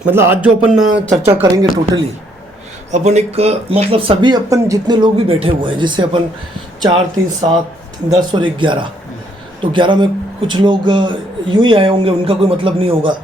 मतलब आज जो अपन चर्चा करेंगे टोटली अपन एक मतलब सभी अपन जितने लोग भी बैठे हुए हैं, जिससे अपन 4, 3, 7, 10 और 11, तो 11 में कुछ लोग यूं ही आए होंगे, उनका कोई मतलब नहीं होगा।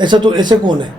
ऐसा तो ऐसे कौन है?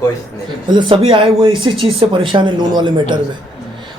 कोई नहीं। मतलब सभी आए हुए इसी चीज़ से परेशान है, लोन वाले मैटर में,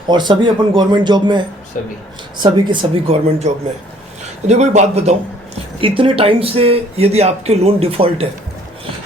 और सभी अपन गवर्नमेंट जॉब में हैं, सभी के सभी गवर्नमेंट जॉब में हैं। तो देखो एक बात बताऊं, इतने टाइम से यदि आपके लोन डिफ़ॉल्ट है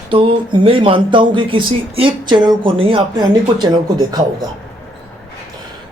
तो मैं मानता हूं कि किसी एक चैनल को नहीं, आपने अनेकों चैनल को देखा होगा।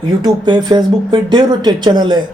यूट्यूब पे, फेसबुक पे ढेरों चैनल है।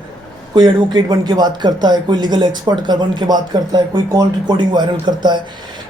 कोई एडवोकेट बन के बात करता है, कोई लीगल एक्सपर्ट बन के बात करता है, कोई कॉल रिकॉर्डिंग वायरल करता है।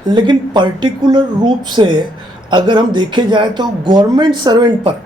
लेकिन पर्टिकुलर रूप से अगर हम देखे जाए तो गवर्नमेंट सर्वेंट पर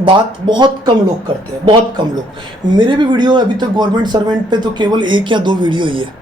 बात बहुत कम लोग करते हैं, बहुत कम लोग। मेरे भी वीडियो अभी तक गवर्नमेंट सर्वेंट पे तो केवल 1 या 2 वीडियो ही है,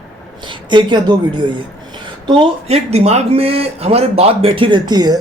1 या 2 वीडियो ही है। तो एक दिमाग में हमारे बात बैठी रहती है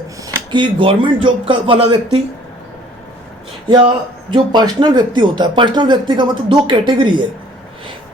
कि गवर्नमेंट जॉब का वाला व्यक्ति या जो पर्सनल व्यक्ति होता है, पर्सनल व्यक्ति का मतलब 2 कैटेगरी है।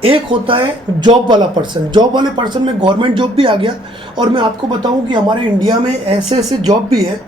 एक होता है जॉब वाला पर्सन, जॉब वाले पर्सन में गवर्नमेंट जॉब भी आ गया। और मैं आपको बताऊं कि हमारे इंडिया में ऐसे ऐसे जॉब भी है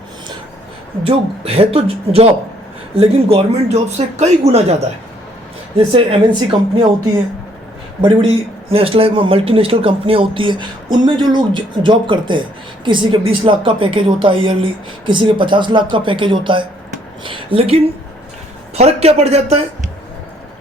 जो है तो जॉब, लेकिन गवर्नमेंट जॉब से कई गुना ज़्यादा है। जैसे MNC कंपनियां होती हैं, बड़ी बड़ी नेशनल मल्टीनेशनल कंपनियां होती है, उनमें जो लोग जॉब करते हैं, किसी के 20 लाख का पैकेज होता है ईयरली, किसी के 50 लाख का पैकेज होता है। लेकिन फ़र्क क्या पड़ जाता है?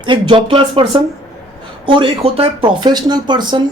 एक जॉब क्लास पर्सन और एक होता है professional person,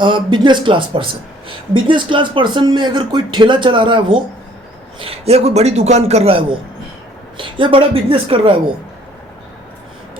business class person. Business class person में अगर कोई ठेला चला रहा है वो, या कोई बड़ी दुकान कर रहा है वो, या बड़ा बिजनेस कर रहा है वो,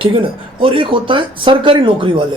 ठीक है ना। और एक होता है सरकारी नौकरी वाले।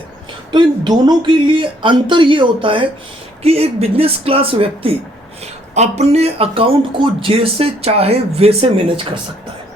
तो इन दोनों के लिए अंतर ये होता है कि एक बिजनेस क्लास व्यक्ति अपने अकाउंट को जैसे चाहे वैसे मैनेज कर सकता है,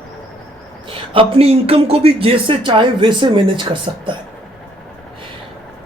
अपनी इनकम को भी जैसे चाहे वैसे मैनेज कर सकता है।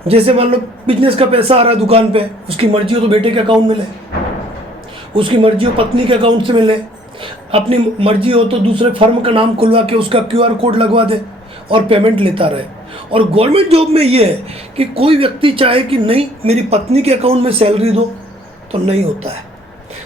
जैसे मान लो बिजनेस का पैसा आ रहा है दुकान पे, उसकी मर्जी हो तो बेटे के अकाउंट में ले, उसकी मर्जी हो पत्नी के अकाउंट से मिले, अपनी मर्जी हो तो दूसरे फर्म का नाम खुलवा के उसका QR कोड लगवा दे और पेमेंट लेता रहे। और गवर्नमेंट जॉब में ये है कि कोई व्यक्ति चाहे कि नहीं मेरी पत्नी के अकाउंट में सैलरी दो, तो नहीं होता है।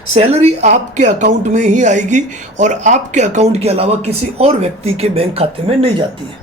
सैलरी आपके अकाउंट में ही आएगी और आपके अकाउंट के अलावा किसी और व्यक्ति के बैंक खाते में नहीं जाती है,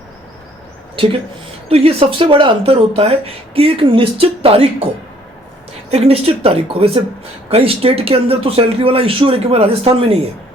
ठीक है। तो ये सबसे बड़ा अंतर होता है कि एक निश्चित तारीख को, वैसे कई स्टेट के अंदर तो सैलरी वाला इश्यू है, लेकिन राजस्थान में नहीं है।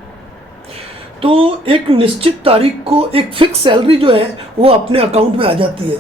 तो एक निश्चित तारीख को एक फिक्स सैलरी जो है वो अपने अकाउंट में आ जाती है।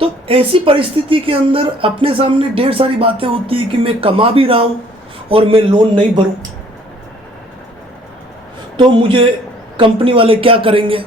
तो ऐसी परिस्थिति के अंदर अपने सामने ढेर सारी बातें होती है कि मैं कमा भी रहा हूँ और मैं लोन नहीं भरूँ तो मुझे कंपनी वाले क्या करेंगे,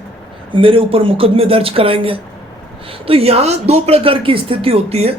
मेरे ऊपर मुकदमे दर्ज कराएंगे। तो यहाँ 2 प्रकार की स्थिति होती है।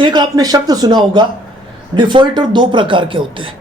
एक आपने शब्द सुना होगा, डिफ़ॉल्टर 2 प्रकार के होते हैं।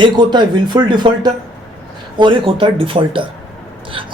एक होता है विलफुल डिफ़ॉल्टर और एक होता है डिफ़ॉल्टर।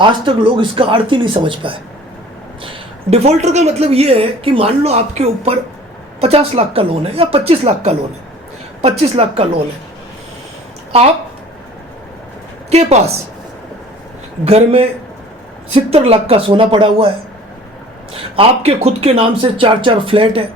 आज तक लोग इसका अर्थ ही नहीं समझ पाए। डिफ़ॉल्टर का मतलब ये है कि मान लो आपके ऊपर 50 लाख का लोन है या 25 लाख का लोन है, 25 लाख का लोन है। आपके पास घर में 70 लाख का सोना पड़ा हुआ है, आपके खुद के नाम से 4-4 फ्लैट है,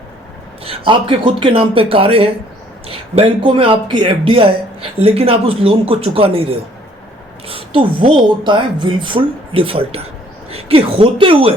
आपके खुद के नाम पे कारें हैं, बैंकों में आपकी FD है, लेकिन आप उस लोन को चुका नहीं रहे हो। तो वो होता है विलफुल डिफ़ॉल्टर, कि होते हुए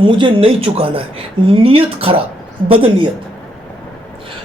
मुझे नहीं चुकाना है, नीयत खराब, बदनीयत।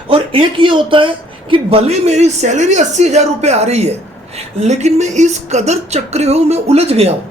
और एक ये होता है कि भले मेरी सैलरी 80,000 रुपये आ रही है, लेकिन मैं इस कदर चक्रव्यूह में उलझ गया हूँ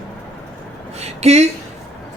कि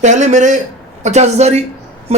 पहले मेरे 50,000 ही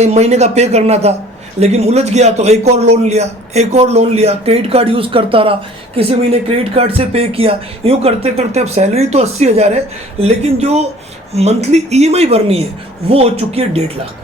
महीने का पे करना था, लेकिन उलझ गया तो एक और लोन लिया, क्रेडिट कार्ड यूज़ करता रहा, किसी महीने क्रेडिट कार्ड से पे किया, यूँ करते करते अब सैलरी तो 80,000 है, लेकिन जो मंथली EMI भरनी है वो हो चुकी है 1.5 लाख।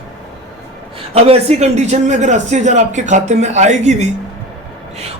अब ऐसी कंडीशन में अगर 80,000 आपके खाते में आएगी भी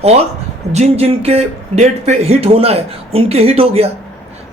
और जिन के डेट पे हिट होना है उनके हिट हो गया,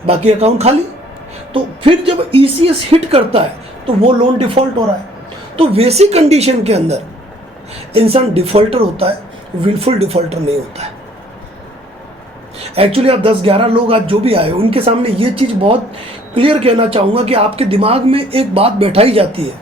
बाकी अकाउंट खाली, तो फिर जब ECS हिट करता है तो वो लोन डिफ़ॉल्ट हो रहा है। तो वैसी कंडीशन के अंदर इंसान डिफ़ॉल्टर होता है, विलफुल डिफ़ॉल्टर नहीं होता है। एक्चुअली आप 10-11 लोग आज जो भी आए उनके सामने ये चीज़ बहुत क्लियर कहना चाहूँगा कि आपके दिमाग में एक बात बैठाई जाती है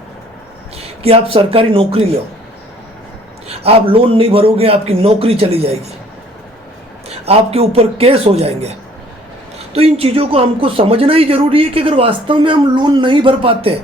कि आप सरकारी नौकरी में हो, आप लोन नहीं भरोगे आपकी नौकरी चली जाएगी। आपके ऊपर केस हो जाएंगे। तो इन चीज़ों को हमको समझना ही जरूरी है कि अगर वास्तव में हम लोन नहीं भर पाते,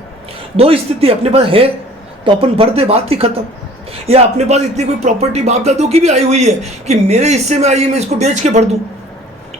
दो स्थिति, अपने पास है तो अपन भर दे, बात ही खत्म, या अपने पास इतनी कोई प्रॉपर्टी बाप दादों की भी आई हुई है कि मेरे हिस्से में आई है, मैं इसको बेच के भर दूं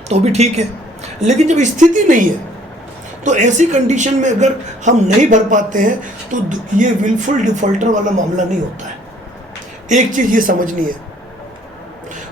तो भी ठीक है। लेकिन जब स्थिति नहीं है तो ऐसी कंडीशन में अगर हम नहीं भर पाते हैं तो ये विलफुल डिफॉल्टर वाला मामला नहीं होता है। एक चीज़ ये समझनी है।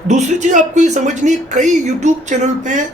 दूसरी चीज़ आपको ये समझनी है, कई यूट्यूब चैनल पे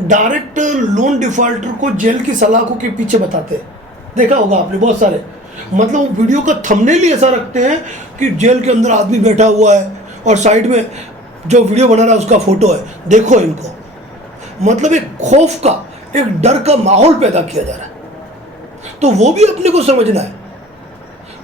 डायरेक्ट लोन डिफॉल्टर को जेल की सलाखों के पीछे बताते हैं, देखा होगा आपने बहुत सारे। मतलब वीडियो का थंबनेल ही ऐसा रखते हैं कि जेल के अंदर आदमी बैठा हुआ है और साइड में जो वीडियो बना रहा है उसका फोटो है, देखो इनको। मतलब एक खौफ का, एक डर का माहौल पैदा किया जा रहा है। तो वो भी अपने को समझना है,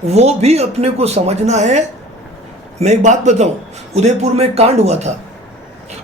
वो भी अपने को समझना है। मैं एक बात बताऊं, उदयपुर में एक कांड हुआ था,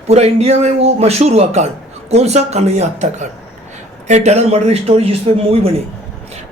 पूरा इंडिया में वो मशहूर हुआ कांड। कौन सा? कन्हैया हत्याकांड, ए टेलर मर्डर स्टोरी, जिस पे मूवी बनी,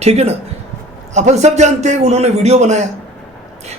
ठीक है ना। अपन सब जानते हैं उन्होंने वीडियो बनाया,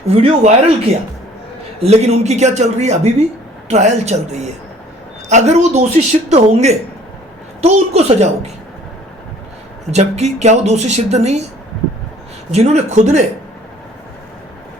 वीडियो वायरल किया, लेकिन उनकी क्या चल रही है? अभी भी ट्रायल चल रही है। अगर वो दोषी सिद्ध होंगे तो उनको सजा होगी, जबकि क्या वो दोषी सिद्ध नहीं है? जिन्होंने खुद ने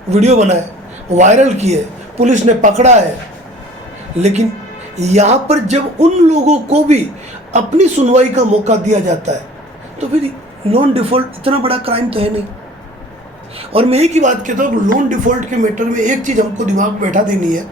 वीडियो बनाए, वायरल किए, पुलिस ने पकड़ा है, लेकिन यहाँ पर जब उन लोगों को भी अपनी सुनवाई का मौका दिया जाता है तो फिर लोन डिफ़ॉल्ट इतना बड़ा क्राइम तो है नहीं। और मैं एक ही बात कहता हूँ, लोन डिफ़ॉल्ट के मैटर में एक चीज़ हमको दिमाग में बैठा देनी है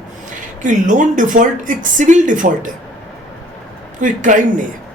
कि लोन डिफ़ॉल्ट एक सिविल डिफ़ॉल्ट है, कोई क्राइम नहीं है।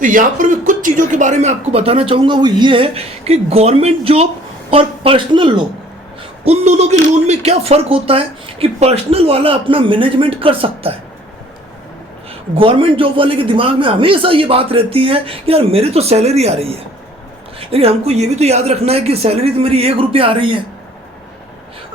तो यहाँ पर मैं कुछ चीज़ों के बारे में आपको बताना चाहूँगा, वो ये है कि गवर्नमेंट जॉब और पर्सनल लोन, उन दोनों के लोन में क्या फ़र्क होता है कि पर्सनल वाला अपना मैनेजमेंट कर सकता है। गवर्नमेंट जॉब वाले के दिमाग में हमेशा ये बात रहती है कि यार मेरी तो सैलरी आ रही है, लेकिन हमको ये भी तो याद रखना है कि सैलरी तो मेरी 1 रुपया आ रही है,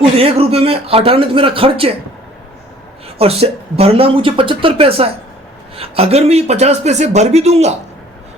उस 1 रुपये में 8 आने तो मेरा खर्च है और भरना मुझे 75 पैसा है। अगर मैं ये 50 पैसे भर भी दूंगा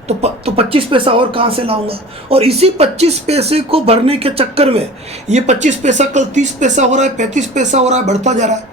तो 25 पैसा और कहाँ से लाऊंगा? और इसी 25 पैसे को भरने के चक्कर में ये 25 पैसा कल 30 पैसा हो रहा है, 35 पैसा हो रहा है, बढ़ता जा रहा है।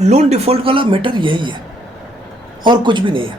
लोन डिफ़ॉल्ट वाला मैटर यही है और कुछ भी नहीं है,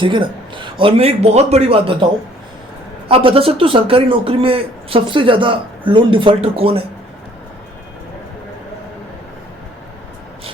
ठीक है ना। और मैं एक बहुत बड़ी बात बताऊं, आप बता सकते हो सरकारी नौकरी में सबसे ज़्यादा लोन डिफ़ॉल्टर कौन है?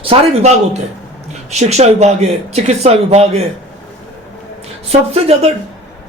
सारे विभाग होते हैं, शिक्षा विभाग है, चिकित्सा विभाग है। सबसे ज़्यादा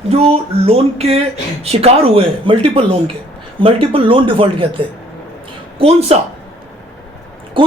जो लोन के शिकार हुए हैं, मल्टीपल लोन डिफ़ॉल्ट कहते हैं, कौन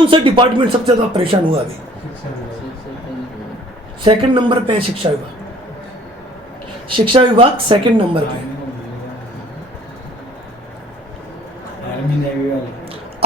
सा डिपार्टमेंट सबसे ज़्यादा परेशान हुआ अभी? सेकंड नंबर पे है शिक्षा विभाग सेकंड नंबर पे।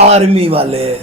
आर्मी वाले,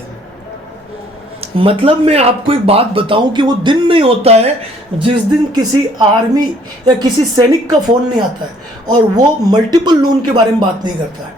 मतलब मैं आपको एक बात बताऊं कि वो दिन नहीं होता है जिस दिन किसी आर्मी या किसी सैनिक का फ़ोन नहीं आता है और वो मल्टीपल लोन के बारे में बात नहीं करता है।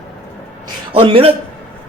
और मेरा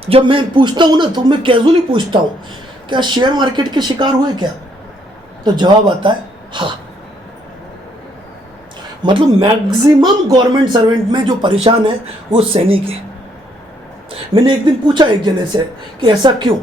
जब मैं पूछता हूँ ना, तो मैं कैजुअली पूछता हूँ, क्या शेयर मार्केट के शिकार हुए क्या? तो जवाब आता है हाँ। मतलब मैक्सिमम गवर्नमेंट सर्वेंट में जो परेशान है वो सैनिक है। मैंने एक दिन पूछा एक जने से कि ऐसा क्यों,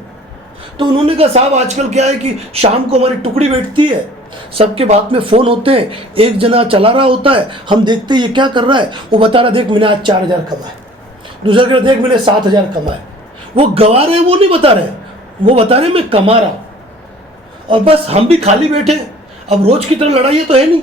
तो उन्होंने कहा साहब आजकल क्या है कि शाम को हमारी टुकड़ी बैठती है, सबके हाथ में फ़ोन होते हैं, एक जना चला रहा होता है, हम देखते हैं ये क्या कर रहा है, वो बता रहा देख मैंने आज 4000 कमाए, दूसरा कह रहा देख मैंने 7000 कमाए। वो गवा रहे हैं, वो नहीं बता रहे, वो बता रहे मैं कमा रहा हूँ। और बस हम भी खाली बैठे, अब रोज़ की तरह लड़ाई तो है नहीं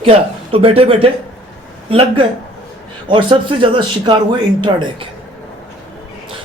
क्या, तो बैठे बैठे लग गए। और सबसे ज़्यादा शिकार हुए इंट्राडे के।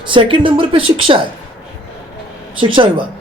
सेकंड नंबर पे शिक्षा है, शिक्षा विभाग।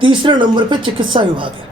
तीसरे नंबर पे चिकित्सा विभाग है।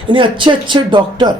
यानी अच्छे अच्छे डॉक्टर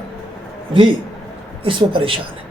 भी इसमें परेशान है।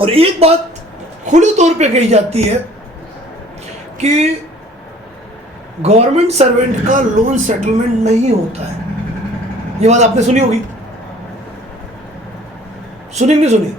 और एक बात खुले तौर पे कही जाती है कि गवर्नमेंट सर्वेंट का लोन सेटलमेंट नहीं होता है। ये बात आपने सुनी होगी, सुनी नहीं सुनी?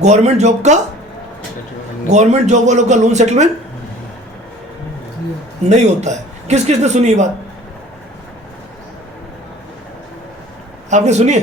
गवर्नमेंट जॉब वालों का लोन सेटलमेंट नहीं होता है। किस किसने सुनी ये बात? आपने सुनी है?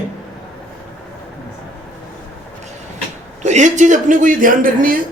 तो एक चीज अपने को ये ध्यान रखनी है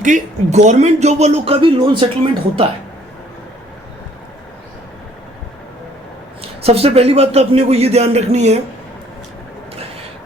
कि गवर्नमेंट जॉब वालों का भी लोन सेटलमेंट होता है। सबसे पहली बात तो अपने को ये ध्यान रखनी है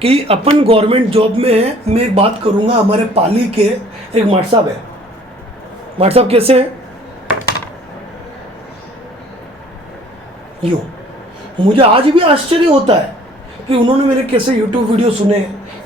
कि अपन गवर्नमेंट जॉब में है। मैं एक बात करूँगा, हमारे पाली के एक माट साहब है। माट साहब कैसे हैं? यूँ मुझे आज भी आश्चर्य होता है कि उन्होंने मेरे कैसे यूट्यूब वीडियो सुने,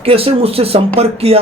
कैसे मुझसे संपर्क किया,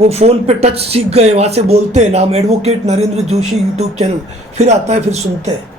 वो फ़ोन पे टच सीख गए, वहाँ से बोलते हैं नाम advocate Narendra Joshi YouTube channel, फिर आता है, फिर सुनते हैं।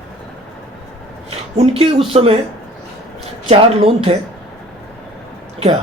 उनके उस समय 4 लोन थे क्या,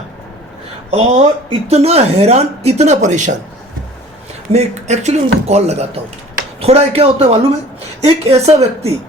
और इतना हैरान, इतना परेशान। मैं एक्चुअली उनको कॉल लगाता हूँ। थोड़ा क्या होता है मालूम है, एक ऐसा व्यक्ति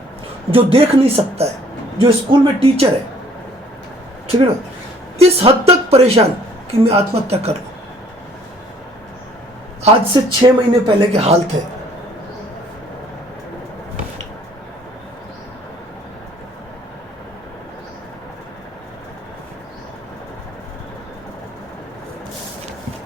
जो देख नहीं सकता है, जो स्कूल में टीचर है, ठीक है ना, इस हद तक परेशान कि मैं आत्महत्या कर लूँ। आज से 6 महीने पहले के हाल थे।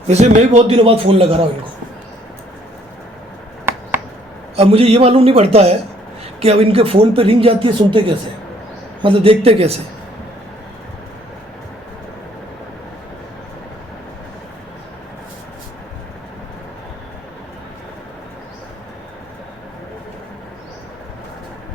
वैसे मैं भी बहुत दिनों बाद फ़ोन लगा रहा हूँ इनको। अब मुझे ये मालूम नहीं पड़ता है कि अब इनके फ़ोन पे रिंग जाती है, सुनते कैसे, मतलब देखते कैसे।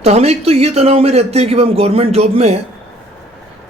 तो हम एक तो ये तनाव में रहते हैं कि हम गवर्नमेंट जॉब में हैं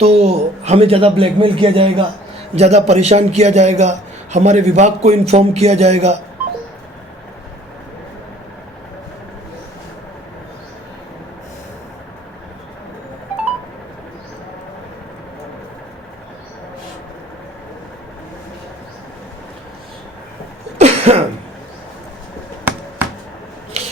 तो हमें ज़्यादा ब्लैकमेल किया जाएगा, ज़्यादा परेशान किया जाएगा, हमारे विभाग को इन्फॉर्म किया जाएगा।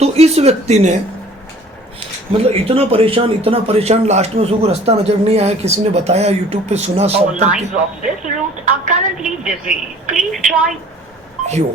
तो इस व्यक्ति ने मतलब इतना परेशान, लास्ट में उसको रास्ता नजर नहीं आया, किसी ने बताया, यूट्यूब पे सुना, यूँ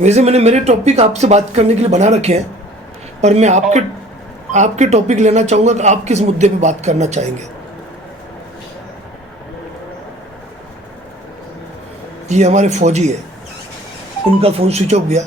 वैसे मैंने मेरे टॉपिक आपसे बात करने के लिए बना रखे हैं, पर मैं आपके टॉपिक लेना चाहूँगा कि आप किस मुद्दे पे बात करना चाहेंगे। ये हमारे फौजी है, उनका फ़ोन स्विच ऑफ गया।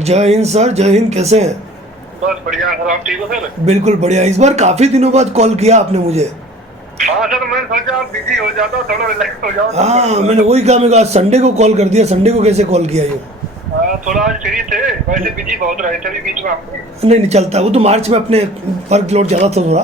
जय हिंद सर, जय हिंद। कैसे हैं? बस बढ़िया सर, आप ठीक हो सर? बिल्कुल बढ़िया। इस बार काफ़ी दिनों बाद कॉल किया आपने मुझे। हाँ सर, मैंने सोचा आप बिजी हो जाता, थोड़ा रिलैक्स हो जाओ। हाँ, मैंने वही कहा, मैं कहा संडे को कॉल कर दिया। संडे को कैसे कॉल किया ये? थोड़ा आज फ्री थे, वैसे बिजी बहुत रहे थे बीच में आपको। नहीं चलता, वो तो मार्च में अपने वर्क लोड ज़्यादा था थोड़ा।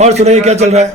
और सुनाइए क्या चल रहा है?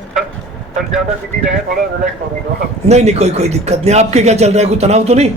सर ज़्यादा बिजी रहे, थोड़ा रिलैक्स हो रहे हो। नहीं कोई दिक्कत नहीं। आपके क्या चल रहा है? कोई तनाव तो नहीं?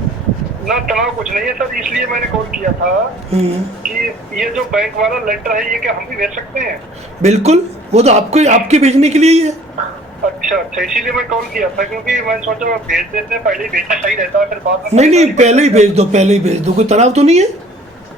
ना तनाव कुछ नहीं है सर, इसलिए मैंने कॉल किया था कि ये जो बैंक वाला लेटर है, ये क्या हम भी भेज सकते हैं? बिल्कुल, वो तो आपके भेजने के लिए ही है। अच्छा, इसीलिए मैं कॉल किया था, क्योंकि मैं सोचा भेज देते हैं, पहले ही भेजना सही रहता है, फिर बाद में। नहीं पहले ही भेज दो। कोई तनाव तो नहीं है?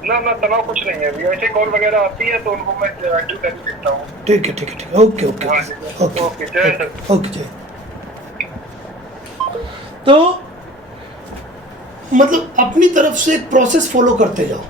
ना तनाव कुछ नहीं है। अभी ऐसे कॉल वगैरह आती है तो उनको मैं एक्टिव कर देता हूँ। ठीक है। ओके जय। तो मतलब अपनी तरफ से एक प्रोसेस फॉलो करते जाओ।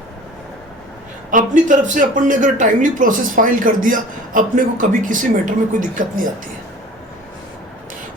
अपनी तरफ से अपन ने अगर टाइमली प्रोसेस फाइल कर दिया, अपने को कभी किसी मैटर में कोई दिक्कत नहीं आती है।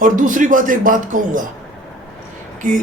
और दूसरी बात, एक बात कहूँगा कि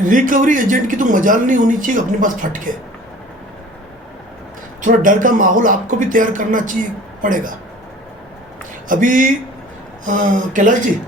रिकवरी एजेंट की तो मजाल नहीं होनी चाहिए अपने पास फटके। थोड़ा डर का माहौल आपको भी तैयार करना चाहिए पड़ेगा। अभी कैलाश जी,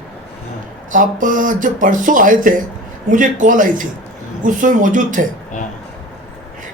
आप जब परसों आए थे, मुझे कॉल आई थी, उस समय मौजूद थे।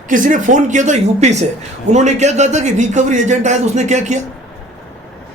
किसी ने फ़ोन किया था यूपी से। उन्होंने क्या कहा था कि रिकवरी एजेंट आया, तो उसने क्या किया?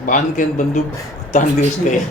बांध के बंदूक तान दी उसके।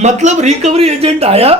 मतलब रिकवरी एजेंट आया,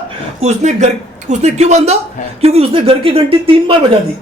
उसने क्यों बांधा? क्योंकि उसने घर की घंटी 3 बार बजा दी,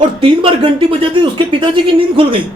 और 3 बार घंटी बजा दी, उसके पिताजी की नींद खुल गई।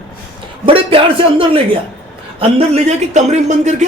बड़े प्यार से अंदर ले गया, अंदर ले जाके कमरे में बंद करके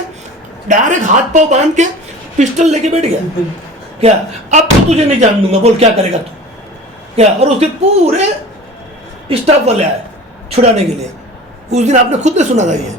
डायरेक्ट हाथ पाँव बांध के पिस्टल लेके बैठ गया। क्या अब तो तुझे नहीं जान दूंगा, बोल क्या करेगा तू? क्या? और उसके पूरे स्टाफ वाले आए छुड़ाने के लिए। उस दिन आपने खुद ने सुना था ये।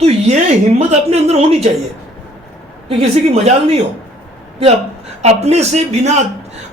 तो ये हिम्मत अपने अंदर होनी चाहिए कि किसी की मजाल नहीं हो। कि अपने से बिना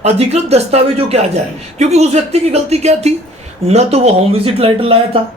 अधिकृत दस्तावेजों के आ जाए, क्योंकि उस व्यक्ति की गलती क्या थी, न तो वो होम विजिट लेटर लाया था,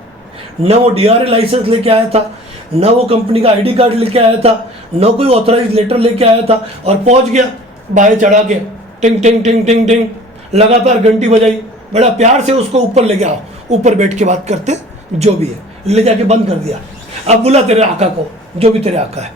न वो DRA लाइसेंस लेके आया था, न वो कंपनी का ID कार्ड लेके आया था, न कोई ऑथराइज लेटर लेके आया था, और पहुंच गया बाएं चढ़ा के टिंग टिंग टिंग टिंग टिंग लगातार घंटी बजाई, बड़ा प्यार से उसको ऊपर ले गया, ऊपर बैठ के बात करते जो भी है, ले जाके बंद कर दिया। अब बुला तेरे आका को, जो भी तेरे आका है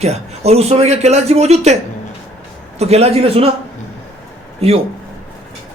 क्या। और उस समय क्या कैलाश जी मौजूद थे, तो कैलाश जी ने सुना यूँ।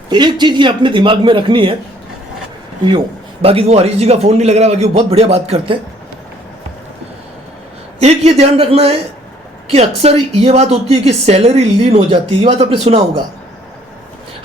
तो एक चीज़ ये अपने दिमाग में रखनी है यूँ, बाकी वो हरीश जी का फ़ोन नहीं लग रहा, बाकी वो बहुत बढ़िया बात करते हैं। एक ये ध्यान रखना है कि अक्सर ये बात होती है कि सैलरी लीन हो जाती है, ये बात आपने सुना होगा,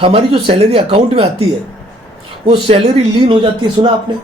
हमारी जो सैलरी अकाउंट में आती है वो सैलरी लीन हो जाती है, सुना आपने।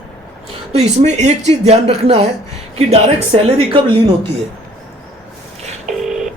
तो इसमें एक चीज़ ध्यान रखना है कि डायरेक्ट सैलरी कब लीन होती है।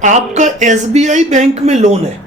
आपका SBI बैंक में लोन है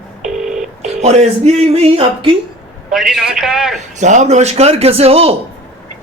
और SBI में ही आपकी। सर जी नमस्कार। साहब नमस्कार, कैसे हो?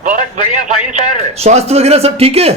बहुत बढ़िया, फाइन सर। स्वास्थ्य वगैरह सब ठीक है?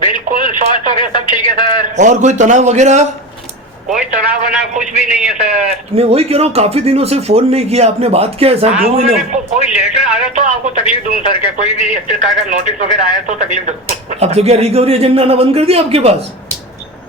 बिल्कुल स्वास्थ्य वगैरह सब ठीक है सर। और कोई तनाव वगैरह? कोई तनाव बना कुछ भी नहीं है सर। मैं वही कह रहा हूँ, काफी दिनों से फोन नहीं किया आपने, बात क्या है सर? 2 महीने कोई लेटर आया तो आपको तकलीफ दूं सर, क्या कोई भी इस प्रकार का नोटिस वगैरह आया तो तकलीफ दूं? अब तो क्या रिकवरी एजेंट आना बंद कर दिया आपके पास?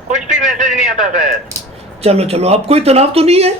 कुछ भी मैसेज नहीं आता सर। चलो चलो, अब कोई तनाव तो नहीं है?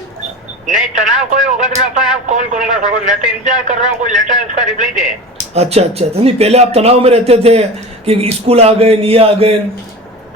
नहीं, तनाव कोई होगा तो मैं अपने आप कॉल करूंगा सर, मैं तो इंतजार कर रहा हूँ कोई लेटर उसका रिप्लाई दे। अच्छा अच्छा, तो नहीं पहले आप तनाव में रहते थे कि स्कूल आ गए, नहीं आ गए?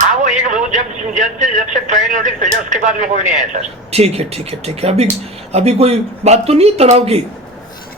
हाँ वो एक जब से प्रायर नोटिस भेजा उसके बाद में कोई नहीं आया सर। ठीक है ठीक है ठीक है, अभी कोई बात तो नहीं है तनाव की?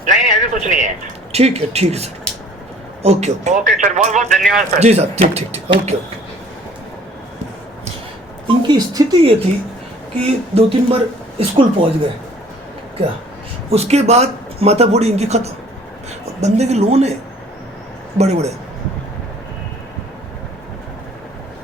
नहीं अभी कुछ नहीं है। ठीक है sir, okay okay okay sir, बहुत बहुत धन्यवाद सर। जी सर, ठीक ठीक ठीक, ओके ओके। इनकी स्थिति ये थी कि 2-3 बार स्कूल पहुंच गए क्या, उसके बाद माथा फोड़ी इनकी खत्म, और बंदे के लोन है बड़े बड़े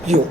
यूँ।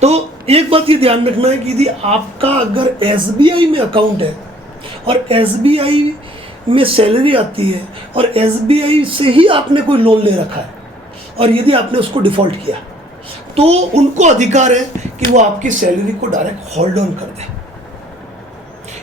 तो एक बात ये ध्यान रखना है कि यदि आपका अगर SBI में अकाउंट है और SBI में सैलरी आती है और SBI से ही आपने कोई लोन ले रखा है और यदि आपने उसको डिफ़ॉल्ट किया, तो उनको अधिकार है कि वो आपकी सैलरी को डायरेक्ट होल्ड ऑन कर दे।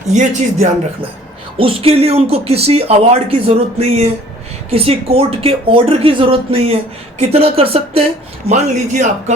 ये चीज़ ध्यान रखना है। उसके लिए उनको किसी अवार्ड की ज़रूरत नहीं है, किसी कोर्ट के ऑर्डर की ज़रूरत नहीं है। कितना कर सकते हैं? मान लीजिए आपका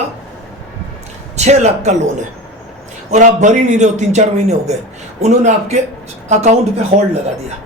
6 लाख का लोन है और आप भर ही नहीं रहे हो, 3-4 महीने हो गए, उन्होंने आपके अकाउंट पे होल्ड लगा दिया,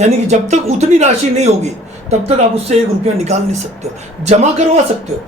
यानी कि जब तक उतनी राशि नहीं होगी तब तक आप उससे 1 रुपया निकाल नहीं सकते हो। जमा करवा सकते हो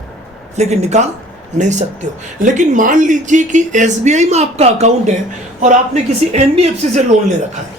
लेकिन निकाल नहीं सकते हो। लेकिन मान लीजिए कि SBI में आपका अकाउंट है और आपने किसी NBFC से लोन ले रखा है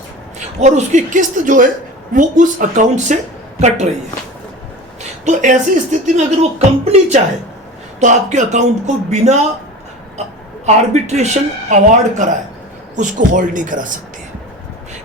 और उसकी किस्त जो है वो उस अकाउंट से कट रही है, तो ऐसी स्थिति में अगर वो कंपनी चाहे तो आपके अकाउंट को बिना आर्बिट्रेशन अवार्ड कराए उसको होल्ड नहीं करा सकती है।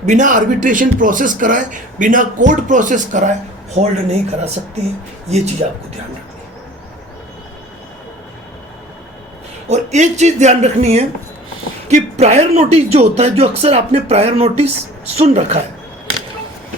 बिना आर्बिट्रेशन प्रोसेस कराए, बिना कोर्ट प्रोसेस कराए होल्ड नहीं करा सकती है। ये चीज़ आपको ध्यान रखनी है। और एक चीज़ ध्यान रखनी है कि प्रायर नोटिस जो होता है, जो अक्सर आपने प्रायर नोटिस सुन रखा है,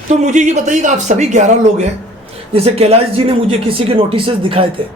तो मुझे ये बताइएगा, आप सभी 11 लोग हैं, जैसे कैलाश जी ने मुझे किसी के नोटिस दिखाए थे,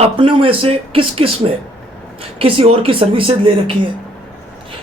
अपने में से किस किस ने किसी और की सर्विसेज ले रखी है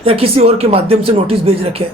या किसी और के माध्यम से नोटिस भेज रखे हैं?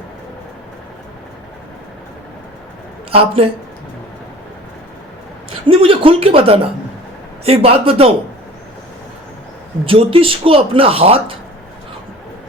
आपने नहीं, मुझे खुल के बताना। एक बात बताऊं, ज्योतिष को अपना हाथ,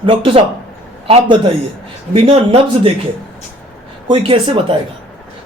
डॉक्टर साहब आप बताइए, बिना नब्ज देखे कोई कैसे बताएगा?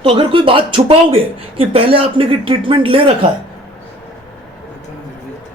तो अगर कोई बात छुपाओगे कि पहले आपने कोई ट्रीटमेंट ले रखा है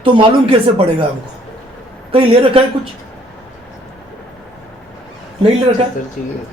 तो मालूम कैसे पड़ेगा हमको? कहीं ले रखा है, कुछ नहीं ले रखा है?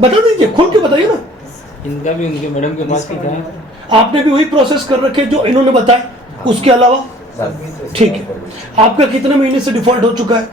बता दीजिए, खुल के बताइए ना। इनका भी उनके मैडम के पास भी था। आपने भी वही प्रोसेस कर रखे जो इन्होंने बताया, उसके अलावा? ठीक है। आपका कितने महीने से डिफॉल्ट हो चुका है?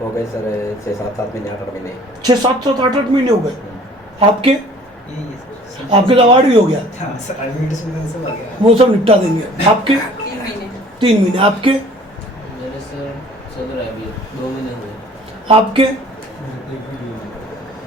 हो गए सर 6-7 महीने, 8 महीने। 6-7-8 महीने हो गए। आपके तो अवार्ड भी हो गया, वो सब निपटा देंगे। आपके 3 महीने। आपके? मेरे से चल रहा है अभी 2 महीने हुए। आपके?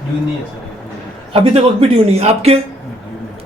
ड्यू नहीं है सर, अभी तक भी ड्यू नहीं। आपके?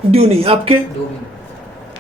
ड्यू नहीं। आपके? 2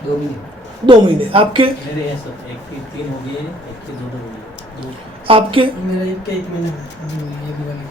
महीने 2 महीने। आपके? मेरे हैं सर, एक की 3 हो गई है, एक की 2 हो गई। आपके मेरा एक महीना है अभी ये भी वाली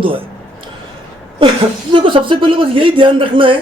दो है। देखो सबसे पहले बस यही ध्यान रखना है,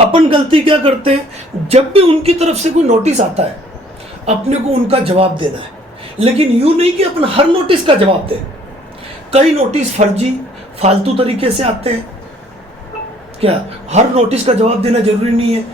अपन गलती क्या करते हैं, जब भी उनकी तरफ से कोई नोटिस आता है अपने को उनका जवाब देना है, लेकिन यूँ नहीं कि अपन हर नोटिस का जवाब दें। कई नोटिस फर्जी फालतू तरीके से आते हैं, क्या हर नोटिस का जवाब देना जरूरी नहीं है।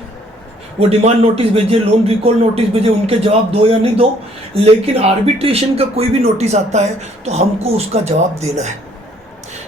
वो डिमांड नोटिस भेजे, लोन रिकॉल नोटिस भेजे, उनके जवाब दो या नहीं दो, लेकिन आर्बिट्रेशन का कोई भी नोटिस आता है तो हमको उसका जवाब देना है।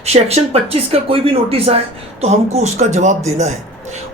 सेक्शन 25 का कोई भी नोटिस आए तो हमको उसका जवाब देना है।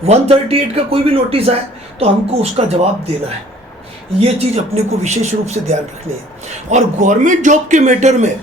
138 का कोई भी नोटिस आए तो हमको उसका जवाब देना है। ये चीज़ अपने को विशेष रूप से ध्यान रखनी है। और गवर्नमेंट जॉब के मैटर में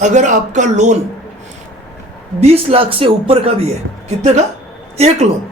अगर आपका लोन 20 लाख से ऊपर का भी है, कितने का, एक लोन,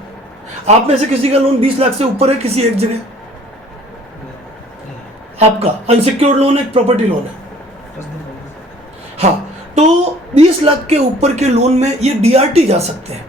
आप में से किसी का लोन 20 लाख से ऊपर है किसी एक जगह, आपका अनसिक्योर्ड लोन है, प्रॉपर्टी लोन है, हाँ, तो 20 लाख के ऊपर के लोन में ये डीआरटी जा सकते हैं,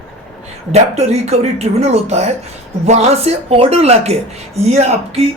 डेब्ट रिकवरी ट्रिब्यूनल होता है, वहां से ऑर्डर लाके ये आपकी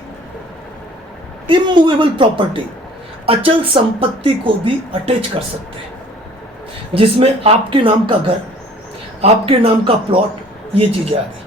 इमूवेबल प्रॉपर्टी, अचल संपत्ति को भी अटैच कर सकते हैं, जिसमें आपके नाम का घर, आपके नाम का प्लॉट, ये चीजें आ गई।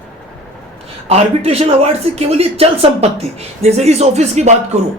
आर्बिट्रेशन अवार्ड से केवल ये चल संपत्ति, जैसे इस ऑफिस की बात करूं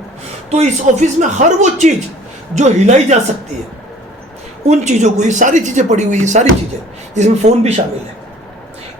तो इस ऑफिस में हर वो चीज जो हिलाई जा सकती है, उन चीज़ों को, ये सारी चीज़ें पड़ी हुई है, सारी चीज़ें जिसमें फ़ोन भी शामिल है,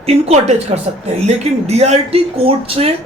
इनको अटैच कर सकते हैं। लेकिन डीआरटी कोर्ट से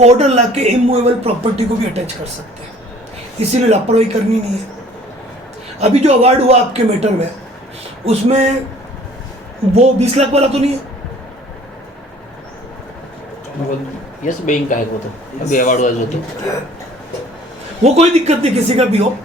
ऑर्डर लाके इमूवेबल प्रॉपर्टी को भी अटैच कर सकते हैं, इसीलिए लापरवाही करनी नहीं है। अभी जो अवार्ड हुआ आपके मैटर में, उसमें वो 20 लाख वाला तो नहीं है, यस बैंक का है वो, तो अभी अवार्ड हुआ जो, तो वो कोई दिक्कत नहीं किसी का भी हो,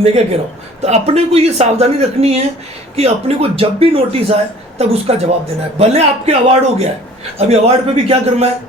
मैं क्या कह रहा हूँ। तो अपने को ये सावधानी रखनी है कि अपने को जब भी नोटिस आए तब उसका जवाब देना है। भले आपके अवार्ड हो गया है, अभी अवार्ड पे भी क्या करना है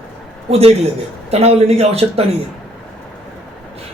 वो देख लेंगे, तनाव लेने की आवश्यकता नहीं है।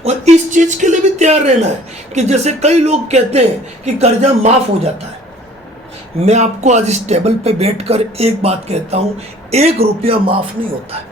और इस चीज़ के लिए भी तैयार रहना है कि जैसे कई लोग कहते हैं कि कर्जा माफ़ हो जाता है, मैं आपको आज इस टेबल पे बैठकर एक बात कहता हूँ, 1 रुपया माफ़ नहीं होता है।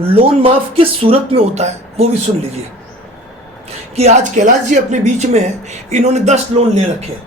लोन माफ़ किस सूरत में होता है वो भी सुन लीजिए कि आज कैलाश जी अपने बीच में है, इन्होंने 10 लोन ले रखे हैं,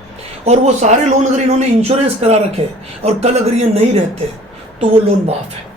और वो सारे लोन अगर इन्होंने इंश्योरेंस करा रखे हैं और कल अगर ये नहीं रहते तो वो लोन माफ़ है।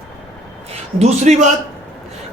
दूसरी बात,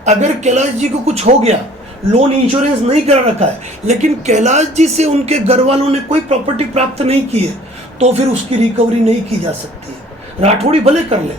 अगर कैलाश जी को कुछ हो गया, लोन इंश्योरेंस नहीं करा रखा है, लेकिन कैलाश जी से उनके घर वालों ने कोई प्रॉपर्टी प्राप्त नहीं की है, तो फिर उसकी रिकवरी नहीं की जा सकती है। राठौड़ी भले कर ले,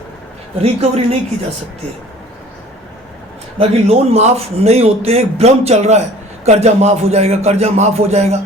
रिकवरी नहीं की जा सकती है। बाकी लोन माफ़ नहीं होते हैं, भ्रम चल रहा है कर्जा माफ़ हो जाएगा, कर्जा माफ़ हो जाएगा।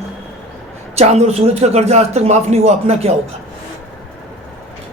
चांद और सूरज का कर्जा आज तक माफ़ नहीं हुआ, अपना क्या होगा।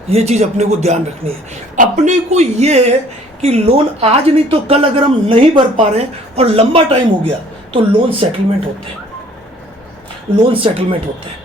ये चीज़ अपने को ध्यान रखनी है। अपने को ये है कि लोन आज नहीं तो कल अगर हम नहीं भर पा रहे हैं और लंबा टाइम हो गया तो लोन सेटलमेंट होते हैं, लोन सेटलमेंट होते हैं।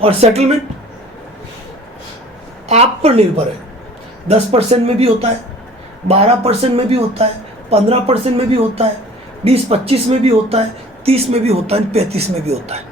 और सेटलमेंट आप पर निर्भर है, 10% में भी होता है, 12% में भी होता है, 15% में भी होता है, 20-25 में भी होता है, 30 में भी होता है, 35 में भी होता है।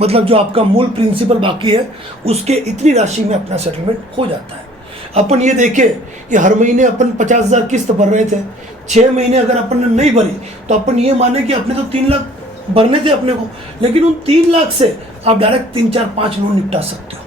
मतलब जो आपका मूल प्रिंसिपल बाकी है उसके इतनी राशि में अपना सेटलमेंट हो जाता है। अपन ये देखें कि हर महीने अपन 50,000 किस्त भर रहे थे, 6 महीने अगर अपन ने नहीं भरी तो अपन ये माने कि अपने तो 3 लाख भरने थे अपने को, लेकिन उन 3 लाख से आप डायरेक्ट 3, 4, 5 लोन निपटा सकते हो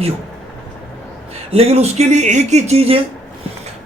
यूँ। लेकिन उसके लिए एक ही चीज़ है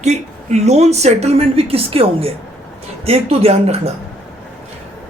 कि लोन सेटलमेंट भी किसके होंगे। एक तो ध्यान रखना,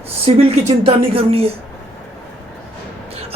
सिविल की चिंता नहीं करनी है।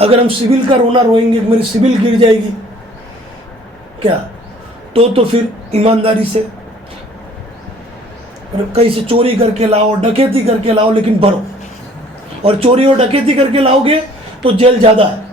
अगर हम सिविल का रोना रोएंगे कि मेरी सिविल गिर जाएगी क्या, तो फिर ईमानदारी से कहीं से चोरी करके लाओ, डकैती करके लाओ, लेकिन भरो। और चोरी और डकैती करके लाओगे तो जेल ज़्यादा है।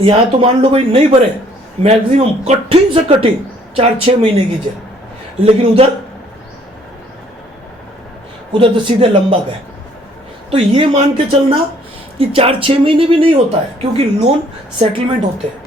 यहाँ तो मान लो भाई नहीं भरे, मैक्सिमम कठिन से कठिन 4-6 महीने की जेल, लेकिन उधर तो सीधे लंबा गए। तो ये मान के चलना कि 4-6 महीने भी नहीं होता है, क्योंकि लोन सेटलमेंट होते हैं।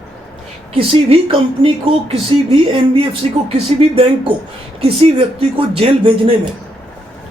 किसी भी कंपनी को, किसी भी एनबीएफसी को, किसी भी बैंक को, किसी व्यक्ति को जेल भेजने में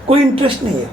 कोई इंटरेस्ट नहीं है,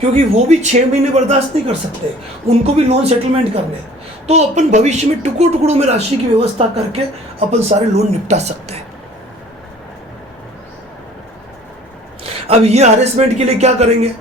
क्योंकि वो भी 6 महीने बर्दाश्त नहीं कर सकते, उनको भी लोन सेटलमेंट करने हैं। तो अपन भविष्य में टुकड़ों टुकड़ों में राशि की व्यवस्था करके अपन सारे लोन निपटा सकते हैं। अब ये हरेसमेंट के लिए क्या करेंगे?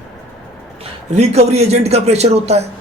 रिकवरी एजेंट का प्रेशर होता है।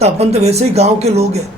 तो अपन तो वैसे ही गांव के लोग हैं,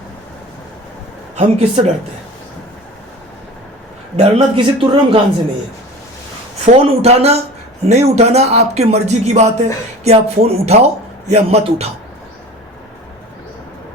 हम किससे डरते हैं? डरना किसी तुर्रम खान से नहीं है। फ़ोन उठाना नहीं उठाना आपके मर्जी की बात है कि आप फ़ोन उठाओ या मत उठाओ।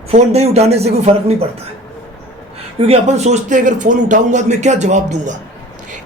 फ़ोन नहीं उठाने से कोई फ़र्क नहीं पड़ता है, क्योंकि अपन सोचते हैं अगर फ़ोन उठाऊंगा तो मैं क्या जवाब दूंगा।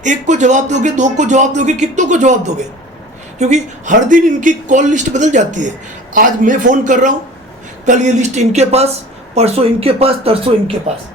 एक को जवाब दोगे, दो को जवाब दोगे, कितनों को जवाब दोगे? क्योंकि हर दिन इनकी कॉल लिस्ट बदल जाती है। आज मैं फ़ोन कर रहा हूँ, कल ये लिस्ट इनके पास, परसों इनके पास, तरसों इनके पास।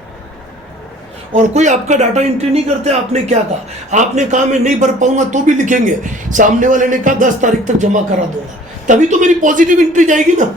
और कोई आपका डाटा एंट्री नहीं करते। आपने क्या कहा? आपने कहा मैं नहीं भर पाऊंगा तो भी लिखेंगे, सामने वाले ने कहा 10 तारीख तक जमा करा दूंगा, तभी तो मेरी पॉजिटिव एंट्री जाएगी ना।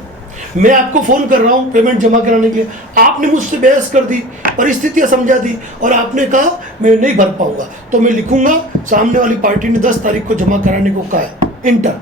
मैं आपको फ़ोन कर रहा हूँ पेमेंट जमा कराने के लिए, आपने मुझसे बहस कर दी, परिस्थितियाँ समझा दी और आपने कहा मैं नहीं भर पाऊंगा, तो मैं लिखूंगा सामने वाली पार्टी ने 10 तारीख को जमा कराने को कहा है, इंटर।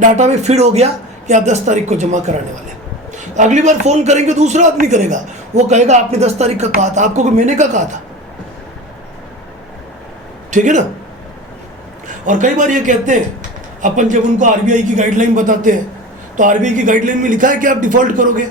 डाटा में फीड हो गया कि आप 10 तारीख को जमा कराने वाले। अगली बार फ़ोन करेंगे दूसरा आदमी करेगा, वो कहेगा आपने 10 तारीख का कहा था, आपको कोई महीने का कहा था। ठीक है ना। और कई बार ये कहते हैं अपन, जब उनको आरबीआई की गाइडलाइन बताते हैं तो आरबीआई की गाइडलाइन में लिखा है कि आप डिफ़ॉल्ट करोगे।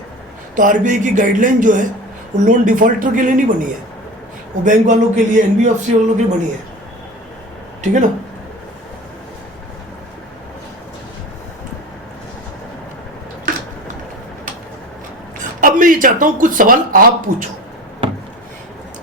तो आरबीआई की गाइडलाइन जो है वो लोन डिफ़ॉल्टर के लिए नहीं बनी है, वो बैंक वालों के लिए, एनबीएफसी वालों के लिए बनी है। ठीक है ना। अब मैं ये चाहता हूं कुछ सवाल आप पूछो,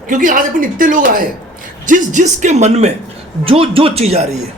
क्योंकि आज अपन इतने लोग आए हैं, जिस के मन में जो चीज आ रही है,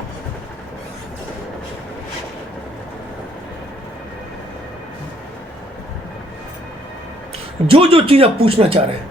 जो चीज आप पूछना चाह रहे हैं।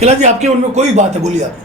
किला जी आपके मन में कोई बात है, बोलिए आप।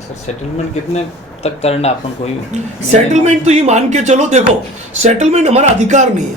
सर सेटलमेंट कितने तक करना अपन कोई? सेटलमेंट तो ये मान के चलो, देखो सेटलमेंट हमारा अधिकार नहीं है,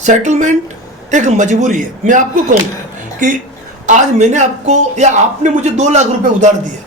सेटलमेंट एक मजबूरी है। मैं आपको कहूँ कि आज मैंने आपको या आपने मुझे 2 लाख रुपए उधार दिए,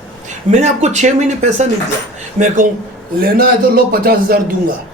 मैंने आपको 6 महीने पैसा नहीं दिया, मैं कहूँ लेना है तो लो 50,000 दूंगा,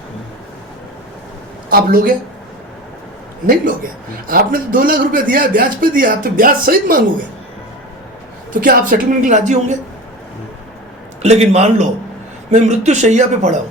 आप लोगे? नहीं लोगे। आपने तो 2 लाख रुपए दिया है, ब्याज पे दिया, आप तो ब्याज सहित मांगोगे, तो क्या आप सेटलमेंट के लिए राजी होंगे? लेकिन मान लो मैं मृत्यु शैया पे पड़ा हूं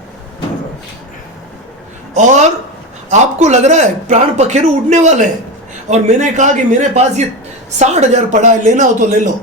और आपको लग रहा है प्राण पखेरु उड़ने वाले हैं, और मैंने कहा कि मेरे पास ये 60,000 पड़ा है, लेना हो तो ले लो।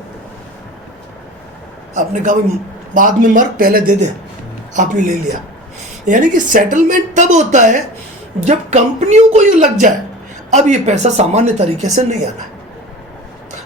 आपने कहा बाद में मर, पहले दे दे, आपने ले लिया। यानी कि सेटलमेंट तब होता है जब कंपनियों को ये लग जाए अब ये पैसा सामान्य तरीके से नहीं आना है,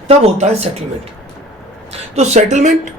तब होता है सेटलमेंट। तो सेटलमेंट,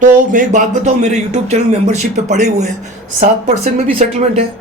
तो मैं एक बात बताऊं, मेरे YouTube चैनल मेंबरशिप पे पड़े हुए हैं, 7% में भी सेटलमेंट है,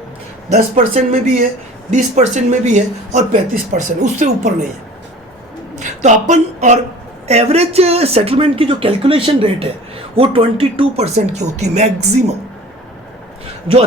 10% में भी है, 20% में भी है और 35%, उससे ऊपर नहीं है। तो अपन और एवरेज सेटलमेंट की जो कैलकुलेशन रेट है वो 22% की होती है मैक्सिमम। जो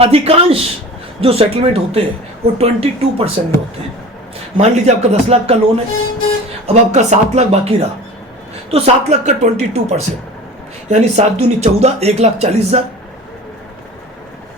अधिकांश जो सेटलमेंट होते हैं वो 22% में होते हैं। मान लीजिए आपका 10 लाख का लोन है, अब आपका 7 लाख बाकी रहा, तो 7 लाख का 22% यानी 7 दूनी 14, 1,40,000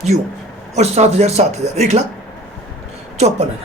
यूँ, और 7,000 1,54,000,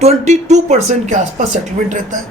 22% के आसपास सेटलमेंट रहता है।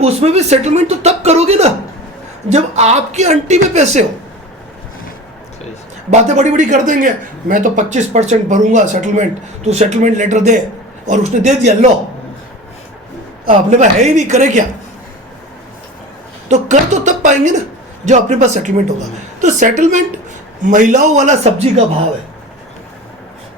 उसमें भी सेटलमेंट तो तब करोगे ना जब आपकी अंटी में पैसे हो। बातें बड़ी बड़ी कर देंगे, मैं तो 25% भरूंगा सेटलमेंट, तू सेटलमेंट लेटर दे, और उसने दे दिया, लो अपने पास है ही नहीं, करे क्या? तो कर तो तब पाएंगे ना जब अपने पास सेटलमेंट होगा। तो सेटलमेंट महिलाओं वाला सब्जी का भाव है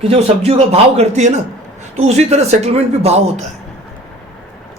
कि जो सब्जियों का भाव करती है ना, तो उसी तरह सेटलमेंट भी भाव होता है,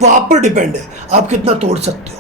वो आप पर डिपेंड है, आप कितना तोड़ सकते हो।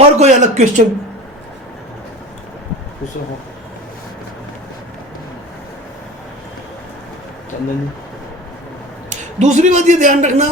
और कोई अलग क्वेश्चन? दूसरी बात ये ध्यान रखना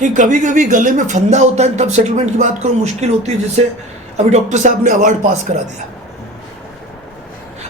कि कभी कभी गले में फंदा होता है, तब सेटलमेंट की बात करो मुश्किल होती है। जैसे अभी डॉक्टर साहब ने अवार्ड पास करा दिया,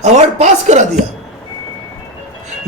अवार्ड पास करा दिया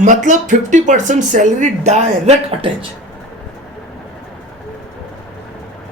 मतलब 50% सैलरी डायरेक्ट अटैच।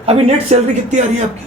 अभी नेट सैलरी कितनी आ रही है आपकी?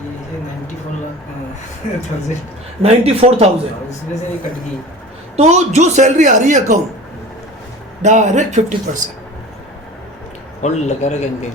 ये 94,000 94,000। उसमें से कट गई। तो जो सैलरी आ रही है अकाउंट डायरेक्ट 50%, होल्ड लगा रखे इनके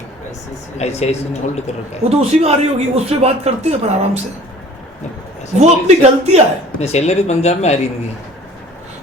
ICICI ने होल्ड कर रखा है। वो तो उसी में आ रही होगी, उससे बात करते हैं अपन आराम से। ऐसा वो मेरी अपनी गलतियां है, नहीं, सैलरी पंजाब में आ रही इनकी।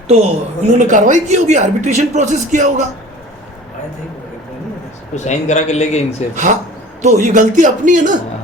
तो उन्होंने कार्रवाई की होगी, आर्बिट्रेशन प्रोसेस किया होगा। आए थे वो वो साइन करा के ले गए इनसे। हाँ, तो ये गलती अपनी है ना। हाँ।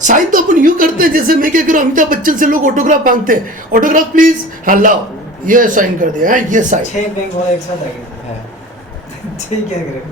साइन तो अपन यूं करते हैं जैसे मैं क्या करूँ, अमिताभ बच्चन से लोग ऑटोग्राफ मांगते हैं, ऑटोग्राफ प्लीज, हाँ लाओ, ये साइन कर दिया है, ये साइन। 6 बैंक वाला एक साथ आ गए हाँ। थे। क्या करें?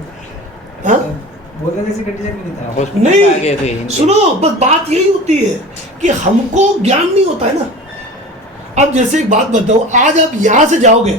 हाँ बोलने जैसी कंडीशन भी नहीं था। हॉस्पिटल में आ गए थे नहीं, इनके। सुनो, बस बात यही होती है कि हमको ज्ञान नहीं होता है ना। अब जैसे एक बात बताओ, आज आप यहाँ से जाओगे,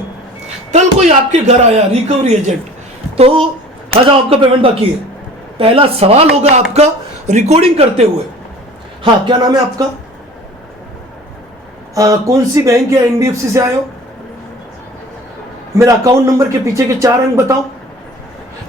कल कोई आपके घर आया रिकवरी एजेंट, तो अच्छा आपका पेमेंट बाकी है, पहला सवाल होगा आपका रिकॉर्डिंग करते हुए, हाँ क्या नाम है आपका, कौन सी बैंक या NBFC से आए हो, मेरा अकाउंट नंबर के पीछे के 4 अंक बताओ,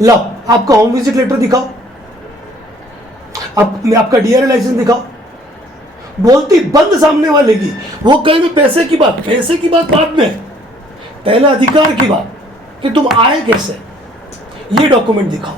लो आपका होम विजिट लेटर दिखाओ, आपका DRA लाइसेंस दिखाओ। बोलती बंद सामने वाले की, वो कहे में पैसे की बात बाद में, पहले अधिकार की बात कि तुम आए कैसे, ये डॉक्यूमेंट दिखाओ।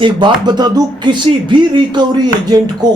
एक बात बता दूं, किसी भी रिकवरी एजेंट को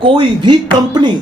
कोई भी कंपनी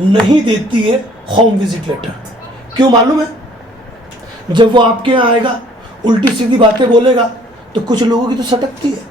नहीं देती है होम विजिट लेटर। क्यों मालूम है? जब वो आपके यहाँ आएगा, उल्टी सीधी बातें बोलेगा, तो कुछ लोगों की तो सटकती है,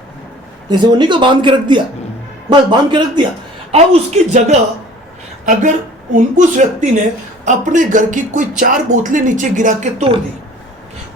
जैसे वो नहीं का बांध के रख दिया, बस बांध के रख दिया। अब उसकी जगह अगर उस व्यक्ति ने अपने घर की कोई 4 बोतलें नीचे गिरा के तोड़ दी,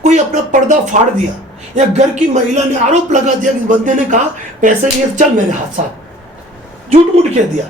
कोई अपना पर्दा फाड़ दिया, या घर की महिला ने आरोप लगा दिया कि बंदे ने कहा पैसे लिए चल मेरे हाथ साथ, झूठ मूठ कह दिया,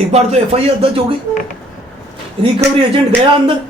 एक बार तो FIR दर्ज हो गई, रिकवरी एजेंट गया अंदर,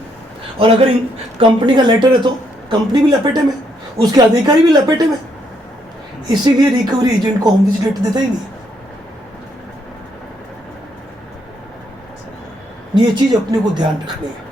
और अगर कंपनी का लेटर है तो कंपनी भी लपेटे में, उसके अधिकारी भी लपेटे में। इसीलिए रिकवरी एजेंट को होम विजिट लेटर देता ही नहीं। ये चीज अपने को ध्यान रखनी है।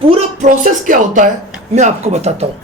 पूरा प्रोसेस क्या होता है मैं आपको बताता हूं।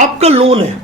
आपका लोन है,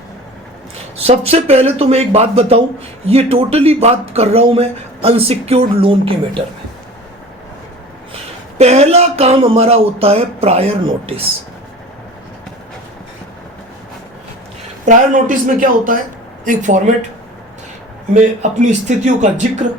सबसे पहले तो मैं एक बात बताऊं, ये टोटली बात कर रहा हूं मैं अनसिक्योर्ड लोन के मैटर में। पहला काम हमारा होता है प्रायर नोटिस। प्रायर नोटिस में क्या होता है, एक फॉर्मेट में अपनी स्थितियों का जिक्र,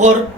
और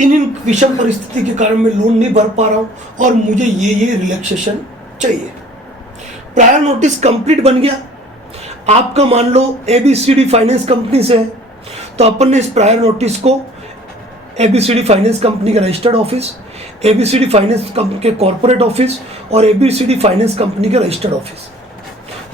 इन विषम परिस्थिति के कारण मैं लोन नहीं भर पा रहा हूं और मुझे ये रिलैक्सेशन चाहिए। प्रायर नोटिस कंप्लीट बन गया, आपका मान लो ABCD फाइनेंस कंपनी से है, तो अपन ने इस प्रायर नोटिस को ABCD फाइनेंस कंपनी का रजिस्टर्ड ऑफिस, ABCD फाइनेंस के कॉर्पोरेट ऑफिस और ABCD फाइनेंस कंपनी के रजिस्टर्ड ऑफिस,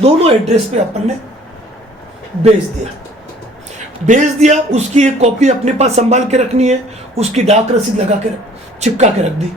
दोनों एड्रेस पे अपन ने भेज दिया। उसकी एक कॉपी अपने पास संभाल के रखनी है, उसकी डाक रसीद लगा के चिपका के रख दी।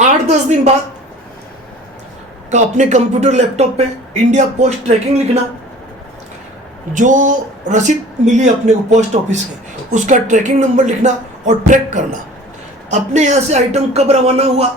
8-10 दिन बाद का अपने कंप्यूटर लैपटॉप पे इंडिया पोस्ट ट्रैकिंग लिखना, जो रसीद मिली अपने को पोस्ट ऑफिस की, उसका ट्रैकिंग नंबर लिखना और ट्रैक करना, अपने यहाँ से आइटम कब रवाना हुआ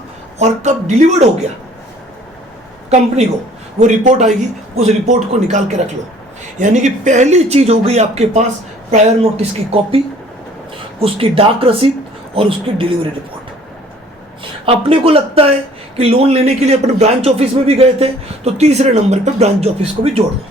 और कब डिलीवर्ड हो गया कंपनी को, वो रिपोर्ट आएगी, उस रिपोर्ट को निकाल के रख लो। यानी कि पहली चीज हो गई आपके पास प्रायर नोटिस की कॉपी, उसकी डाक रसीद और उसकी डिलीवरी रिपोर्ट। अपने को लगता है कि लोन लेने के लिए अपने ब्रांच ऑफिस में भी गए थे, तो तीसरे नंबर पे ब्रांच ऑफिस को भी जोड़ दो,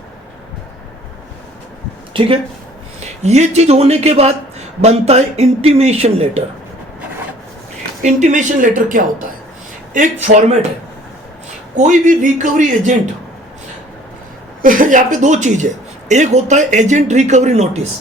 ठीक है। ये चीज होने के बाद बनता है इंटीमेशन लेटर। इंटीमेशन लेटर क्या होता है, एक फॉर्मेट है। कोई भी रिकवरी एजेंट, यहाँ पे 2 चीज है, एक होता है एजेंट रिकवरी नोटिस।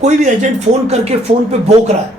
कोई भी एजेंट फोन करके फोन पे भोंक रहा है,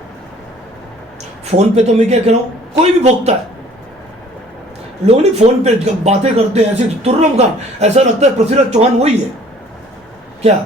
फोन पे तो मैं क्या कह रहा हूं, कोई भी भोंकता है, लोग नहीं फोन पे बातें करते हैं ऐसे तुर्रम खान, ऐसा लगता है पृथ्वीराज चौहान वही है क्या,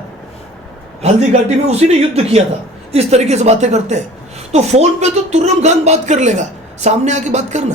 हल्दी घाटी में उसी ने युद्ध किया था, इस तरीके से बातें करते हैं। तो फोन पे तो तुर्रम खान बात कर लेगा, सामने आके बात करना।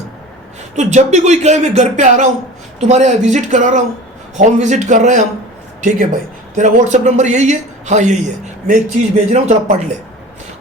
तो जब भी कोई कहे मैं घर पे आ रहा हूँ, तुम्हारे यहाँ विजिट करा रहा हूँ, होम विजिट कर रहे हैं हम, ठीक है भाई, तेरा व्हाट्सएप नंबर यही है, हाँ यही है, मैं एक चीज़ भेज रहा हूँ, थोड़ा पढ़ ले।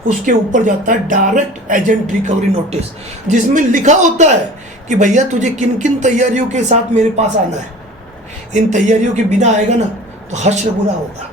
उसके ऊपर जाता है डायरेक्ट एजेंट रिकवरी नोटिस, जिसमें लिखा होता है कि भैया तुझे किन किन तैयारियों के साथ मेरे पास आना है, इन तैयारियों के बिना आएगा ना तो हश्र बुरा होगा।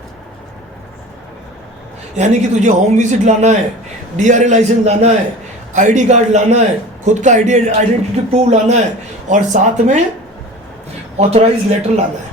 यानी कि तुझे होम विजिट लाना है, DRA लाइसेंस लाना है, ID कार्ड लाना है, खुद का आइडेंटिटी प्रूफ लाना है और साथ में ऑथराइज लेटर लाना है।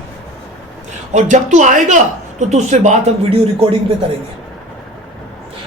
और जब तू आएगा तो तुझसे बात हम वीडियो रिकॉर्डिंग पे करेंगे।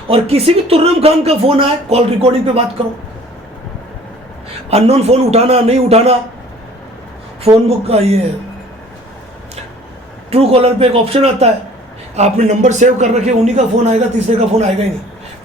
और किसी भी तुर्रम खान का फोन आए, कॉल रिकॉर्डिंग पे बात करो। अननोन फोन उठाना नहीं उठाना, फोन बुक का ये ट्रू कॉलर पे एक ऑप्शन आता है, आपने नंबर सेव कर रखे, उन्हीं का फोन आएगा, तीसरे का फोन आएगा ही नहीं।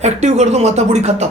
एक्टिव कर दो, माता पूरी खत्म।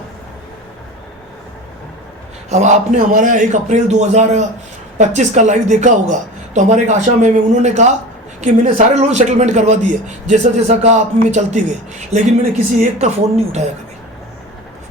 हम आपने हमारा 1 अप्रैल 2025 का लाइव देखा होगा, तो हमारे एक आशा में उन्होंने कहा कि मैंने सारे लोन सेटलमेंट करवा दिए, जैसा जैसा कहा आप में चलती गई, लेकिन मैंने किसी एक का फ़ोन नहीं उठाया, कभी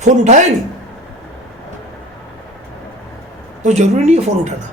फ़ोन उठाया नहीं। तो ज़रूरी नहीं है फ़ोन उठाना,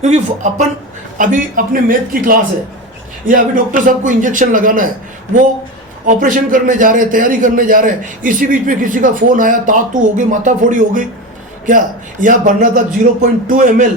क्योंकि अपन अभी अपने मैथ की क्लास है या अभी डॉक्टर साहब को इंजेक्शन लगाना है, वो ऑपरेशन करने जा रहे हैं, तैयारी करने जा रहे हैं, इसी बीच में किसी का फ़ोन आया, तातू हो गई, माथा फोड़ी हो गई, क्या यहाँ भरना था 0.2 ml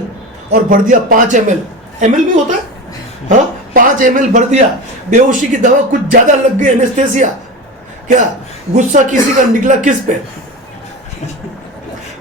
और भर दिया 5 ml, ml भी होता है, हाँ 5 ml भर दिया। बेहोशी की दवा कुछ ज़्यादा लग गई, एनेस्थेसिया, क्या गुस्सा किसी का निकला किस पे,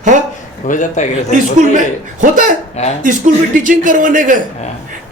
हाँ हो जाता है, स्कूल में होता है, स्कूल में टीचिंग करवाने गए,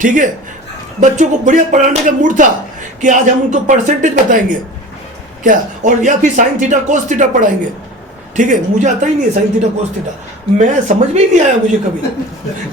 ठीक है, बच्चों को बढ़िया पढ़ाने का मूड था कि आज हम उनको परसेंटेज बताएंगे, क्या, और या फिर साइन थीटा कोस थीटा पढ़ाएंगे, ठीक है, मुझे आता ही नहीं है साइन थीटा कोस थीटा, मैं समझ में ही नहीं आया मुझे कभी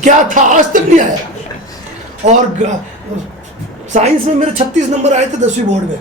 क्या था, आज तक नहीं आया। और साइंस में मेरे 36 नंबर आए थे 10वीं बोर्ड में,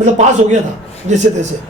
मतलब पास हो गया था जैसे तैसे,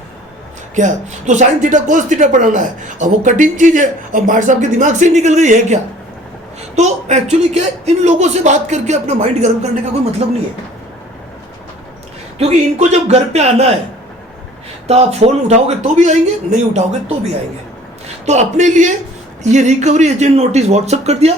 क्या, तो साइन थीटा कोस थीटा पढ़ाना है, अब वो कठिन चीज़ है, अब मार साहब के दिमाग से ही निकल गई है क्या। तो एक्चुअली क्या, इन लोगों से बात करके अपना माइंड गर्म करने का कोई मतलब नहीं है, क्योंकि इनको जब घर पे आना है तो आप फ़ोन उठाओगे तो भी आएंगे, नहीं उठाओगे तो भी आएंगे। तो अपने लिए ये रिकवरी एजेंट नोटिस व्हाट्सअप कर दिया।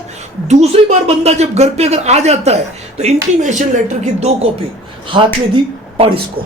दूसरी बार बंदा जब घर पे अगर आ जाता है तो इंटीमेशन लेटर की 2 कॉपी हाथ में दी, पढ़ इसको,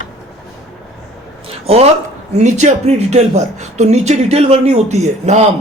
और नीचे अपनी डिटेल भर। तो नीचे डिटेल भरनी होती है, नाम,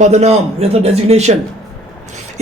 पदनाम या तो designation,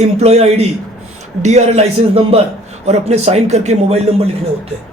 employ ID, DRA licence number, और अपने साइन करके मोबाइल नंबर लिखने होते हैं।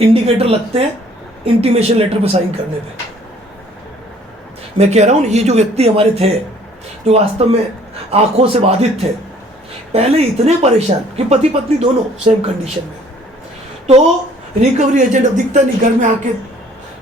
इंडिकेटर लगते हैं इंटीमेशन लेटर पे साइन करने पे। मैं कह रहा हूँ ये जो व्यक्ति हमारे थे जो वास्तव में आंखों से बाधित थे, पहले इतने परेशान कि पति पत्नी दोनों सेम कंडीशन में, तो रिकवरी एजेंट अब दिखता नहीं, घर में आके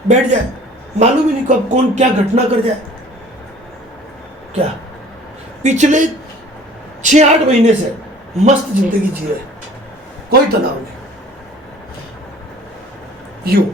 बैठ जाए, मालूम ही नहीं कब कौन क्या घटना कर जाए। क्या पिछले 6-8 महीने से मस्त जिंदगी जी रहे, कोई तनाव नहीं, यूं।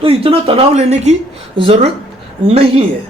तो इतना तनाव लेने की जरूरत नहीं है।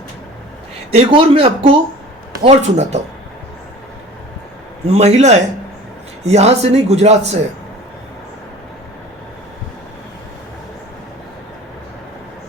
एक और मैं आपको और सुनाता हूं। महिला है, यहां से नहीं गुजरात से है।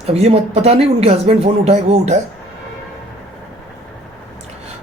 अब ये मत पता नहीं उनके हस्बैंड फोन उठाए वो उठाए।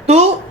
तो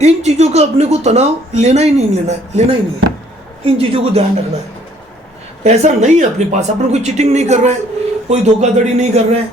इन चीज़ों का अपने को तनाव लेना ही नहीं है। इन चीज़ों को ध्यान रखना है। पैसा नहीं है अपने पास, अपन कोई चीटिंग नहीं कर रहे हैं, कोई धोखाधड़ी नहीं कर रहे हैं।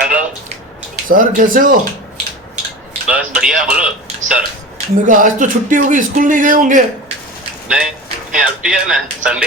हेलो सर कैसे हो? बस बढ़िया, बोलो सर। मैं कहा आज तो छुट्टी होगी, स्कूल नहीं गए होंगे? नहीं छुट्टी है ना, संडे।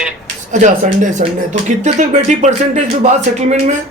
अच्छा संडे। तो कितने तक बैठी परसेंटेज पे बात सेटलमेंट में?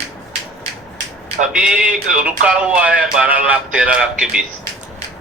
अभी रुका हुआ है 12 लाख 13 लाख के बीच।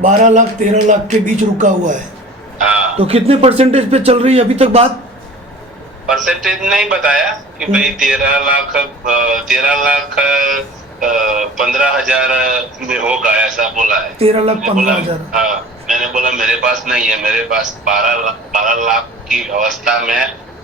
12 लाख 13 लाख के बीच रुका हुआ है। हाँ। तो कितने परसेंटेज पे चल रही है अभी तक बात? परसेंटेज नहीं बताया कि भाई 13 लाख 15,000 में होगा, ऐसा बोला है। 13,15,000। हाँ, मैंने बोला मेरे पास नहीं है, मेरे पास 12 लाख की अवस्था में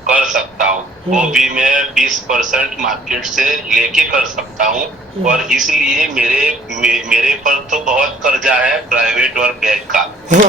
कर सकता हूँ, वो भी मैं 20% मार्केट से लेके कर सकता हूँ। और इसलिए मेरे पर तो बहुत कर्जा है प्राइवेट और बैंक का।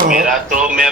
मेरा तो मैं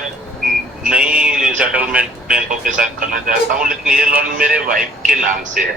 नहीं सेटलमेंट बैंकों के साथ करना चाहता हूँ, लेकिन ये लोन मेरे वाइफ के नाम से है।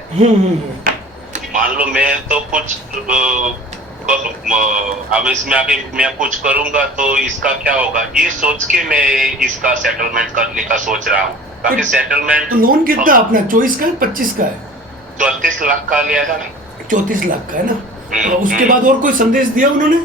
मान लो मैं तो कुछ अब इसमें आके मैं कुछ करूंगा तो इसका क्या होगा, ये सोच के मैं इसका सेटलमेंट करने का सोच रहा हूँ। ताकि सेटलमेंट। तो लोन कितना अपना 24 का है 25 का है? 34 लाख का लिया था ना। 34 लाख का है ना। तो उसके बाद और कोई संदेश दिया उन्होंने?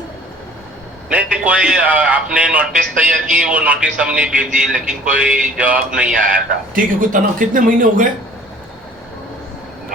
नहीं, कोई आपने नोटिस तैयार की, वो नोटिस हमने भेजी, लेकिन कोई जवाब नहीं आया था। ठीक है, कोई तनाव कितने महीने हो गए?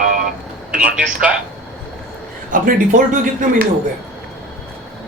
नोटिस का अपने डिफॉल्ट हुए कितने महीने हो गए?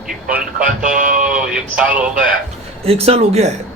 डिफॉल्ट का तो 1 साल हो गया। 1 साल हो गया है।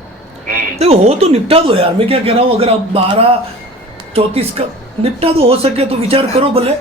देखो हो तो निपटा दो यार, मैं क्या कह रहा हूँ, अगर आप 12-34 का निपटा दो, हो सके तो विचार करो भले,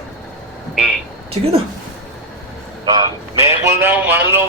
ठीक है ना। मैं बोल रहा हूँ, मान लो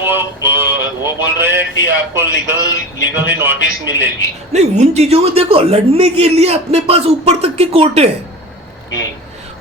वो बोल रहे हैं कि आपको लीगली नोटिस मिलेगी। नहीं, उन चीजों में देखो लड़ने के लिए अपने पास ऊपर तक की कोर्ट है,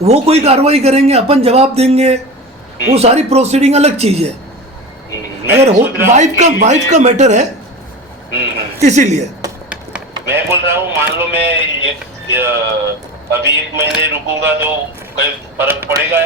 वो कोई कार्रवाई करेंगे, अपन जवाब देंगे, वो सारी प्रोसीडिंग अलग चीज है। अगर वाइफ का मैटर है, इसीलिए मैं बोल रहा हूँ, मान लो मैं अभी 1 महीने रुकूंगा तो कोई फर्क पड़ेगा?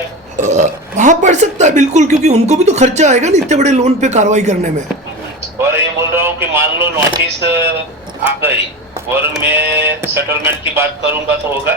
हाँ पड़ सकता है बिल्कुल, क्योंकि उनको भी तो खर्चा आएगा ना इतने बड़े लोन पे कार्रवाई करने में। और ये बोल रहा हूँ कि मान लो नोटिस आ गई और मैं सेटलमेंट की बात करूंगा तो होगा?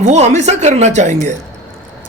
वो हमेशा करना चाहेंगे।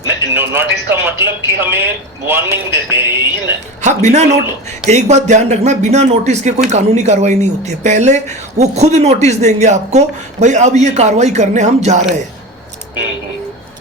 नोटिस का मतलब कि हमें वार्निंग देते हैं, यही ना? हाँ, बिना नोट, एक बात ध्यान रखना, बिना नोटिस के कोई कानूनी कार्रवाई नहीं होती है। पहले वो खुद नोटिस देंगे आपको, भाई अब ये कार्रवाई करने हम जा रहे हैं,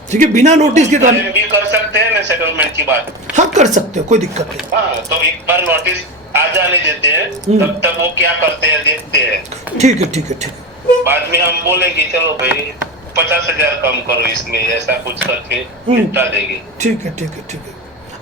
ठीक है। बिना नोटिस के कानून भी कर सकते हैं ना सेटलमेंट की बात? हाँ कर सकते हो, कोई दिक्कत नहीं। हाँ, तो एक बार नोटिस आ जाने देते हैं, तब तक वो क्या करते हैं देखते हैं। ठीक है, ठीक है, ठीक है। बाद में हम बोलेंगे चलो भाई 50,000 कम करो इसमें, ऐसा कुछ करके निपटा देंगे। ठीक है, ठीक है, ठीक है।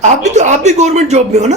आप भी गवर्नमेंट जॉब में हो ना?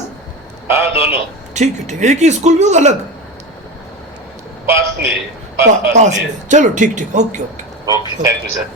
हाँ, दोनों। ठीक है, ठीक है। एक ही स्कूल में हो अलग? पास में। पास में। चलो ठीक ठीक, okay okay okay, thank you sir.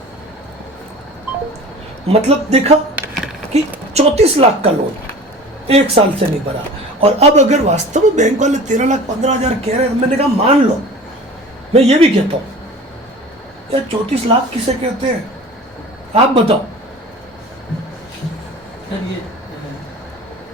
मतलब देखा कि 34 लाख का लोन 1 साल से नहीं भरा, और अब अगर वास्तव में बैंक वाले 13,15,000 कह रहे हैं, मैंने कहा मान लो, मैं ये भी कहता हूँ यार 34 लाख किसे कहते हैं, आप बताओ। सर ये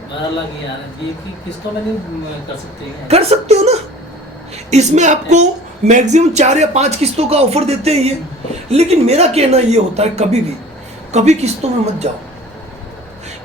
12 लाख यार, ये किस्तों में नहीं कर सकते हैं? कर सकते हो ना, इसमें आपको मैक्सिमम 4 या 5 किस्तों का ऑफर देते हैं ये। लेकिन मेरा कहना ये होता है, कभी किस्तों में मत जाओ,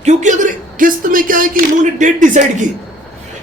क्योंकि अगर किस्त में क्या है कि इन्होंने डेट डिसाइड की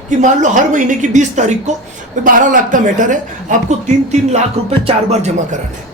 कि मान लो हर महीने की 20 तारीख को 12 लाख का मैटर है, आपको 3-3 लाख रुपए 4 बार जमा कराने हैं,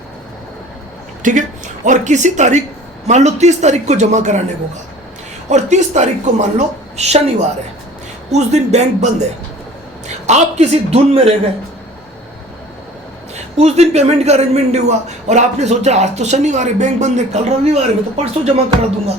ठीक है। और किसी तारीख मान लो 30 तारीख को जमा कराने को कहा, और 30 तारीख को मान लो शनिवार है, उस दिन बैंक बंद है, आप किसी धुन में रह गए, उस दिन पेमेंट का अरेंजमेंट नहीं हुआ, और आपने सोचा आज तो शनिवार है, बैंक बंद है, कल रविवार है, मैं तो परसों जमा करा दूंगा।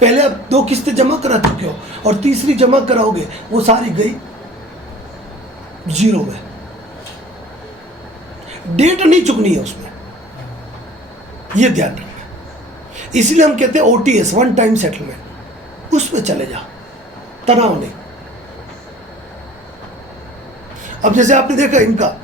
पहले आप 2 किस्तें जमा करा चुके हो और तीसरी जमा कराओगे, वो सारी गई जीरो में, डेट नहीं चुकनी है उसमें, ये ध्यान रखना। इसलिए हम कहते हैं OTS, 1 टाइम सेटलमेंट, उसमें चले जाओ, तनाव नहीं। अब जैसे आपने देखा इनका,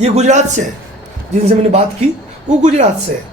ये गुजरात से है, जिनसे मैंने बात की वो गुजरात से है,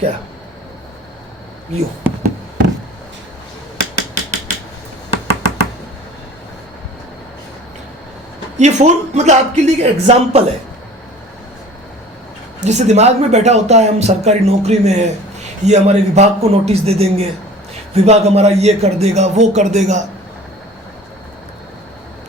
क्या यू ये फोन मतलब आपके लिए एक एग्जाम्पल है, जिससे दिमाग में बैठा होता है हम सरकारी नौकरी में है, ये हमारे विभाग को नोटिस दे देंगे, विभाग हमारा ये कर देगा, वो कर देगा।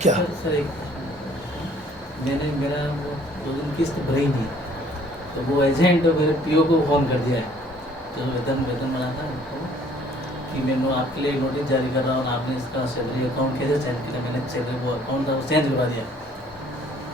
क्या सर एक मैंने मेरा वो 2 दिन किस्त भरी नहीं, तो वो एजेंट मेरे PO को फ़ोन कर दिया है, जो वेतन बनाता है, कि मैं आपके लिए नोटिस जारी कर रहा हूँ, आपने इसका सैलरी अकाउंट कैसे चेंज किया? मैंने सैलरी वो अकाउंट था वो चेंज करवा दिया,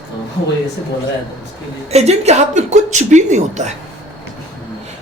तो वो ऐसे बोल रहा है, तो उसके लिए एजेंट के हाथ में कुछ भी नहीं होता है,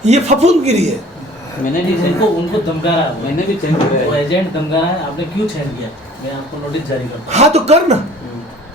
ये फफूंदगिरी है। मैंने भी उनको धमका रहा है, मैंने भी चेंज किया वो है। एजेंट धमका रहा है, आपने क्यों चेंज किया? मैं आपको नोटिस जारी करता हूँ। हाँ तो करना,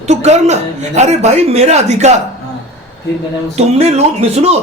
तो करना। अरे भाई मेरा अधिकार, हाँ, फिर मैंने उससे तुमने लोन में सुनो,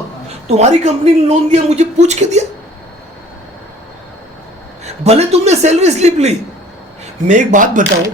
तुम्हारी कंपनी ने लोन दिया, मुझे पूछ के दिया, भले तुमने सैलरी स्लिप ली। मैं एक बात बताऊं,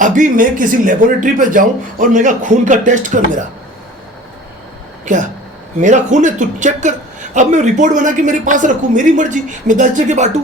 अभी मैं किसी लेबोरेटरी पे जाऊं और मैं कहा खून का टेस्ट कर, मेरा क्या, मेरा खून है, तू चेक कर। अब मैं रिपोर्ट बना के मेरे पास रखूं, मेरी मर्जी, मैं 10 जगह बांटूं।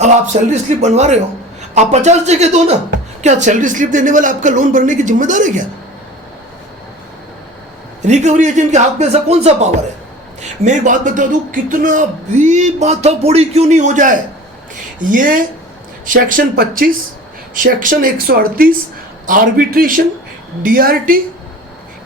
अब आप सैलरी स्लिप बनवा रहे हो, आप 50 जगह दो ना, क्या सैलरी स्लिप देने वाला आपका लोन भरने की जिम्मेदार है क्या? रिकवरी एजेंट के हाथ में ऐसा कौन सा पावर है? मैं एक बात बता दूं, कितना भी माथाफोड़ी क्यों नहीं हो जाए, ये सेक्शन 25, सेक्शन 138 आर्बिट्रेशन, DRT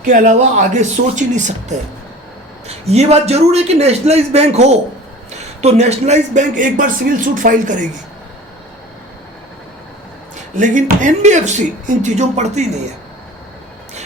के अलावा आगे सोच ही नहीं सकते। ये बात जरूर है कि नेशनलाइज बैंक हो तो नेशनलाइज बैंक एक बार सिविल सूट फाइल करेगी, लेकिन एनबीएफसी इन चीज़ों में पड़ती नहीं है।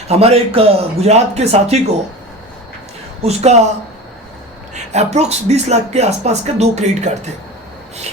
हमारे एक गुजरात के साथी को उसका अप्रोक्स 20 लाख के आसपास के 2 क्रेडिट कार्ड थे।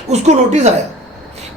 उसको नोटिस आया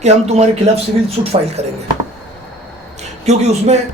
कि हम तुम्हारे खिलाफ सिविल सूट फाइल करेंगे, क्योंकि उसमें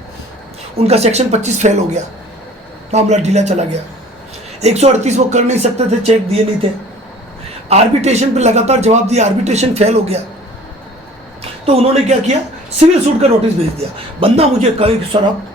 उनका सेक्शन 25 फेल हो गया, मामला ढीला चला गया। 138 वो कर नहीं सकते थे, चेक दिए नहीं थे, आर्बिट्रेशन पे लगातार जवाब दिया, आर्बिट्रेशन फेल हो गया। तो उन्होंने क्या किया, सिविल सूट का नोटिस भेज दिया। बंदा मुझे कहे कि सर आप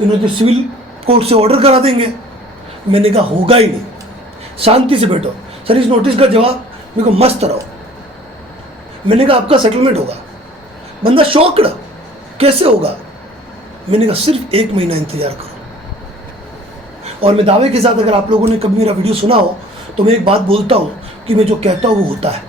इन्होंने सिविल कोर्ट से ऑर्डर करा देंगे। मैंने कहा होगा ही नहीं, शांति से बैठो। सर इस नोटिस का जवाब, मेरे को मस्त रहो। मैंने कहा आपका सेटलमेंट होगा। बंदा शॉक्ड, कैसे होगा? मैंने कहा सिर्फ 1 महीना इंतजार करो। और मैं दावे के साथ, अगर आप लोगों ने कभी मेरा वीडियो सुना हो तो मैं एक बात बोलता हूँ कि मैं जो कहता हूँ वो होता है।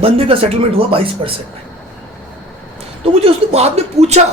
बंदे का सेटलमेंट हुआ 22% में। तो मुझे उसने बाद में पूछा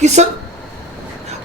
कि सर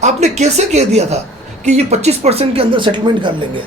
आपने कैसे कह दिया था कि ये 25% के अंदर सेटलमेंट कर लेंगे?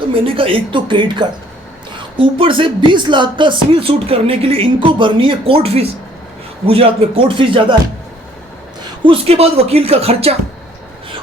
तो मैंने कहा एक तो क्रेडिट कार्ड, ऊपर से 20 लाख का सिविल सूट करने के लिए इनको भरनी है कोर्ट फीस। गुजरात में कोर्ट फीस ज़्यादा है, उसके बाद वकील का खर्चा।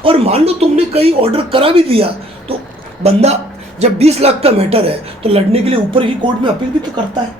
और मान लो तुमने कहीं ऑर्डर करा भी दिया तो बंदा जब 20 लाख का मैटर है तो लड़ने के लिए ऊपर की कोर्ट में अपील भी तो करता है,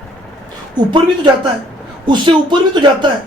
ऊपर भी तो जाता है, उससे ऊपर भी तो जाता है।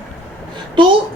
तो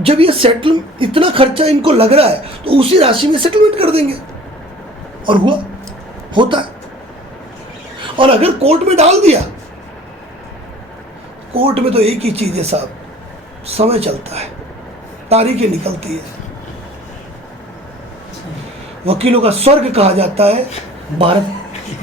जब ये सेटल इतना खर्चा इनको लग रहा है तो उसी राशि में सेटलमेंट कर देंगे। और हुआ, होता है। और अगर कोर्ट में डाल दिया, कोर्ट में तो एक ही चीज़ है साहब, समय चलता है, तारीखें निकलती है। वकीलों का स्वर्ग कहा जाता है भारत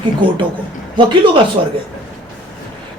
की कोर्टों को, वकीलों का स्वर्ग है,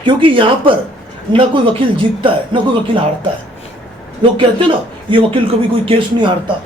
क्योंकि यहाँ पर ना कोई वकील जीतता है ना कोई वकील हारता है। लोग कहते हैं ना ये वकील कभी कोई केस नहीं हारता,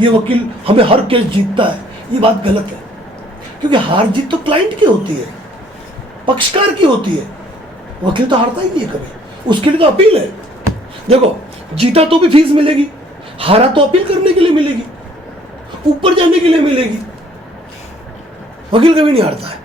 ये वकील हमें हर केस जीतता है। ये बात गलत है, क्योंकि हार जीत तो क्लाइंट की होती है, पक्षकार की होती है। वकील तो हारता ही नहीं है कभी, उसके लिए तो अपील है। देखो जीता तो भी फीस मिलेगी, हारा तो अपील करने के लिए मिलेगी, ऊपर जाने के लिए मिलेगी। वकील कभी नहीं हारता है।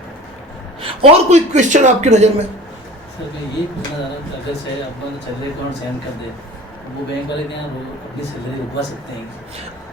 और कोई क्वेश्चन आपकी नज़र में? सर मैं ये पूछना चाह रहा हूँ, अगर से अपना सैलरी अकाउंट सेंड कर दे, वो बैंक वाले क्या अपनी सैलरी रुकवा सकते हैं?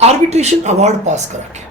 आर्बिट्रेशन अवार्ड पास करा के,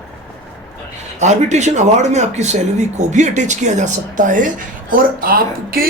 आर्बिट्रेशन अवार्ड में आपकी सैलरी को भी अटैच किया जा सकता है और आपके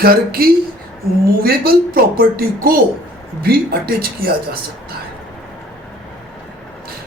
घर की मूवेबल प्रॉपर्टी को भी अटैच किया जा सकता है।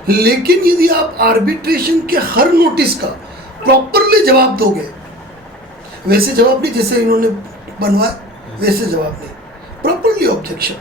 लेकिन यदि आप आर्बिट्रेशन के हर नोटिस का प्रॉपरली जवाब दोगे, वैसे जवाब नहीं जैसे इन्होंने बनवाया, वैसे जवाब नहीं, प्रॉपरली ऑब्जेक्शन।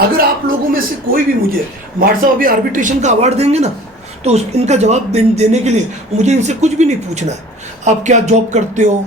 अगर आप लोगों में से कोई भी मुझे मार साहब अभी आर्बिट्रेशन का अवार्ड देंगे ना, तो इनका जवाब देने के लिए मुझे इनसे कुछ भी नहीं पूछना है। आप क्या जॉब करते हो,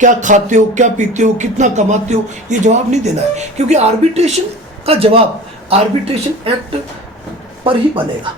क्या खाते हो, क्या पीते हो, कितना कमाते हो, ये जवाब नहीं देना है, क्योंकि आर्बिट्रेशन का जवाब आर्बिट्रेशन एक्ट पर ही बनेगा।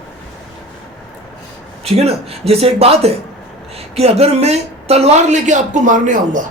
ठीक है ना? जैसे एक बात है कि अगर मैं तलवार लेके आपको मारने आऊँगा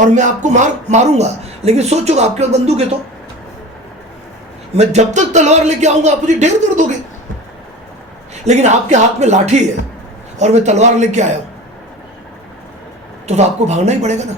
और मैं आपको मारूंगा, लेकिन सोचो आपके पास बंदूक है, तो मैं जब तक तलवार लेके आऊँगा आप मुझे ढेर कर दोगे। लेकिन आपके हाथ में लाठी है और मैं तलवार लेके आया हूं, तो आपको भागना ही पड़ेगा ना।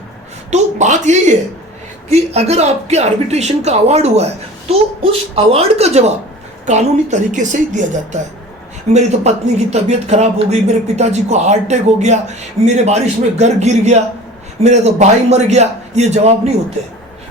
तो बात यही है कि अगर आपके आर्बिट्रेशन का अवार्ड हुआ है तो उस अवार्ड का जवाब कानूनी तरीके से ही दिया जाता है। मेरी तो पत्नी की तबीयत खराब हो गई, मेरे पिताजी को हार्ट अटैक हो गया, मेरे बारिश में घर गिर गया, मेरा तो भाई मर गया, ये जवाब नहीं होते।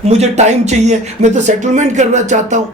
मुझे टाइम चाहिए, मैं तो सेटलमेंट करना चाहता हूँ।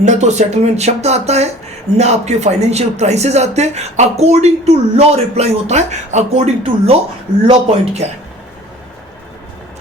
न तो सेटलमेंट शब्द आता है, ना आपके फाइनेंशियल क्राइसिस आते हैं। अकॉर्डिंग टू लॉ रिप्लाई होता है, अकॉर्डिंग टू लॉ पॉइंट क्या है।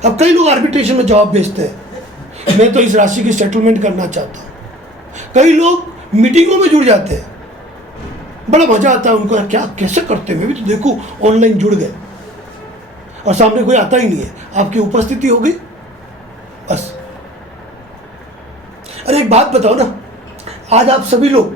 अब कई लोग आर्बिट्रेशन में जवाब भेजते हैं, मैं तो इस राशि की सेटलमेंट करना चाहता हूँ। कई लोग मीटिंगों में जुड़ जाते हैं, बड़ा मजा आता है उनको, क्या कैसे करते हैं, मैं भी तो देखूँ ऑनलाइन जुड़ गए, और सामने कोई आता ही नहीं है, आपकी उपस्थिति हो गई बस। अरे एक बात बताओ ना, आज आप सभी लोग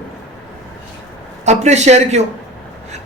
अपने शहर के हो,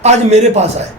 आज मेरे पास आए।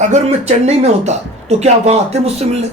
अगर मैं चेन्नई में होता तो क्या वहाँ आते मुझसे मिलने?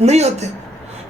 नहीं आते।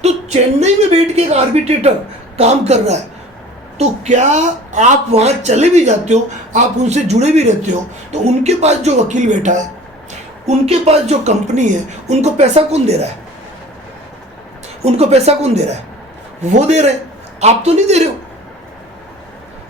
तो चेन्नई में बैठ के एक आर्बिट्रेटर काम कर रहा है, तो क्या आप वहाँ चले भी जाते हो, आप उनसे जुड़े भी रहते हो, तो उनके पास जो वकील बैठा है, उनके पास जो कंपनी है, उनको पैसा कौन दे रहा है? उनको पैसा कौन दे रहा है? वो दे रहे हैं, आप तो नहीं दे रहे हो।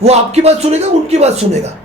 वो आपकी बात सुनेगा, उनकी बात सुनेगा?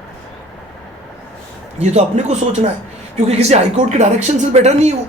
ये तो अपने को सोचना है, क्योंकि किसी हाईकोर्ट के डायरेक्शन से बैठा नहीं है, वो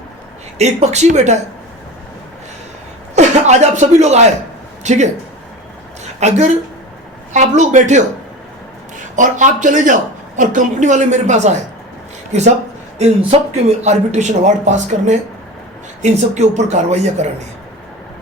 एक पक्षी बैठा है। आज आप सभी लोग आए, ठीक है, अगर आप लोग बैठे हो और आप चले जाओ और कंपनी वाले मेरे पास आए कि सब इन सब के आर्बिट्रेशन अवार्ड पास करने हैं, इन सब के ऊपर कार्रवाइयाँ करानी है,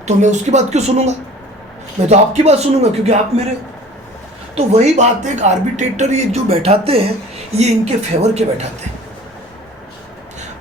तो मैं उसकी बात क्यों सुनूंगा? मैं तो आपकी बात सुनूंगा, क्योंकि आप मेरे। तो वही बात है, एक आर्बिट्रेटर ये जो बैठाते हैं, ये इनके फेवर के बैठाते हैं।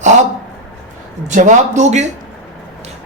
आप जवाब दोगे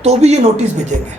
तो भी ये नोटिस भेजेंगे,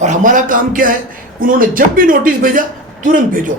और हमारा काम क्या है, उन्होंने जब भी नोटिस भेजा तुरंत भेजो।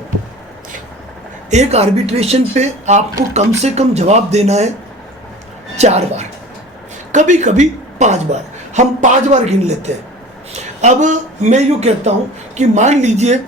एक आर्बिट्रेशन पे आपको कम से कम जवाब देना है 4 बार, कभी कभी 5 बार, हम 5 बार गिन लेते हैं। अब मैं यूँ कहता हूँ कि मान लीजिए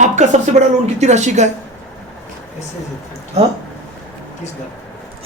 आपका सबसे बड़ा लोन कितनी राशि का है? कैसे हाँ,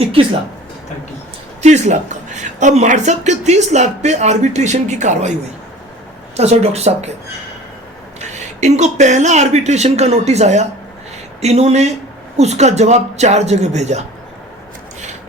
21 लाख, 30 लाख का। अब मार साहब के 30 लाख पे आर्बिट्रेशन की कार्रवाई हुई, सॉरी डॉक्टर साहब के, इनको पहला आर्बिट्रेशन का नोटिस आया, इन्होंने उसका जवाब 4 जगह भेजा,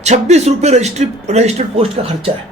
26 रुपये रजिस्टर्ड पोस्ट का खर्चा है।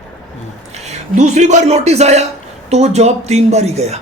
दूसरी बार नोटिस आया तो वो जवाब 3 बार ही गया,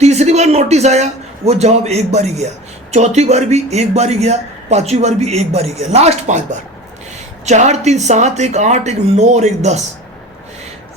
तीसरी बार नोटिस आया वो जवाब 1 बार ही गया, चौथी बार भी 1 बार ही गया, पांचवी बार भी 1 बार ही गया, लास्ट 5 बार, 4, 3, 7, 1, 8, 1, 9 और 1, 10,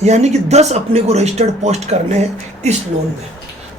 यानी कि 10 अपने को रजिस्टर्ड पोस्ट करने हैं इस लोन में।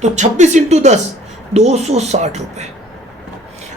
तो 26 × 10 260 रुपये।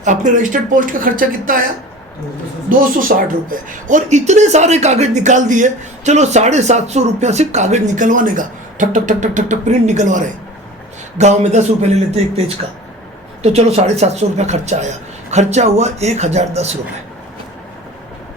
अपने रजिस्टर्ड पोस्ट का खर्चा कितना आया? 260 रुपये। और इतने सारे कागज निकाल दिए, चलो 750 रुपया सिर्फ कागज निकलवाने का, ठक ठक ठक ठक ठक ठक प्रिंट निकलवा रहे हैं। गांव में 10 रुपये ले लेते एक पेज का, तो चलो 750 रुपया खर्चा आया, खर्चा हुआ 1010 रुपये,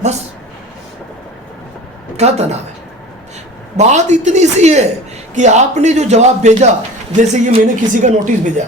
बस। क्या तनाव है? बात इतनी सी है कि आपने जो जवाब भेजा, जैसे ये मैंने किसी का नोटिस भेजा,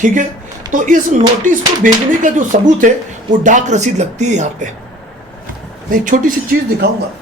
ठीक है, तो इस नोटिस को भेजने का जो सबूत है वो डाक रसीद लगती है यहाँ पे। मैं एक छोटी सी चीज दिखाऊंगा,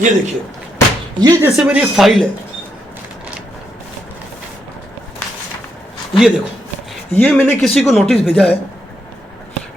ये देखिए, ये जैसे मेरी एक फाइल है, ये देखो, ये मैंने किसी को नोटिस भेजा है,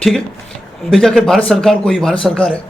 ठीक है, भेजा के भारत सरकार को, ये भारत सरकार है,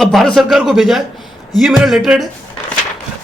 अब भारत सरकार को भेजा है, ये मेरा लेटर है।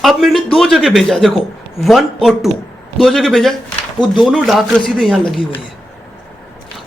अब मैंने 2 जगह भेजा है, देखो 1 और 2, 2 जगह भेजा है, वो दोनों डाक रसीदें यहाँ लगी हुई है,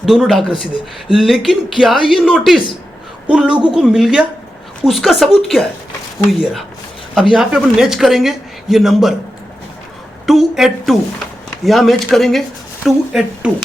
दोनों डाक रसीदें। लेकिन क्या ये नोटिस उन लोगों को मिल गया? उसका सबूत क्या है? वो ये रहा। अब यहाँ पे अपन मैच करेंगे, ये नंबर 282, यहाँ मैच करेंगे 282।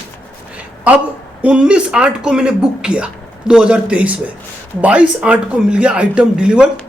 अब 19/8 को मैंने बुक किया 2023 में, 22/8 को मिल गया आइटम डिलीवर्ड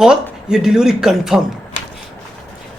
और ये डिलीवरी कंफर्म,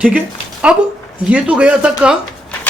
ठीक है। अब ये तो गया था कहाँ?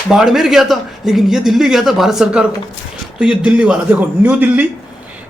बाड़मेर गया था, लेकिन ये दिल्ली गया था भारत सरकार को। तो ये दिल्ली वाला देखो, न्यू दिल्ली,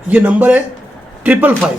ये नंबर है 555,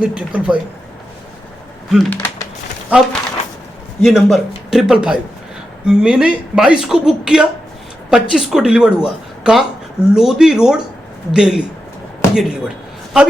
नहीं 555, अब ये नंबर 555 मैंने 22 को बुक किया, 25 को डिलीवर्ड हुआ। कहाँ? लोधी रोड दिल्ली, ये डिलीवर्ड। अब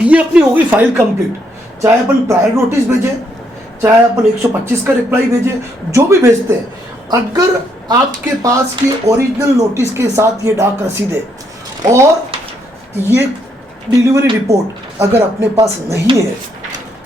ये अपनी हो गई फाइल कंप्लीट। चाहे अपन प्रायर नोटिस भेजे, चाहे अपन 125 का रिप्लाई भेजे, जो भी भेजते हैं, अगर आपके पास ये ओरिजिनल नोटिस के साथ ये डाक रसीद है और ये डिलीवरी रिपोर्ट अगर अपने पास नहीं है,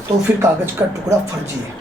तो फिर कागज का टुकड़ा फर्जी है।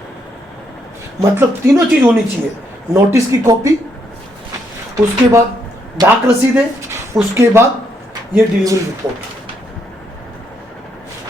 मतलब तीनों चीज होनी चाहिए, नोटिस की कॉपी, उसके बाद डाक रसीदें, उसके बाद ये डिलीवरी रिपोर्ट,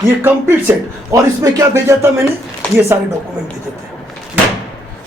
ये कंप्लीट सेट। और इसमें क्या भेजा था मैंने? ये सारे डॉक्यूमेंट भेजे थे।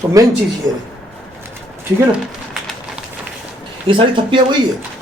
तो मेन चीज ये है, ठीक है ना, ये सारी थप्पियां वही है।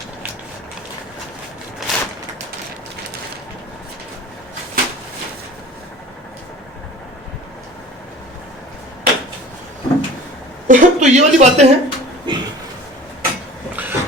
तो ये वाली बातें हैं।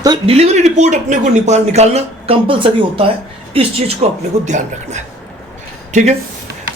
तो डिलीवरी रिपोर्ट अपने को निकालना कंपलसरी होता है, इस चीज को अपने को ध्यान रखना है, ठीक है,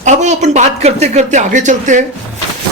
अब अपन बात करते करते आगे चलते हैं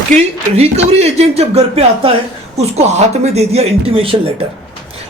कि रिकवरी एजेंट जब घर पे आता है उसको हाथ में दे दिया इंटीमेशन लेटर,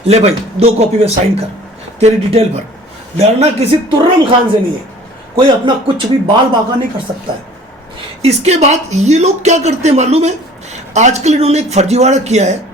ले भाई 2 कॉपी में साइन कर, तेरी डिटेल भर। डरना किसी तुर्रम खान से नहीं है, कोई अपना कुछ भी बाल बाका नहीं कर सकता है। इसके बाद ये लोग क्या करते हैं मालूम है, आजकल इन्होंने एक फर्जीवाड़ा किया है,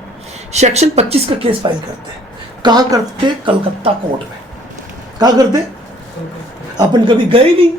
सेक्शन 25 का केस फाइल करते हैं। कहाँ करते? कलकत्ता कोर्ट में। कहाँ करते? अपन कभी गए नहीं,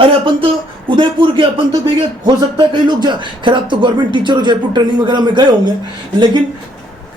अरे अपन तो उदयपुर के, अपन तो भैया हो सकता है कई लोग खैर आप तो गवर्नमेंट टीचर हो, जयपुर ट्रेनिंग वगैरह में गए होंगे, लेकिन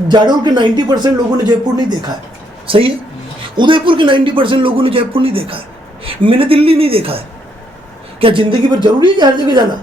जाडोर के 90% लोगों ने जयपुर नहीं देखा है, सही है। उदयपुर के 90% लोगों ने जयपुर नहीं देखा है, मैंने दिल्ली नहीं देखा है। क्या जिंदगी भर जरूरी है हर जगह जाना?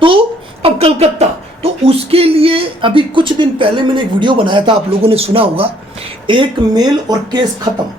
तो अब कलकत्ता, तो उसके लिए अभी कुछ दिन पहले मैंने एक वीडियो बनाया था, आप लोगों ने सुना होगा, एक मेल और केस खत्म,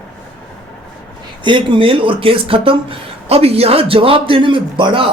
एक मेल और केस खत्म। अब यहाँ जवाब देने में बड़ा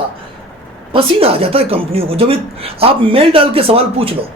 पसीना आ जाता है कंपनियों को। जब आप मेल डाल के सवाल पूछ लो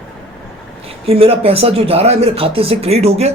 कि मेरा पैसा जो जा रहा है मेरे खाते से क्रेडिट हो गया,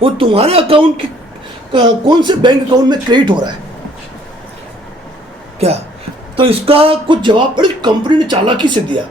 वो तुम्हारे अकाउंट कौन से बैंक अकाउंट में क्रेडिट हो रहा है क्या? तो इसका कुछ जवाब बड़ी कंपनी ने चालाकी से दिया।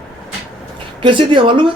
कैसे दिया मालूम है?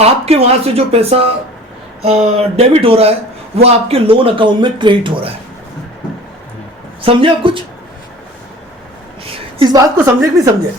आपके वहाँ से जो पैसा डेबिट हो रहा है वो आपके लोन अकाउंट में क्रेडिट हो रहा है। समझे आप कुछ? इस बात को समझे कि नहीं समझे?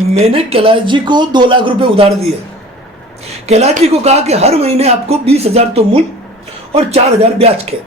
मैंने कैलाश जी को 2 लाख रुपए उधार दिए। कैलाश जी को कहा कि हर महीने आपको 20,000 तो मूल और 4,000 ब्याज के,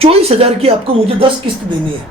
24,000 की आपको मुझे 10 किस्त देनी है।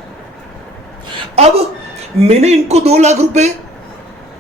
अब मैंने इनको 2 लाख रुपए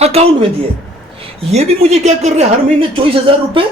अकाउंट में दिए, ये भी मुझे क्या कर रहे हैं, हर महीने 24,000 रुपए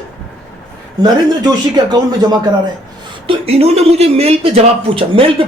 नरेंद्र जोशी के अकाउंट में जमा करा रहे हैं। तो इन्होंने मुझे मेल पे जवाब पूछा, मेल पे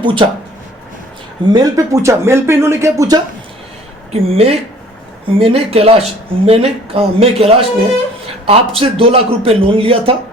इन्होंने क्या पूछा कि मैं कैलाश ने आपसे 2 लाख रुपए लोन लिया था,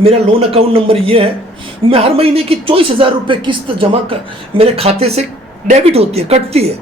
मेरा लोन अकाउंट नंबर ये है, मैं हर महीने की 24,000 रुपये किस्त जमा कर मेरे खाते से डेबिट होती है, कटती है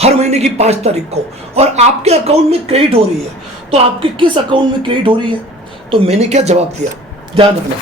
हर महीने की 5 तारीख को, और आपके अकाउंट में क्रेडिट हो रही है, तो आपके किस अकाउंट में क्रेडिट हो रही है? तो मैंने क्या जवाब दिया, ध्यान रखना।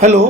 हेलो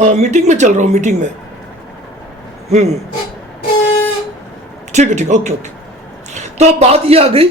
मीटिंग में चल रहा हूँ, मीटिंग में। ठीक है, ओके। तो अब बात ये आ गई,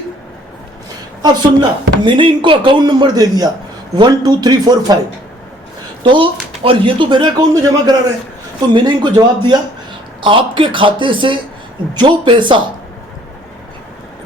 अब सुनना, मैंने इनको अकाउंट नंबर दे दिया 1 2 3 4 5, तो और ये तो मेरे अकाउंट में जमा करा रहे हैं, तो मैंने इनको जवाब दिया आपके खाते से जो पैसा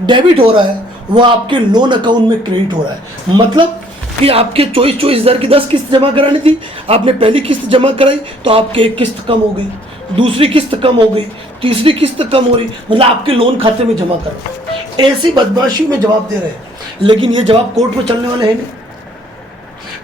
डेबिट हो रहा है वो आपके लोन अकाउंट में क्रेडिट हो रहा है। मतलब कि आपके 24,000 की 10 किस्त जमा करानी थी, आपने पहली किस्त जमा कराई तो आपके 1 किस्त कम हो गई, दूसरी किस्त कम हो गई, तीसरी किस्त कम हो रही, मतलब आपके लोन खाते में जमा करो। ऐसी बदमाशी में जवाब दे रहे हैं, लेकिन ये जवाब कोर्ट में चलने वाले हैं नहीं।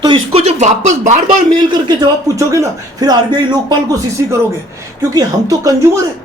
तो इसको जब वापस बार बार मेल करके जवाब पूछोगे ना, फिर आरबीआई लोकपाल को सीसी करोगे, क्योंकि हम तो कंज्यूमर हैं,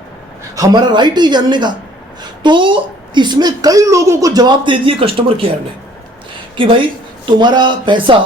हमारा राइट है जानने का। तो इसमें कई लोगों को जवाब दे दिए कस्टमर केयर ने कि भाई तुम्हारा पैसा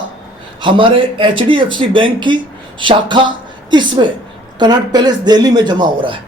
हमारे HDFC बैंक की शाखा इसमें कनॉट पैलेस दिल्ली में जमा हो रहा है,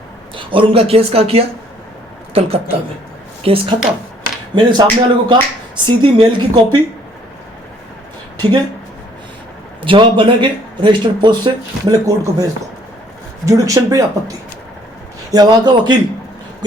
और उनका केस कहाँ किया? कलकत्ता में। केस खत्म। मैंने सामने वाले को कहा सीधी मेल की कॉपी, ठीक है, जवाब बना के रजिस्टर्ड पोस्ट से मैंने कोर्ट को भेज दो, जुडिक्शन पे आपत्ति, या वहाँ का वकील,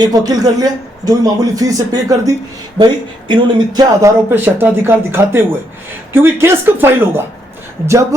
एक वकील कर लिया, जो भी मामूली फीस से पे कर दी, भाई इन्होंने मिथ्या आधारों पे क्षेत्राधिकार दिखाते हुए, क्योंकि केस कब फाइल होगा? जब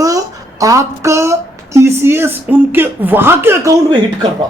आपका ECS उनके वहां के अकाउंट में हिट कर रहा,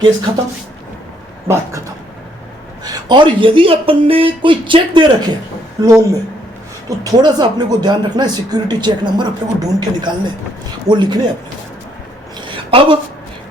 केस खत्म, बात खत्म। और यदि अपन ने कोई चेक दे रखे लोन में, तो थोड़ा सा अपने को ध्यान रखना है, सिक्योरिटी चेक नंबर अपने को ढूंढ के निकालने, वो लिखने अपने को। अब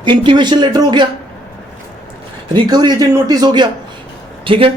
इंटीमेशन लेटर हो गया, रिकवरी एजेंट नोटिस हो गया, ठीक है।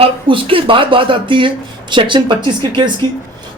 अब उसके बाद बात आती है सेक्शन 25 के केस की।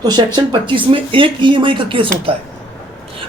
तो सेक्शन 25 में एक EMI का केस होता है।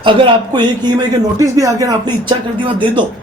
अगर आपको एक EMI के नोटिस भी आ गया, आपने इच्छा कर दी बात दे दो,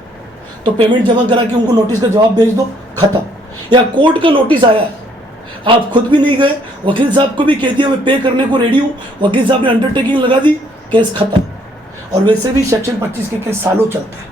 तो पेमेंट जमा करा के उनको नोटिस का जवाब भेज दो, खत्म। या कोर्ट का नोटिस आया, आप खुद भी नहीं गए, वकील साहब को भी कह दिया मैं पे करने को रेडी हूँ, वकील साहब ने अंडरटेकिंग लगा दी, केस खत्म। और वैसे भी सेक्शन 25 के केस सालों चलते हैं,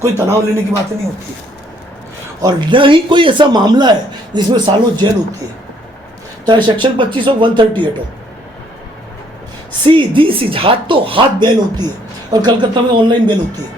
कोई तनाव लेने की बात नहीं होती है, और न ही कोई ऐसा मामला है जिसमें सालों जेल होती है, चाहे सेक्शन 25 हो 138 हो। सीधी सी हाथ तो हाथ बेल होती है, और कलकत्ता में ऑनलाइन बेल होती है,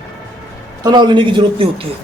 तनाव लेने की जरूरत नहीं होती है।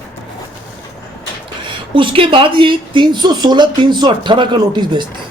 उसके बाद ये 316 318 का नोटिस भेजते हैं,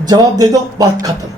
जवाब दे दो, बात खत्म।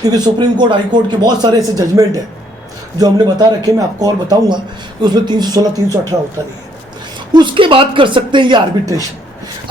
क्योंकि सुप्रीम कोर्ट, हाई कोर्ट के बहुत सारे ऐसे जजमेंट हैं जो हमने बता रखे, मैं आपको और बताऊंगा कि उसमें 316 318 होता नहीं है। उसके बाद कर सकते हैं ये आर्बिट्रेशन।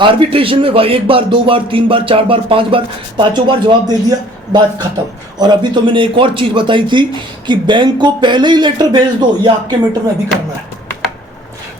आर्बिट्रेशन में एक बार, दो बार, तीन बार, चार बार, पांच बार, पांचों बार जवाब दे दिया, बात खत्म। और अभी तो मैंने एक और चीज़ बताई थी कि बैंक को पहले ही लेटर भेज दो, ये आपके मैटर में अभी करना है।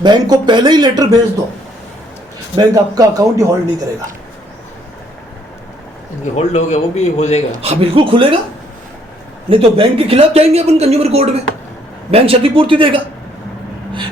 बैंक को पहले ही लेटर भेज दो, बैंक आपका अकाउंट ही होल्ड नहीं करेगा। होल्ड हो गया वो भी हो जाएगा। हाँ बिल्कुल खुलेगा, नहीं तो बैंक के खिलाफ जाएंगे अपन कंज्यूमर कोर्ट में, बैंक क्षतिपूर्ति देगा।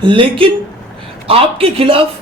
लेकिन आपके खिलाफ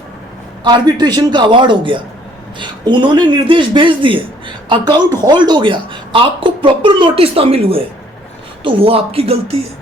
आर्बिट्रेशन का अवार्ड हो गया, उन्होंने निर्देश भेज दिए, अकाउंट होल्ड हो गया, आपको प्रॉपर नोटिस शामिल हुए, तो वो आपकी गलती है।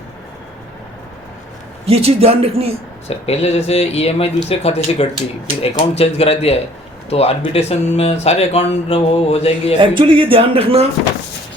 ये चीज़ ध्यान रखनी है। सर पहले जैसे ईएमआई दूसरे खाते से कटती, फिर अकाउंट चेंज करा दिया है, तो आर्बिट्रेशन में सारे अकाउंट वो हो जाएंगे। एक्चुअली ये ध्यान रखना,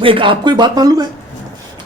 एक आपको एक बात मालूम है,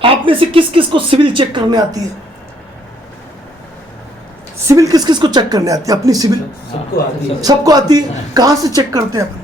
आप में से किस किस को सिविल चेक करने आती है? सिविल किस किस को चेक करने आती है? अपनी सिविल सबको आती है। सबको आती है। कहाँ से चेक करते हैं अपन?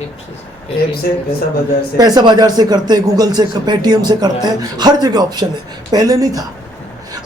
ऐप से, पैसा बाजार से, पैसा बाजार से करते हैं, गूगल से, पेटीएम से करते हैं, हर जगह ऑप्शन है। पहले नहीं था।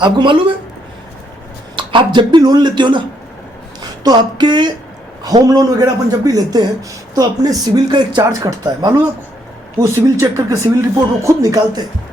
आपको मालूम है, आप जब भी लोन लेते हो ना, तो आपके होम लोन वगैरह अपन जब भी लेते हैं तो अपने सिविल का एक चार्ज कटता है, मालूम है आपको? वो सिविल चेक करके सिविल रिपोर्ट वो खुद निकालते हैं।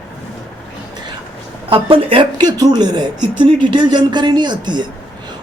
अपन ऐप के थ्रू ले रहे हैं, इतनी डिटेल जानकारी नहीं आती है।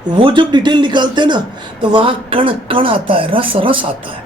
वो जब डिटेल निकालते हैं ना, तो वहाँ कण कण आता है, रस रस आता है,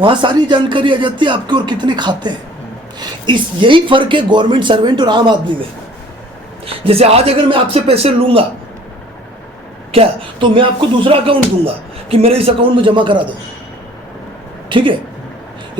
वहाँ सारी जानकारी आ जाती है आपके और कितने खाते हैं। यही फर्क है गवर्नमेंट सर्वेंट और आम आदमी में। जैसे आज अगर मैं आपसे पैसे लूँगा क्या, तो मैं आपको दूसरा अकाउंट दूंगा कि मेरे इस अकाउंट में जमा करा दो, ठीक है।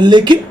लेकिन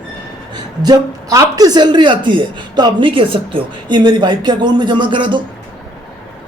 जब आपकी सैलरी आती है तो आप नहीं कह सकते हो ये मेरी वाइफ के अकाउंट में जमा करा दो,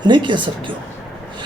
नहीं कह सकते हो।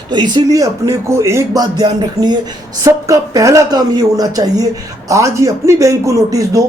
तो इसीलिए अपने को एक बात ध्यान रखनी है, सबका पहला काम ये होना चाहिए, आज ही अपनी बैंक को नोटिस दो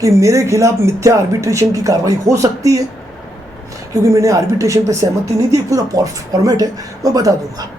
कि मेरे खिलाफ मिथ्या आर्बिट्रेशन की कार्रवाई हो सकती है, क्योंकि मैंने आर्बिट्रेशन पे सहमति नहीं दी। पूरा फॉर्मेट है, मैं बता दूंगा।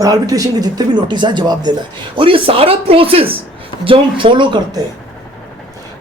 और आर्बिट्रेशन के जितने भी नोटिस आए जवाब देना है। और ये सारा प्रोसेस जब हम फॉलो करते हैं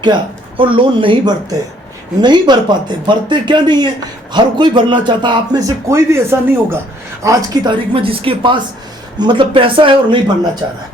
क्या, और लोन नहीं भरते हैं, नहीं भर पाते, भरते क्या नहीं है, हर कोई भरना चाहता। आप में से कोई भी ऐसा नहीं होगा आज की तारीख में जिसके पास मतलब पैसा है और नहीं भरना चाह रहा है,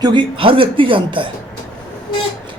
क्योंकि हर व्यक्ति जानता है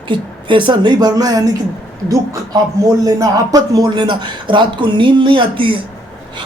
कि पैसा नहीं भरना यानी कि दुख आप मोल लेना, आफत मोल लेना, रात को नींद नहीं आती है।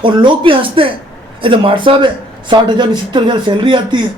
और लोग भी हंसते हैं, ये तो मार साहब है, 60,000 70,000 सैलरी आती है,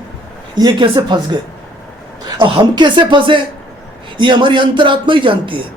ये कैसे फंस गए। अब हम कैसे फंसे ये हमारी अंतरात्मा ही जानती है।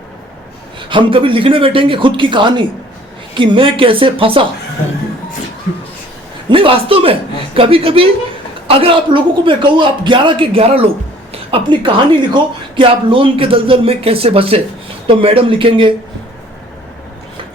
हम कभी लिखने बैठेंगे खुद की कहानी कि मैं कैसे फंसा, नहीं वास्तव में कभी कभी अगर आप लोगों को मैं कहूँ, आप 11 के 11 लोग अपनी कहानी लिखो कि आप लोन के दलदल में कैसे फंसे, तो मैडम लिखेंगे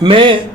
मैं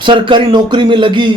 सरकारी नौकरी में लगी,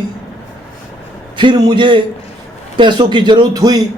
फिर मुझे पैसों की ज़रूरत हुई।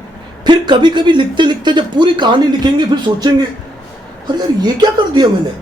फिर कभी कभी लिखते लिखते जब पूरी कहानी लिखेंगे फिर सोचेंगे अरे यार ये क्या कर दिया मैंने,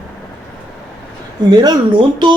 मेरा लोन तो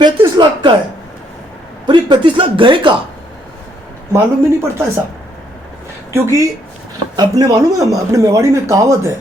35 लाख का है, पर ये 35 लाख गए का मालूम ही नहीं पड़ता ऐसा। क्योंकि अपने मालूम है, अपने मेवाड़ी में कहावत है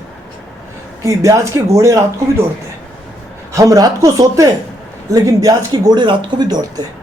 कि ब्याज के घोड़े रात को भी दौड़ते हैं। हम रात को सोते हैं लेकिन ब्याज के घोड़े रात को भी दौड़ते हैं,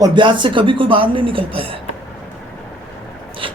और ब्याज से कभी कोई बाहर नहीं निकल पाया है।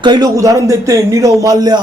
कई लोग उदाहरण देते हैं, नीरव माल्या,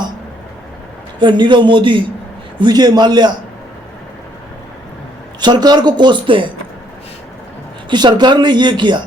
नीरव मोदी, विजय माल्या, सरकार को कोसते हैं कि सरकार ने ये किया।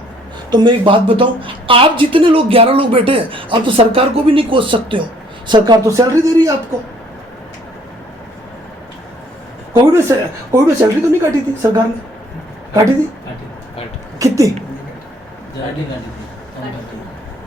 तो मैं एक बात बताऊं, आप जितने लोग 11 लोग बैठे हैं, आप तो सरकार को भी नहीं कोस सकते हो, सरकार तो सैलरी दे रही है आपको। कोविड में सैलरी तो नहीं काटी थी सरकार ने, काटी थी कितनी?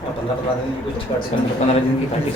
15 दिन की काटी।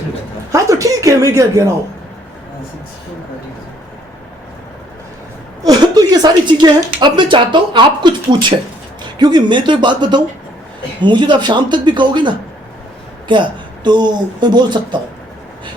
हाँ तो ठीक है, मैं क्या कह रहा हूँ। तो ये सारी चीजें हैं। अब मैं चाहता हूँ आप कुछ पूछें, क्योंकि मैं तो एक बात बताऊँ, मुझे तो आप शाम तक भी कहोगे ना क्या, तो मैं बोल सकता हूँ,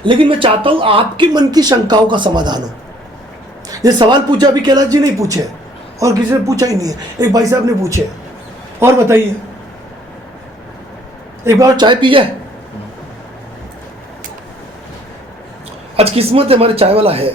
लेकिन मैं चाहता हूँ आपके मन की शंकाओं का समाधान हो। ये सवाल पूछा अभी कैलाश जी नहीं पूछे और किसी ने पूछा ही नहीं है, एक भाई साहब ने पूछे। और बताइए, एक बार चाय पी जाए। आज किस्मत है हमारे चाय वाला है।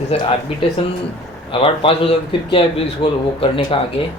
जैसे आर्बिट्रेशन अवार्ड पास हो जाता है, फिर क्या है इसको वो करने का आगे?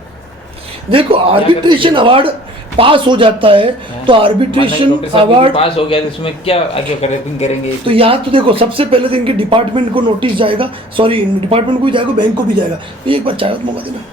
देखो आर्बिट्रेशन अवार्ड पास हो जाता है तो आर्बिट्रेशन अवार्ड पास हो गया तो इसमें क्या आगे करेंगे? तो यहाँ तो देखो सबसे पहले तो इनके डिपार्टमेंट को नोटिस जाएगा, सॉरी डिपार्टमेंट को भी जाएगा, बैंक को भी जाएगा। तो एक बार चाय मंगा देना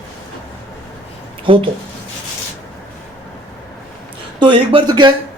हो तो एक बार तो क्या है,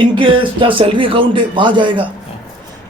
इनके जहाँ सैलरी अकाउंट है वहाँ जाएगा,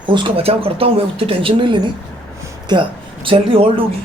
उसका बचाव करता हूँ मैं, उतनी टेंशन नहीं लेनी। क्या सैलरी होल्ड होगी,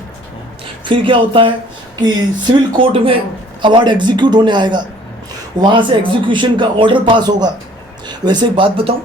फिर क्या होता है कि सिविल कोर्ट में अवार्ड एग्जीक्यूट होने आएगा, वहाँ से एग्जीक्यूशन का ऑर्डर पास होगा। वैसे एक बात बताऊँ,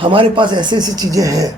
हमारे पास ऐसी ऐसी चीज़ें हैं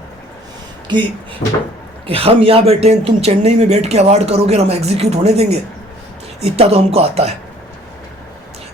कि हम यहाँ बैठे हैं, तुम चेन्नई में बैठ के अवार्ड करोगे और हम एग्जीक्यूट होने देंगे? इतना तो हमको आता है,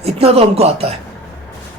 इतना तो हमको आता है।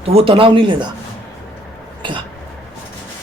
तो वो तनाव नहीं लेना क्या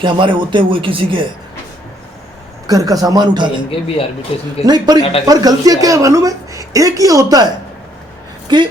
कि हमारे होते हुए किसी के घर का सामान उठा लें। इनके भी आर्बिट्रेशन के नहीं, पर गलतियाँ क्या है मालूम है? एक ये होता है कि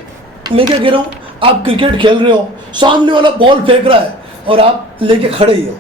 मैं क्या कह रहा हूँ, आप क्रिकेट खेल रहे हो, सामने वाला बॉल फेंक रहा है और आप लेके खड़े ही हो,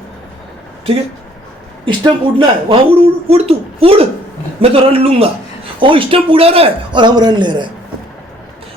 ठीक है, स्टंप उड़ना है, वहाँ उड़ उड़ उड़, तू उड़, मैं तो रन लूंगा। और स्टंप उड़ा रहा है और हम रन ले रहे हैं।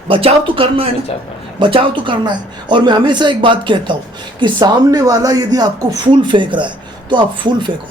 बचाव तो करना है ना, बचाव तो करना है। और मैं हमेशा एक बात कहता हूँ कि सामने वाला यदि आपको फूल फेंक रहा है तो आप फूल फेंको,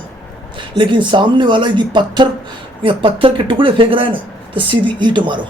लेकिन सामने वाला यदि पत्थर या पत्थर के टुकड़े फेंक रहा है ना तो सीधी ईंट मारो,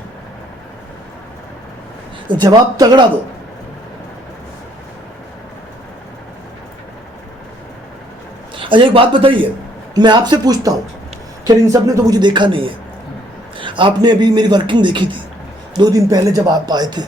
जवाब तगड़ा दो। अच्छा एक बात बताइए, मैं आपसे पूछता हूँ, खैर इन सब ने तो मुझे देखा नहीं है, आपने अभी मेरी वर्किंग देखी थी 2 दिन पहले जब आप आए थे,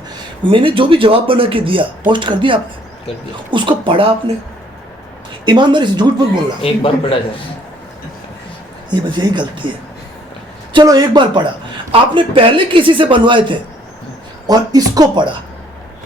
मैंने जो भी जवाब बना के दिया पोस्ट कर दिया आपने? कर दिया। उसको पढ़ा आपने? ईमानदारी से झूठ मत बोलना। एक बार पढ़ा जाए, ये बस यही गलती है। चलो एक बार पढ़ा, आपने पहले किसी से बनवाए थे और इसको पढ़ा,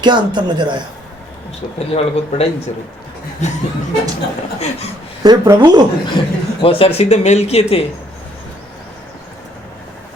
क्या अंतर नजर आया? उसको पहले वाले को पढ़ा ही नहीं जरूर। हे प्रभु, वो सर सीधे मेल किए थे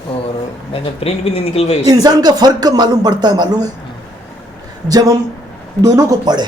और मैंने प्रिंट भी नहीं निकलवाई। इंसान का फर्क कब मालूम पड़ता है मालूम है? जब हम दोनों को पढ़े।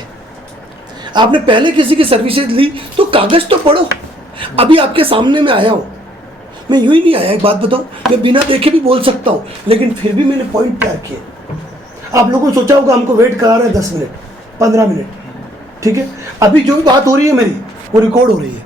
आपने पहले किसी की सर्विसेज ली तो कागज तो पढ़ो। अभी आपके सामने में आया हूँ, मैं यूं ही नहीं आया, एक बात बताऊँ, मैं बिना देखे भी बोल सकता हूँ, लेकिन फिर भी मैंने पॉइंट तैयार किए। आप लोगों ने सोचा होगा हमको वेट करा रहे हैं 10 मिनट 15 मिनट, ठीक है, अभी जो भी बात हो रही है मेरी वो रिकॉर्ड हो रही है,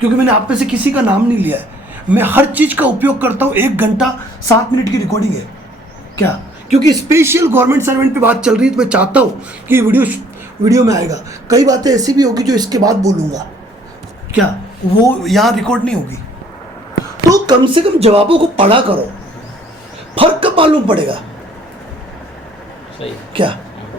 क्योंकि मैंने आप में से किसी का नाम नहीं लिया है। मैं हर चीज़ का उपयोग करता हूँ। 1 घंटा 7 मिनट की रिकॉर्डिंग है क्या, क्योंकि स्पेशल गवर्नमेंट सर्वेंट पे बात चल रही है, तो मैं चाहता हूँ कि वीडियो में आएगा। कई बातें ऐसी भी होगी जो इसके बाद बोलूँगा, क्या वो यहाँ रिकॉर्ड नहीं होगी। तो कम से कम जवाबों को पढ़ा करो, फर्क कब मालूम पड़ेगा? सही क्या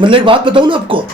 मतलब एक बात बताऊं ना आपको,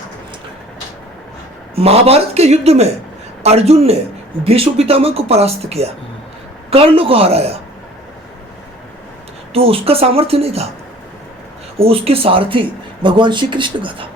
महाभारत के युद्ध में अर्जुन ने भीष्म पितामह को परास्त किया, कर्ण को हराया, तो उसका सामर्थ्य नहीं था, वो उसके सारथी भगवान श्री कृष्ण का था।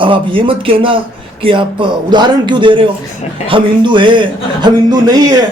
अब आप ये मत कहना कि आप उदाहरण क्यों दे रहे हो, हम हिंदू है, हम हिंदू नहीं है,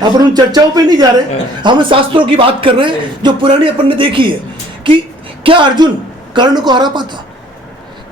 अपन उन चर्चाओं पे नहीं जा रहे, हम शास्त्रों की बात कर रहे हैं जो पुरानी अपन ने देखी है कि क्या अर्जुन कर्ण को हरा पाता?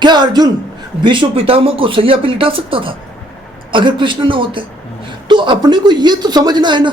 क्या अर्जुन भीष्म पितामह को सैया पे लिटा सकता था अगर कृष्ण न होते? तो अपने को ये तो समझना है ना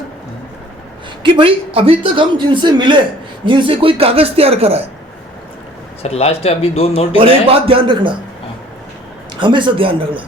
कि भाई अभी तक हम जिनसे मिले, जिनसे कोई कागज तैयार कराए। सर लास्ट अभी 2 नोटिस। और एक बात ध्यान रखना, हमेशा ध्यान रखना,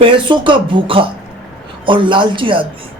पैसों का भूखा और लालची आदमी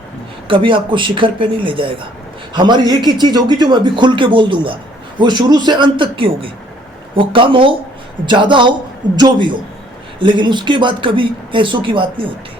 कभी आपको शिखर पे नहीं ले जाएगा। हमारी एक ही चीज़ होगी जो मैं अभी खुल के बोल दूंगा, वो शुरू से अंत तक की होगी, वो कम हो ज़्यादा हो जो भी हो, लेकिन उसके बाद कभी पैसों की बात नहीं होती।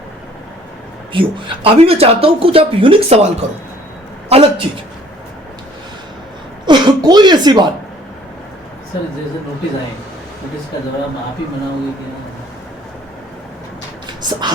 क्यों? अभी मैं चाहता हूं कुछ आप यूनिक सवाल करो, अलग चीज कोई ऐसी बात। सर जैसे नोटिस आए, नोटिस का जवाब आप ही बनाओगे कि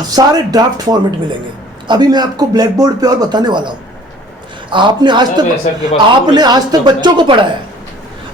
सारे ड्राफ्ट फॉर्मेट मिलेंगे। अभी मैं आपको ब्लैक बोर्ड पे और बताने वाला हूँ। आपने आज तक बच्चों को पढ़ाया,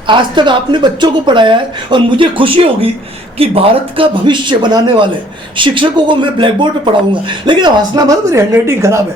आज तक आपने बच्चों को पढ़ाया है और मुझे खुशी होगी कि भारत का भविष्य बनाने वाले शिक्षकों को मैं ब्लैक बोर्ड पे पढ़ाऊंगा। लेकिन अब हंसना मत, मेरी हैंडराइटिंग खराब है।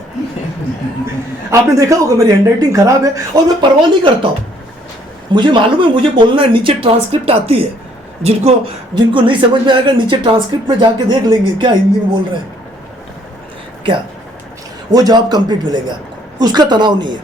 आपने देखा होगा मेरी हैंडराइटिंग खराब है और मैं परवाह नहीं करता हूँ। मुझे मालूम है मुझे बोलना है, नीचे ट्रांसक्रिप्ट आती है। जिनको नहीं समझ में आएगा नीचे ट्रांसक्रिप्ट में जाके देख लेंगे क्या हिंदी में बोल रहे हैं, क्या वो जवाब कंप्लीट मिलेगा आपको, उसका तनाव नहीं है।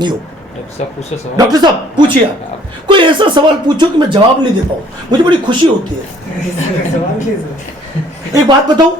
नहीं हो डॉक्टर साहब पूछिए, आप कोई ऐसा सवाल पूछो कि मैं जवाब नहीं दे पाऊँ, मुझे बड़ी खुशी होती है। सवाल कीजिए। एक बात बताऊं,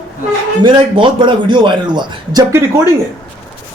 मेरा एक बहुत बड़ा वीडियो वायरल हुआ, जबकि रिकॉर्डिंग है,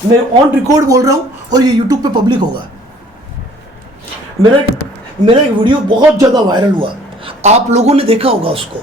मैं ऑन रिकॉर्ड बोल रहा हूं और ये यूट्यूब पे पब्लिक होगा। मेरा एक वीडियो बहुत ज़्यादा वायरल हुआ, आप लोगों ने देखा होगा उसको,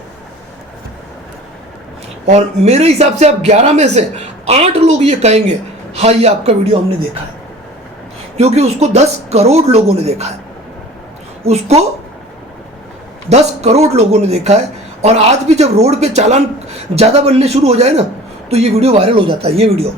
और मेरे हिसाब से आप 11 में से 8 लोग ये कहेंगे हाँ ये आपका वीडियो हमने देखा है, क्योंकि उसको 10 करोड़ लोगों ने देखा है, उसको 10 करोड़ लोगों ने देखा है। और आज भी जब रोड पे चालान ज़्यादा बनने शुरू हो जाए ना तो ये वीडियो वायरल हो जाता है। ये वीडियो,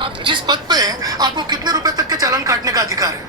आप जिस पद पे हैं आपको कितने रुपए तक के चालान काटने का अधिकार है?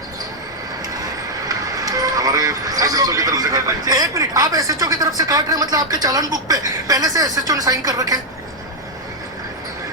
हमारे एसएचओ की तरफ से काट रहे हैं। एक मिनट, आप एसएचओ की तरफ से काट रहे हैं, मतलब आपके चालान बुक पे पहले से एसएचओ ने साइन कर रखे?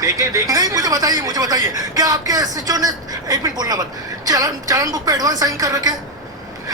नहीं, मुझे बताइए क्या आपके एसएचओ ने, एक मिनट बोलना मत, चालान बुक पे एडवांस साइन कर रखे?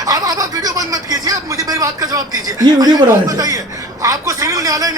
आप वीडियो बंद मत कीजिए, आप मुझे मेरी बात का जवाब दीजिए। ये वीडियो बना रहे थे। बताइए, आपको सिविल न्यायालय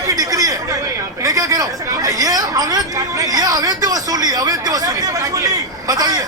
की डिग्री है, मैं क्या कह रहा हूँ, ये अवैध वसूली, बताइए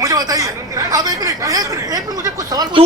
मुझे, बताइए। अब एक मिनट मुझे कुछ सवाल। तो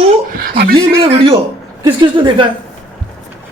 ये मेरा वीडियो किस-किसने देखा है?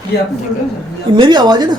ये आप बोल रहे हो सर? मेरी आवाज है ना,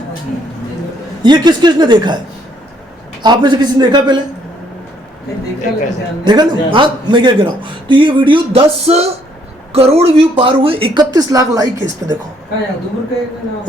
ये किस-किसने देखा है? आप में से किसी ने देखा पहले? देखा ना? हाँ, मैं क्या कह रहा हूँ, तो ये वीडियो 10 करोड़ व्यू पार हुए, 31 लाख लाइक है इस पे। देखो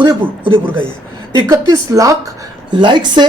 उदयपुर का ये 31 लाख लाइक से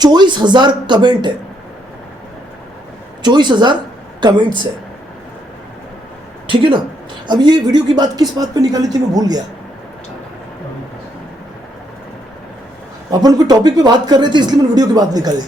24,000 कमेंट है, 24,000 कमेंट्स है, ठीक है ना। अब ये वीडियो की बात किस बात पे निकाली थी मैं भूल गया, अपन कोई टॉपिक पे बात कर रहे थे इसलिए मैंने वीडियो की बात निकाली।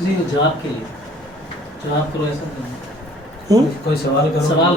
नहीं, जवाब के लिए जवाब करो, ऐसा कोई सवाल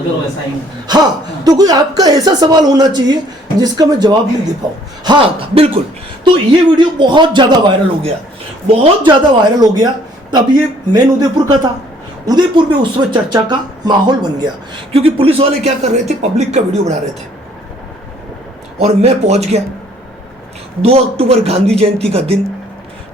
करो ऐसा ही। हाँ, तो कोई आपका ऐसा सवाल होना चाहिए जिसका मैं जवाब नहीं दे पाऊँ। हाँ बिल्कुल, तो ये वीडियो बहुत ज़्यादा वायरल हो गया, तब ये मेन उदयपुर का था। उदयपुर में उस वक्त चर्चा का माहौल बन गया, क्योंकि पुलिस वाले क्या कर रहे थे, पब्लिक का वीडियो बना रहे थे, और मैं पहुंच गया। 2 अक्टूबर गांधी जयंती का दिन,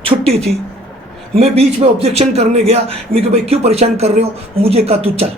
छुट्टी थी, मैं बीच में ऑब्जेक्शन करने गया। मैं कहा भाई क्यों परेशान कर रहे हो, मुझे कहा तू चल,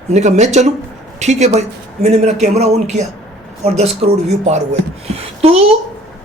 मैंने कहा मैं चलूँ, ठीक है भाई। मैंने मेरा कैमरा ऑन किया और 10 करोड़ व्यू पार हुए। तो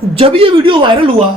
जब ये वीडियो वायरल हुआ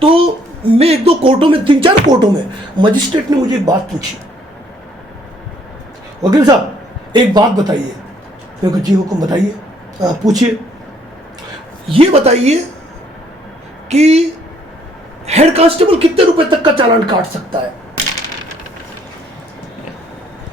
तो मैं 1-2 कोर्टों में, 3-4 कोर्टों में मजिस्ट्रेट ने मुझे एक बात पूछी, वकील साहब एक बात बताइए। मैं कहा जी हुक्म बताइए, पूछिए। ये बताइए कि हेड कांस्टेबल कितने रुपए तक का चालान काट सकता है?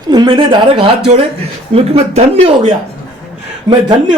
मैंने डायरेक्ट हाथ जोड़े, क्योंकि मैं धन्य हो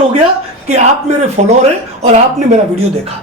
गया कि आप मेरे फॉलोअर हैं और आपने मेरा वीडियो देखा।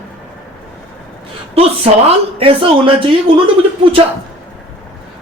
तो सवाल ऐसा होना चाहिए कि उन्होंने मुझे पूछा,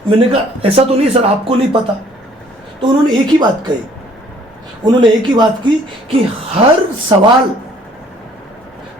मैंने कहा ऐसा तो नहीं सर, आपको नहीं पता। तो उन्होंने एक ही बात की कि हर सवाल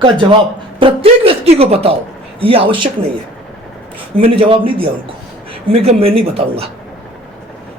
का जवाब प्रत्येक व्यक्ति को पता हो ये आवश्यक नहीं है। मैंने जवाब नहीं दिया उनको, मैं कहा मैं नहीं बताऊंगा।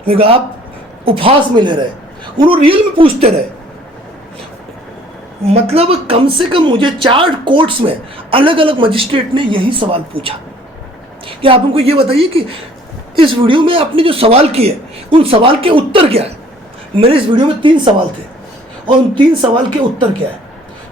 मैं कहा आप उपहास में ले रहे, उन्होंने रियल में पूछते रहे। मतलब कम से कम मुझे 4 कोर्ट्स में अलग अलग मजिस्ट्रेट ने यही सवाल पूछा कि आप हमको ये बताइए कि इस वीडियो में आपने जो सवाल किए उन सवाल के उत्तर क्या है। मेरे इस वीडियो में 3 सवाल थे और उन 3 सवाल के उत्तर क्या है।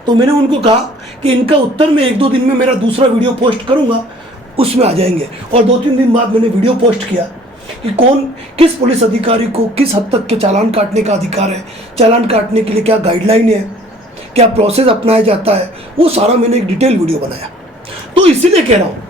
तो मैंने उनको कहा कि इनका उत्तर मैं 1-2 दिन में मेरा दूसरा वीडियो पोस्ट करूंगा, उसमें आ जाएंगे। और 2-3 दिन बाद मैंने वीडियो पोस्ट किया कि किस पुलिस अधिकारी को किस हद तक के चालान काटने का अधिकार है, चालान काटने के लिए क्या गाइडलाइन है, क्या प्रोसेस अपनाया जाता है, वो सारा मैंने एक डिटेल वीडियो बनाया। तो इसीलिए कह रहा हूँ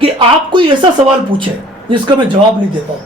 कि आप कोई ऐसा सवाल पूछे जिसका मैं जवाब नहीं दे पाऊँ।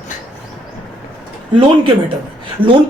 लोन के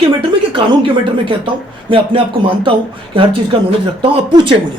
मैटर में कि कानून के मैटर में कहता हूँ, मैं अपने आप को मानता हूँ कि हर चीज़ का नॉलेज रखता हूँ। आप पूछे मुझे।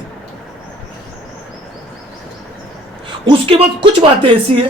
उसके बाद कुछ बातें ऐसी है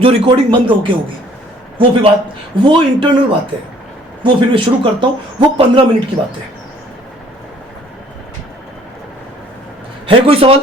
जो रिकॉर्डिंग बंद होके होगी, वो फिर बात, वो इंटरनल बात है, वो फिर मैं शुरू करता हूँ, वो 15 मिनट की बात है कोई सवाल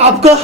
आपका?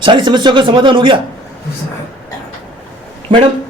सारी समस्याओं का समाधान हो गया मैडम?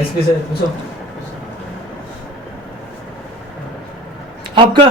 एसपी सर पूछो। आपका?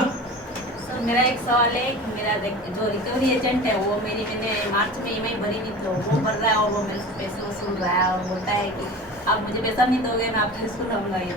सर मेरा एक सवाल है कि मेरा जो रिकवरी एजेंट है वो मैंने मार्च में ईएमआई भरी नहीं, तो वो भर रहा है और वो मेरे से पैसे वसूल रहा है और बोलता है कि आप मुझे पैसा नहीं दोगे मैं आपके स्कूल आऊंगा। ये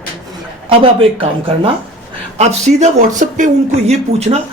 अब आप एक काम करना, आप सीधा व्हाट्सएप पे उनको ये पूछना,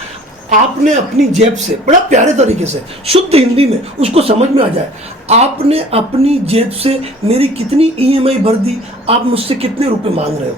आपने अपनी जेब से, बड़ा प्यारे तरीके से शुद्ध हिंदी में उसको समझ में आ जाए, आपने अपनी जेब से मेरी कितनी ईएमआई भर दी, आप मुझसे कितने रुपए मांग रहे हो,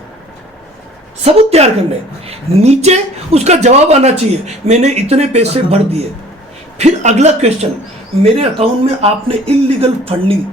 सबूत तैयार करने, नीचे उसका जवाब आना चाहिए मैंने इतने पैसे भर दिए। फिर अगला क्वेश्चन, मेरे अकाउंट में आपने इलीगल फंडिंग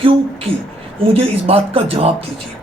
क्यों की, मुझे इस बात का जवाब दीजिए।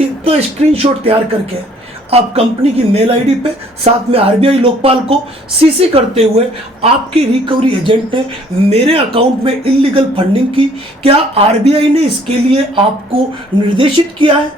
इतना स्क्रीनशॉट तैयार करके आप कंपनी की मेल आईडी पे साथ में आरबीआई लोकपाल को सीसी करते हुए आपकी रिकवरी एजेंट ने मेरे अकाउंट में इलीगल फंडिंग की, क्या आरबीआई ने इसके लिए आपको निर्देशित किया है,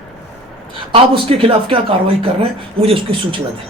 आप उसके खिलाफ क्या कार्रवाई कर रहे हैं, मुझे उसकी सूचना दें।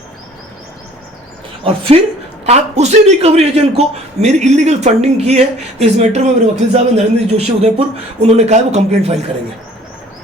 और फिर आप उसी रिकवरी एजेंट को मेरी इलीगल फंडिंग की है इस मैटर में, मेरे वकील साहब नरेंद्र जोशी उदयपुर, उन्होंने कहा है वो कंप्लेंट फाइल करेंगे,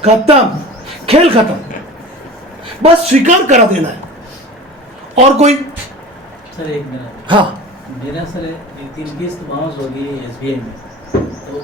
खत्म, खेल खत्म, बस स्वीकार करा देना है। और कोई? सर एक मिनट, हाँ मेरा सर 3 किस्त बाउंस हो गई एसबीआई में, तो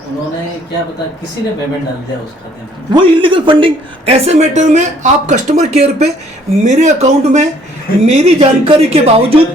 उन्होंने क्या पता किसी ने पेमेंट डाल दिया उस खाते में, वो इलीगल फंडिंग। ऐसे मैटर में आप कस्टमर केयर पे मेरे अकाउंट में मेरी जानकारी के बावजूद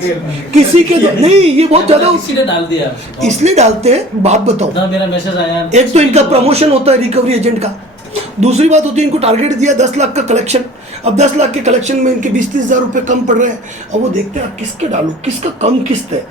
किसी के नहीं, ये बहुत ज्यादा किसी ने डाल दिया, इसलिए डालते हैं। बात बताओ, ना मेरा मैसेज आया, एक तो इनका प्रमोशन होता है रिकवरी एजेंट का, दूसरी बात होती है इनको टारगेट दिया 10 लाख का कलेक्शन, अब 10 लाख के कलेक्शन में इनके 20-30 हज़ार रुपये कम पड़ रहे हैं, और वो देखते हैं किसके डालूं, किसका कम किस्त है,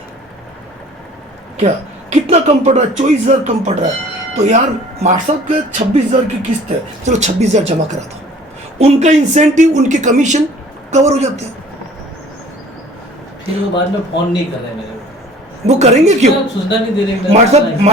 क्या कितना कम पड़ रहा है, 24,000 कम पड़ रहा है, तो यार मार्शल पे 26,000 की किस्त है, चलो 26,000 जमा करा दो, उनका इंसेंटिव, उनके कमीशन कवर हो जाते हैं। फिर वो बाद में फोन नहीं कर रहे मेरे को, वो करेंगे क्यों? सूचना नहीं दे रहे। मार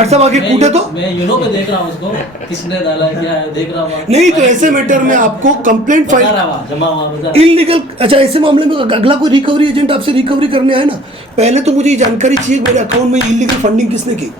साहब आगे कूटे तो मैं यूनो पे देख रहा हूँ उसको, किसने डाला क्या है देख रहा हूँ। नहीं, तो ऐसे मैटर में आपको कंप्लेंट फाइल जमा हुआ इलीगल। अच्छा, ऐसे मामले में अगला कोई रिकवरी एजेंट आपसे रिकवरी करने आए ना, पहले तो मुझे ये जानकारी चाहिए मेरे अकाउंट में इलीगल फंडिंग किसने की,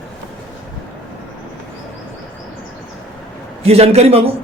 ये जानकारी मांगो।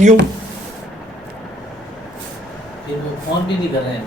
यूं फिर वो फोन भी नहीं कर रहे हैं,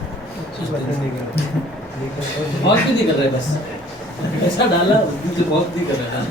फोन भी नहीं कर रहे, बस पैसा डाला मुझे फोन नहीं कर रहा है।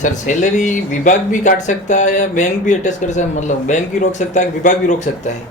सर सैलरी विभाग भी काट सकता है या बैंक भी अटैच कर सकता है, मतलब बैंक भी रोक सकता है, विभाग भी रोक सकता है?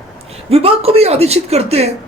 विभाग को भी आदेशित करते हैं।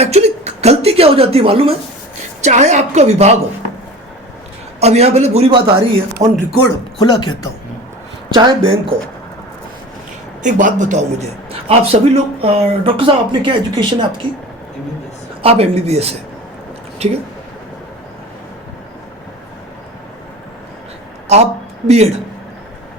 एक्चुअली गलती क्या हो जाती है मालूम है, चाहे आपका विभाग हो, अब यहाँ पहले बुरी बात आ रही है, ऑन रिकॉर्ड खुला कहता हूँ, चाहे बैंक हो, एक बात बताओ मुझे, आप सभी लोग डॉक्टर साहब आपने क्या एजुकेशन है आपकी? आप MBBS है, ठीक है, आप B.Ed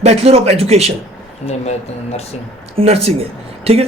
बैचलर ऑफ एजुकेशन? नहीं, मैं तो नर्सिंग है, ठीक है,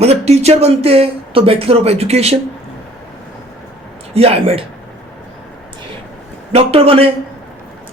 मतलब टीचर बनते हैं तो बैचलर ऑफ एजुकेशन या M.Ed, डॉक्टर बने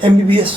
MBBS,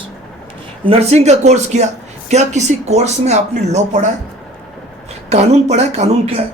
नर्सिंग का कोर्स किया, क्या किसी कोर्स में आपने लॉ पढ़ा है, कानून पढ़ा है? कानून क्या है?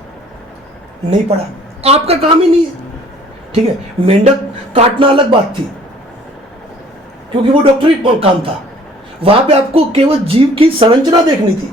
नहीं पढ़ा, आपका काम ही नहीं है, ठीक है। मेंढक काटना अलग बात थी, क्योंकि वो डॉक्टरी काम था, वहां पे आपको केवल जीव की संरचना देखनी थी,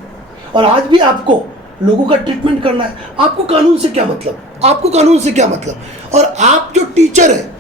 और आज भी आपको लोगों का ट्रीटमेंट करना है, आपको कानून से क्या मतलब, आपको कानून से क्या मतलब। और आप जो टीचर है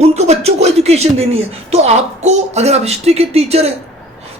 उनको बच्चों को एजुकेशन देनी है, तो आपको, अगर आप हिस्ट्री के टीचर हैं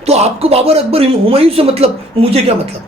तो आपको बाबर अकबर हुमायूं से मतलब, मुझे क्या मतलब,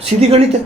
सीधी गणित है।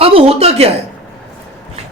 अब होता क्या है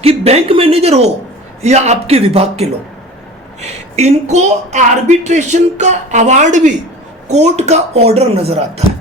कि बैंक मैनेजर हो या आपके विभाग के लोग, इनको आर्बिट्रेशन का अवार्ड भी कोर्ट का ऑर्डर नजर आता है,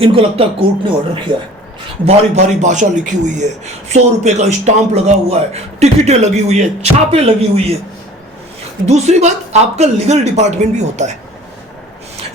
इनको लगता है कोर्ट ने ऑर्डर किया है, भारी भारी भाषा लिखी हुई है, 100 रुपए का स्टाम्प लगा हुआ है, टिकटें लगी हुई है, छापे लगी हुई है। दूसरी बात, आपका लीगल डिपार्टमेंट भी होता है,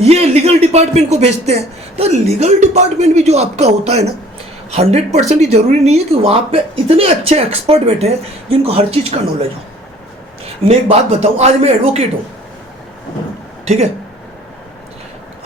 ये लीगल डिपार्टमेंट को भेजते हैं, तो लीगल डिपार्टमेंट भी जो आपका होता है ना, 100% ही जरूरी नहीं है कि वहाँ पे इतने अच्छे एक्सपर्ट बैठे हैं जिनको हर चीज़ का नॉलेज हो। मैं एक बात बताऊं, आज मैं एडवोकेट हूं, ठीक है,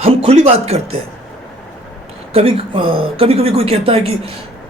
हम खुली बात करते हैं। कभी कभी कोई कहता है कि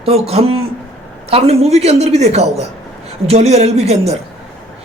तो हम, आपने मूवी के अंदर भी देखा होगा, जॉली एलएलबी के अंदर,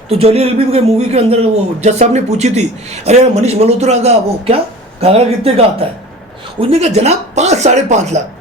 तो जॉली एलएलबी के मूवी के अंदर वो जज साहब ने पूछी थी, अरे यार मनीष मल्होत्रा का वो क्या घाघरा कितने का आता है, उसने कहा जनाब 5-5.5 लाख,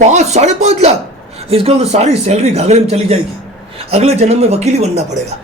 5-5.5 लाख, इसका तो सारी सैलरी घाघरे में चली जाएगी, अगले जन्म में वकील ही बनना पड़ेगा।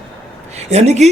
यानी कि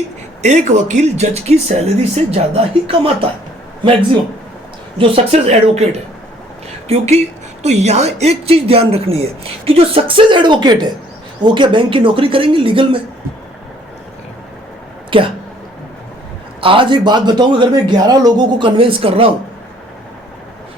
एक वकील जज की सैलरी से ज़्यादा ही कमाता है मैक्सिमम, जो सक्सेस एडवोकेट है। क्योंकि तो यहाँ एक चीज़ ध्यान रखनी है कि जो सक्सेस एडवोकेट है वो क्या बैंक की नौकरी करेंगे लीगल में? क्या? आज एक बात बताऊं, अगर मैं 11 लोगों को कन्विंस कर रहा हूं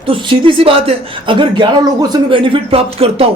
तो सीधी सी बात है, अगर 11 लोगों से मैं बेनिफिट प्राप्त करता हूं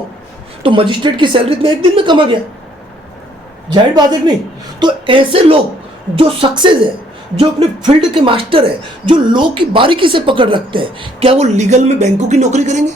तो मजिस्ट्रेट की सैलरी में एक दिन में कमा गया, जाहिर बात है कि नहीं? तो ऐसे लोग जो सक्सेस है, जो अपने फील्ड के मास्टर है, जो लोग की बारीकी से पकड़ रखते हैं, क्या वो लीगल में बैंकों की नौकरी करेंगे?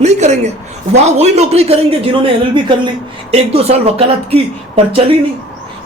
नहीं करेंगे। वहाँ वही नौकरी करेंगे जिन्होंने एलएलबी कर ली, 1-2 साल वकालत की पर चली नहीं,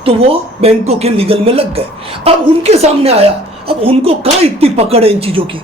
तो वो बैंकों के लीगल में लग गए। अब उनके सामने आया, अब उनको कहाँ इतनी पकड़ है इन चीज़ों की?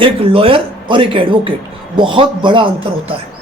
एक लॉयर और एक एडवोकेट, बहुत बड़ा अंतर होता है।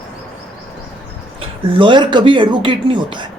लॉयर कभी एडवोकेट नहीं होता है,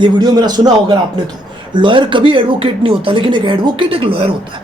ये वीडियो मेरा सुना होगा आपने, तो लॉयर कभी एडवोकेट नहीं होता, लेकिन एक एडवोकेट एक लॉयर होता है।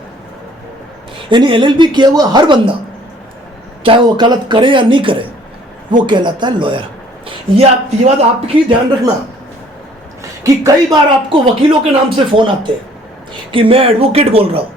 यानी एलएलबी किया हुआ हर बंदा, चाहे वो वकालत करे या नहीं करे, वो कहलाता है लॉयर। ये बात आपकी ध्यान रखना कि कई बार आपको वकीलों के नाम से फ़ोन आते हैं कि मैं एडवोकेट बोल रहा हूँ,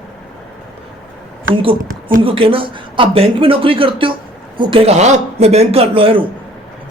उनको कहना आप बैंक में नौकरी करते हो? वो कहेगा हाँ मैं बैंक का लॉयर हूँ,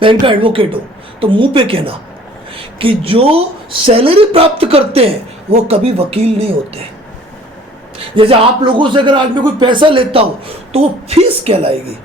बैंक का एडवोकेट हूँ। तो मुंह पे कहना कि जो सैलरी प्राप्त करते हैं वो कभी वकील नहीं होते। जैसे आप लोगों से अगर आज मैं कोई पैसा लेता हूँ तो वो फीस कहलाएगी,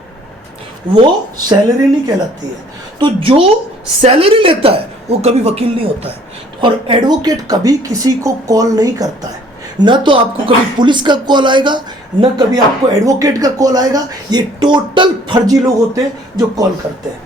वो सैलरी नहीं कहलाती है। तो जो सैलरी लेता है वो कभी वकील नहीं होता है। और एडवोकेट कभी किसी को कॉल नहीं करता है, न तो आपको कभी पुलिस का कॉल आएगा, न कभी आपको एडवोकेट का कॉल आएगा। ये टोटल फर्जी लोग होते हैं जो कॉल करते हैं।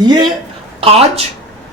ये आज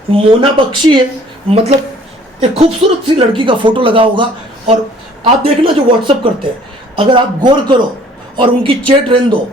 मोना बख्शी है, मतलब एक खूबसूरत सी लड़की का फोटो लगा होगा, और आप देखना जो व्हाट्सअप करते हैं, अगर आप गौर करो और उनकी चैट रहने दो,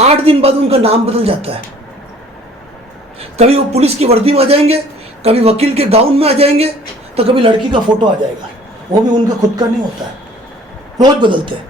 8 दिन बाद उनका नाम बदल जाता है। कभी वो पुलिस की वर्दी में आ जाएंगे, कभी वकील के गाउन में आ जाएंगे, तो कभी लड़की का फोटो आ जाएगा, वो भी उनका खुद का नहीं होता है, रोज बदलते हैं।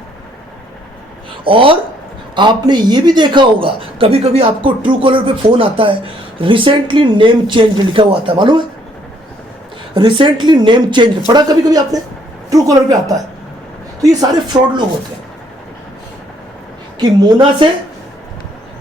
और आपने ये भी देखा होगा, कभी कभी आपको ट्रू कॉलर पे फ़ोन आता है, रिसेंटली नेम चेंज लिखा हुआ आता है, मालूम है? रिसेंटली नेम चेंज पढ़ा कभी कभी आपने? ट्रू कॉलर पे आता है। तो ये सारे फ्रॉड लोग होते हैं कि मोना से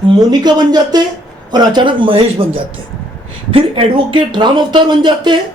मोनिका बन जाते हैं और अचानक महेश बन जाते हैं, फिर एडवोकेट राम अवतार बन जाते हैं,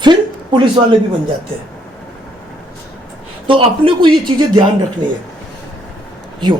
फिर पुलिस वाले भी बन जाते हैं। तो अपने को ये चीज़ें ध्यान रखनी है। यूँ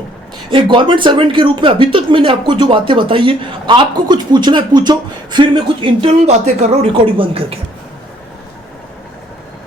एक गवर्नमेंट सर्वेंट के रूप में अभी तक मैंने आपको जो बातें बताई है, आपको कुछ पूछना है पूछो, फिर मैं कुछ इंटरनल बातें कर रहा हूँ रिकॉर्डिंग बंद करके।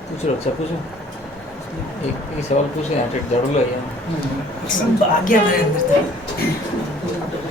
पूछो अच्छा पूछो, एक सवाल पूछे यहाँ जरूर लो यार। सब आ गया मेरे अंदर तक।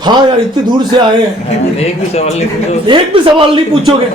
हाँ यार इतनी दूर से आए हैं, एक भी सवाल नहीं पूछो, एक भी सवाल नहीं पूछोगे।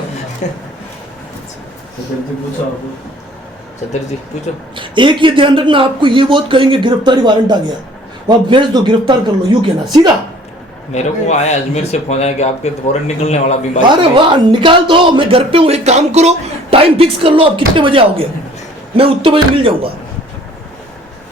चतर जी पूछो। एक ये ध्यान रखना, आपको ये बहुत कहेंगे गिरफ्तारी वारंट आ गया, वह भेज दो, गिरफ्तार कर लो, यूँ कहना सीधा। मेरे को आया अजमेर से फोन आया कि आपके वारंट निकलने वाला बीमारी। अरे वाह, निकाल दो, मैं घर पे हूँ, एक काम करो टाइम फिक्स कर लो, आप कितने बजे आओगे, मैं उतने बजे मिल जाऊँगा,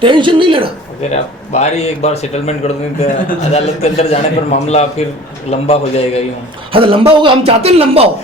टेंशन नहीं लेना। अगर आप बाहर ही एक बार सेटलमेंट कर देंगे तो अदालत के अंदर जाने पर मामला फिर लंबा हो जाएगा। यूँ हाँ तो लंबा होगा, हम चाहते हैं लंबा हो,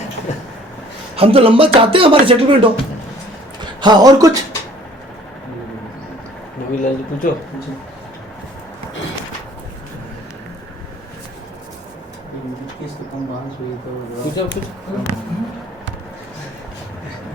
हम तो लंबा चाहते हैं हमारे सेटलमेंट हो। हाँ और कुछ नबीलाल जी पूछो। पूछो पूछो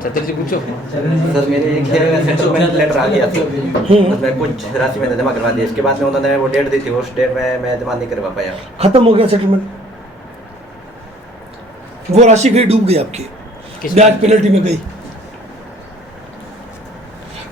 चतर जी पूछो। सर मेरे एक सेटलमेंट लेटर आ गया था, उसमें कुछ राशि मैंने जमा करवा दी, इसके बाद में उन्होंने वो डेट दी थी, उस डेट में मैं जमा नहीं करवा पाया। खत्म हो गया सेटलमेंट, वो राशि गई, डूब गई आपकी, ब्याज पेनल्टी में गई।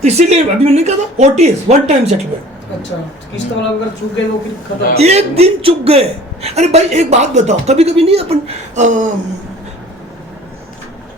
इसीलिए अभी मैंने कहा था OTS, वन टाइम सेटलमेंट। अच्छा, किस्त वाला अगर चूक गए तो फिर खत्म। एक दिन चुक गए। अरे भाई एक बात बताओ, कभी कभी नहीं अपन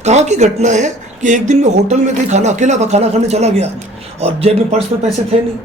कहाँ की घटना है, कि एक दिन में होटल में कहीं खाना, अकेला था, खाना खाने चला गया और जेब में पर्स में पैसे थे नहीं,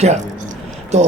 क्या तो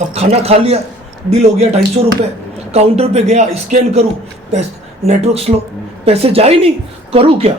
अब खाना खा लिया, बिल हो गया 250 रुपये, काउंटर पे गया, स्कैन करूँ, पैसे नेटवर्क स्लो, पैसे जा ही नहीं, करूँ क्या।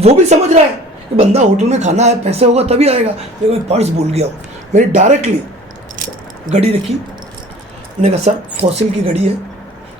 वो भी समझ रहा है कि बंदा होटल में खाना है, पैसे होगा तभी आएगा, मैं कोई पर्स भूल गया हूँ। मैंने डायरेक्टली गाड़ी रखी, मैंने कहा सर फॉसिल की गाड़ी है,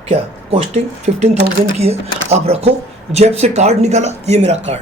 क्या कॉस्टिंग 15,000 की है, आप रखो। जेब से कार्ड निकाला, ये मेरा कार्ड,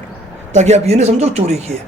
ताकि आप ये नहीं समझो चोरी की है,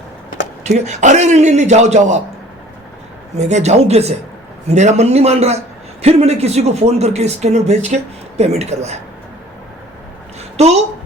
ठीक है। अरे नहीं जाओ जाओ आप। मैं क्या जाऊँ कैसे, मेरा मन नहीं मान रहा है। फिर मैंने किसी को फ़ोन करके स्कैनर भेज के पेमेंट करवाया। तो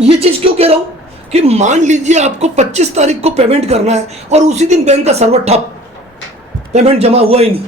ये चीज़ क्यों कह रहा हूँ कि मान लीजिए आपको 25 तारीख को पेमेंट करना है और उसी दिन बैंक का सर्वर ठप, पेमेंट जमा हुआ ही नहीं,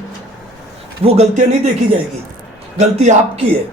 वो गलतियाँ नहीं देखी जाएगी, गलती आपकी है।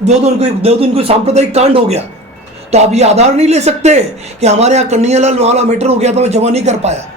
दो दिन कोई सांप्रदायिक कांड हो गया तो आप ये आधार नहीं ले सकते कि हमारे यहाँ कन्हैयालाल वाला मैटर हो गया तो मैं जमा नहीं कर पाया,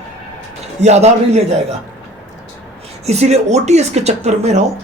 ये आधार नहीं ले जाएगा। इसीलिए ओटीएस के चक्कर में रहो,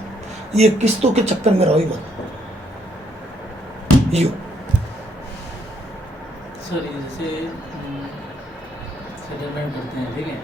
ये किस्तों के चक्कर में रहो ही मत। यू सर ये जैसे सेटलमेंट करते हैं, ठीक है,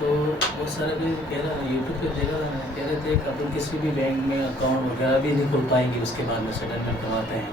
तो बहुत सारे कोई कह रहा है, यूट्यूब पे देखा था, कह रहे थे कि अपन किसी भी बैंक में अकाउंट वगैरह भी नहीं खोल पाएंगे उसके बाद में सेटलमेंट करवाते हैं,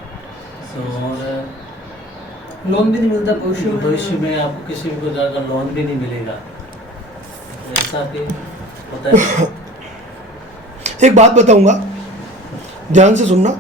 तो और लोन भी नहीं मिलता भविष्य में आपको किसी भी प्रकार का लोन भी नहीं मिलेगा, ऐसा भी होता है। एक बात बताऊंगा, ध्यान से सुनना।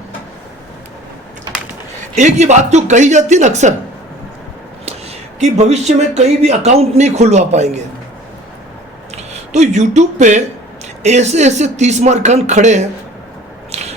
एक ये बात जो कही जाती है ना अक्सर कि भविष्य में कहीं भी अकाउंट नहीं खुलवा पाएंगे, तो YouTube पे ऐसे 30 मार्कान खड़े हैं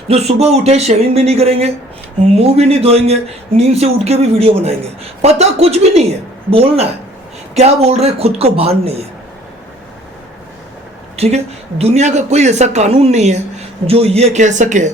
जो सुबह उठे शेविंग भी नहीं करेंगे, मुंह भी नहीं धोएंगे, नींद से उठ के भी वीडियो बनाएंगे, पता कुछ भी नहीं है, बोलना है, क्या बोल रहे हैं खुद को भान नहीं है, ठीक है। दुनिया का कोई ऐसा कानून नहीं है जो ये कह सके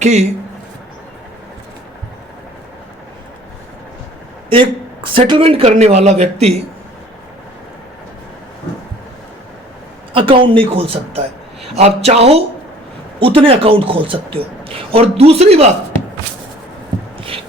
कि एक सेटलमेंट करने वाला व्यक्ति अकाउंट नहीं खोल सकता है। आप चाहो उतने अकाउंट खोल सकते हो। और दूसरी बात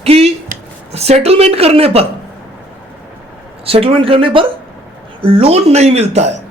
कि सेटलमेंट करने पर लोन नहीं मिलता है।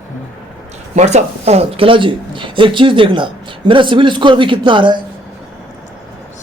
मर साहब, कैलाश जी एक चीज़ देखना, मेरा सिविल स्कोर अभी कितना आ रहा है?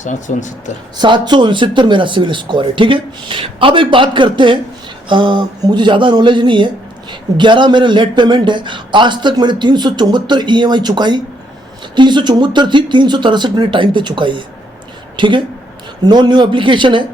769 मेरा सिविल स्कोर है, ठीक है। अब एक बात करते हैं, मुझे ज़्यादा नॉलेज नहीं है, 11 मेरे लेट पेमेंट है, आज तक मैंने 374 EMI चुकाई, 374 थी, 363 मैंने टाइम पे चुकाई है, ठीक है। नो न्यू एप्लीकेशन है,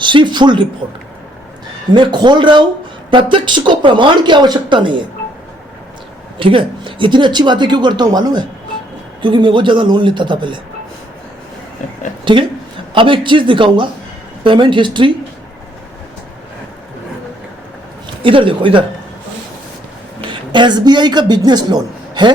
सी फुल रिपोर्ट मैं खोल रहा हूँ, प्रत्यक्ष को प्रमाण की आवश्यकता नहीं है, ठीक है। इतनी अच्छी बातें क्यों करता हूँ मालूम है? क्योंकि मैं बहुत ज़्यादा लोन लेता था पहले, ठीक है। अब एक चीज़ दिखाऊंगा, पेमेंट हिस्ट्री, इधर देखो, इधर SBI का बिजनेस लोन है,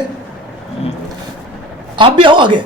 आप भी आओ आगे,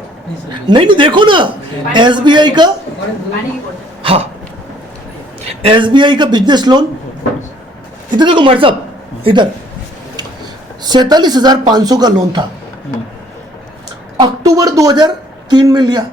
नहीं देखो ना, SBI का, हाँ SBI का बिजनेस लोन, इधर देखो मर साहब, इधर 47,500 का लोन था, अक्टूबर 2003 में लिया,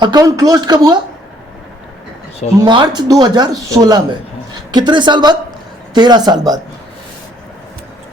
अकाउंट क्लोज कब हुआ? मार्च 2016 में, कितने साल बाद? 13 साल बाद।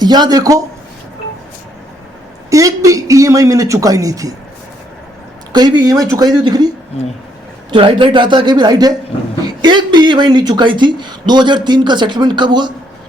यहां देखो, एक भी EMI मैंने चुकाई नहीं थी, कहीं भी EMI चुकाई थी दिख रही? जो राइट आता है कहीं भी राइट है, एक भी EMI नहीं चुकाई थी। 2003 का सेटलमेंट कब हुआ?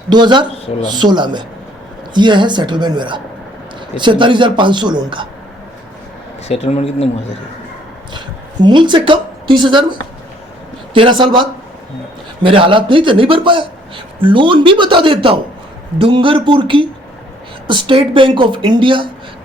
2016 में। यह है सेटलमेंट मेरा 47,500 लोन का। सेटलमेंट कितने में हुआ? मूल से कम 30,000 में, 13 साल बाद। मेरे हालात नहीं थे, नहीं भर पाया। लोन भी बता देता हूँ, डूंगरपुर की स्टेट बैंक ऑफ इंडिया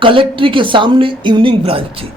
कलेक्ट्री के सामने इवनिंग ब्रांच थी।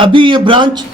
अभी ये ब्रांच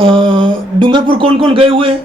डूंगरपुर कौन कौन गए हुए हैं?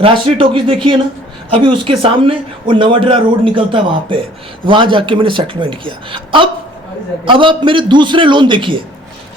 राष्ट्रीय टॉकीज देखी है ना, अभी उसके सामने वो नवाडरा रोड निकलता है, वहाँ पे, वहाँ जाके मैंने सेटलमेंट किया। अब आप मेरे दूसरे लोन देखिए,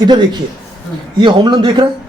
इधर देखिए, ये होम लोन देख रहे हैं,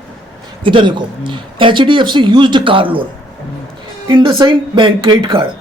इधर देखो, HDFC used car loan, IndusInd bank credit card,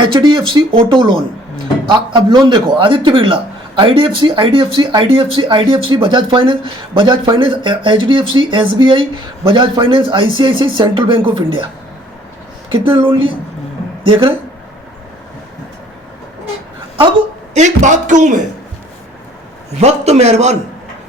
HDFC auto loan. अब लोन देखो, Aditya Birla, IDFC, Bajaj finance, HDFC, SBI, Bajaj finance, ICICI, central bank of India. कितने लोन लिए देख रहे हैं? अब एक बात कहूं मैं, वक्त मेहरबान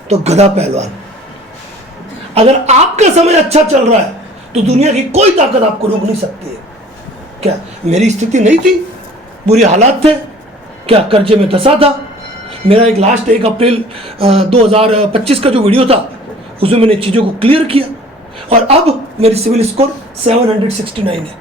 तो गधा पहलवान। अगर आपका समय अच्छा चल रहा है तो दुनिया की कोई ताकत आपको रोक नहीं सकती है। क्या मेरी स्थिति नहीं थी? बुरे हालात थे, क्या कर्जे में धंसा था। मेरा एक लास्ट 1 अप्रैल 2025 का जो वीडियो था उसमें मैंने चीज़ों को क्लियर किया, और अब मेरी सिविल स्कोर 769 है।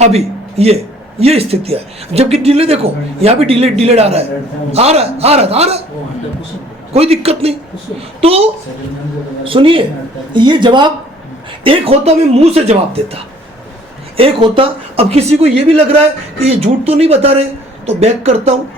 अभी ये स्थिति है। जबकि डिले देखो, यहाँ भी डिलेड आ रहा है, आ रहा है, कोई दिक्कत नहीं। तो सुनिए, ये जवाब एक होता मैं मुंह से जवाब देता, एक होता अब किसी को ये भी लग रहा है कि ये झूठ तो नहीं बता रहे, तो बैक करता हूँ।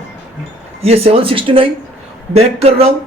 ये 769 बैक कर रहा हूँ।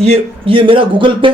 ये मेरा गूगल पे,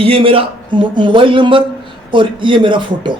ये मेरा मोबाइल नंबर, और ये मेरा फोटो।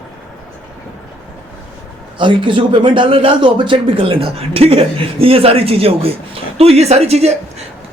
अगर किसी को पेमेंट डालना डाल दो, आप चेक भी कर लेना, ठीक है। ये सारी चीज़ें हो गई। तो ये सारी चीज़ें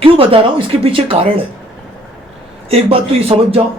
क्यों बता रहा हूँ, इसके पीछे कारण है। एक बात तो ये समझ जाओ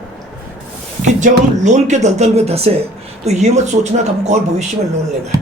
कि जब हम लोन के दलदल में धंसे हैं तो ये मत सोचना कि हमको और भविष्य में लोन लेना है।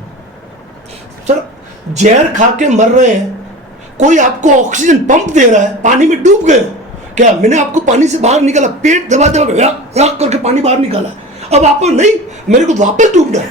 सर, जहर खा के मर रहे हैं, कोई आपको ऑक्सीजन पंप दे रहा है, पानी में डूब गए हो क्या? मैंने आपको पानी से बाहर निकाला, पेट दबा करके पानी बाहर निकाला। अब आपको नहीं, मेरे को वापस डूबना है,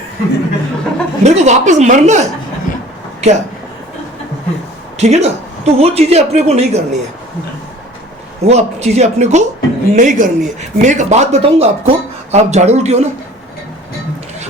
मेरे को वापस मरना है क्या? ठीक है ना? तो वो चीज़ें अपने को नहीं करनी है, वो चीज़ें अपने को नहीं करनी है। मैं एक बात बताऊंगा आपको, आप जाडोल के हो ना,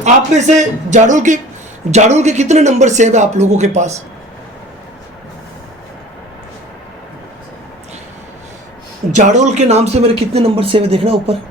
आप में से जाडोल के कितने नंबर सेव है आप लोगों के पास? जाडोल के नाम से मेरे कितने नंबर सेव है देखना ऊपर,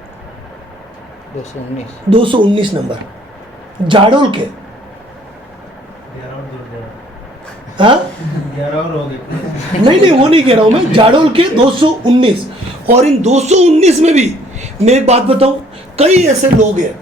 219 नंबर जाडोल के। हाँ, नहीं वो नहीं कह रहा हूं मैं, जाडोल के 219। और इन 219 में भी मैं एक बात बताऊं, कई ऐसे लोग हैं,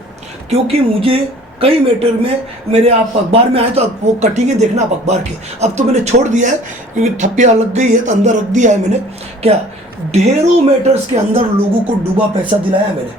क्योंकि मुझे कई मैटर में मेरे आप अखबार में आए तो वो कटिंगें देखना आप अखबार की। अब तो मैंने छोड़ दिया है क्योंकि थप्पियाँ लग गई है तो अंदर रख दिया है मैंने। क्या ढेरों मैटर्स के अंदर लोगों को डूबा पैसा दिलाया मैंने,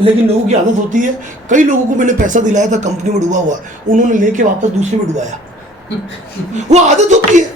लेकिन लोगों की आदत होती है, कई लोगों को मैंने पैसा दिलाया था कंपनी में डूबा हुआ, उन्होंने लेके वापस दूसरी में डुबाया। वो आदत होती है।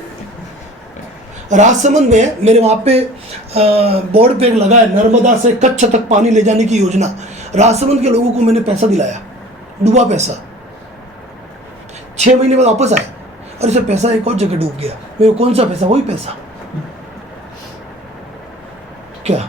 राजसमंद में मेरे वहाँ पे बोर्ड पे लगा है, नर्मदा से कच्छ तक पानी ले जाने की योजना। राजसमंद के लोगों को मैंने पैसा दिलाया, डूबा पैसा, 6 महीने बाद वापस आया, और इसे पैसा एक और जगह डूब गया। मेरे कौन सा पैसा? वही पैसा। क्या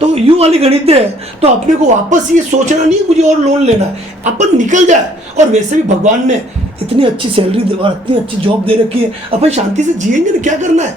तो यूं वाली गणित है। तो अपने को वापस ये सोचना नहीं मुझे और लोन लेना है, अपन निकल जाए। और वैसे भी भगवान ने इतनी अच्छी सैलरी और इतनी अच्छी जॉब दे रखी है, अपन शांति से जिएंगे ना, क्या करना है।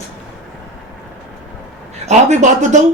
आप एक बात बताऊं,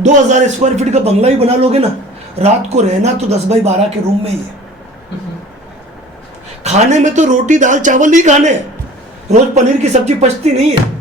2000 स्क्वायर फीट का बंगला ही बना लोगे ना, रात को रहना तो 10 बाई 12 के रूम में ही है। खाने में तो रोटी दाल चावल ही खाने, रोज पनीर की सब्जी पचती नहीं है।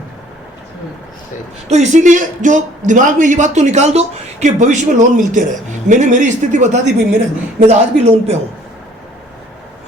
तो इसीलिए जो दिमाग में ये बात तो निकाल दो कि भविष्य में लोन मिलते रहे। मैंने मेरी स्थिति बता दी भाई, मैं आज भी लोन पे हूँ,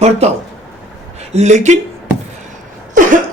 भरता हूँ, लेकिन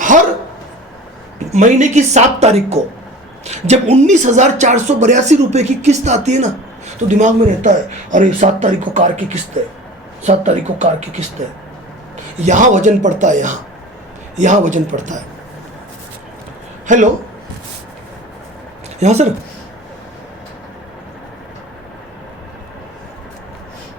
हर महीने की 7 तारीख को जब 19,482 रुपये की किस्त आती है ना, तो दिमाग में रहता है अरे 7 तारीख को कार की किस्त है, 7 तारीख को कार की किस्त है। यहाँ वजन पड़ता है, यहाँ वजन पड़ता है। हेलो, यहाँ सर,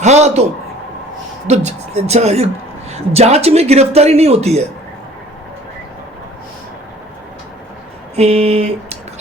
हाँ तो जांच में गिरफ्तारी नहीं होती है।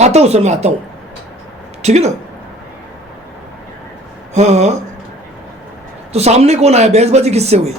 आता हूँ सर, मैं आता हूँ, ठीक है ना। हाँ, तो सामने कौन आया, बहसबाजी किससे हुई?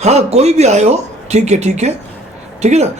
हाँ, कोई भी आए हो, ठीक है, ठीक है, ठीक है ना।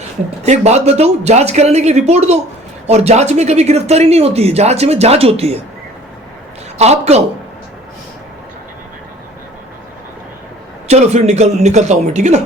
एक बात बताऊँ, जांच कराने के लिए रिपोर्ट दो, और जांच में कभी गिरफ्तारी नहीं होती है, जांच में जांच होती है। आप कहो, चलो फिर निकलता हूं मैं, ठीक है ना।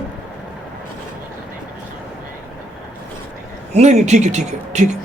नहीं नहीं, ठीक है ठीक है ठीक है,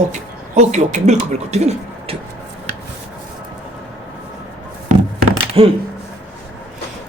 ओके ओके ओके, बिल्कुल बिल्कुल, ठीक है ना, ठीक।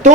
तो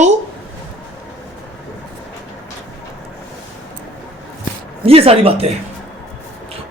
ये सारी बातें हैं।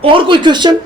और कोई क्वेश्चन?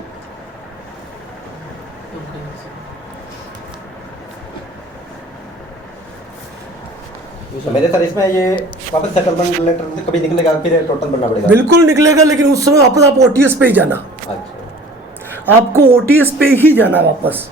तो मेरे सर इसमें ये वापस सेटलमेंट लेटर कभी निकलेगा, फिर टोटल बनना पड़ेगा? बिल्कुल निकलेगा, लेकिन उस समय वापस आप ओटीएस पे ही जाना, अच्छा, आपको ओटीएस पे ही जाना वापस,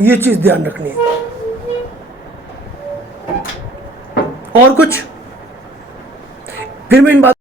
ये चीज ध्यान रखनी है। और कुछ? फिर मैं इन बात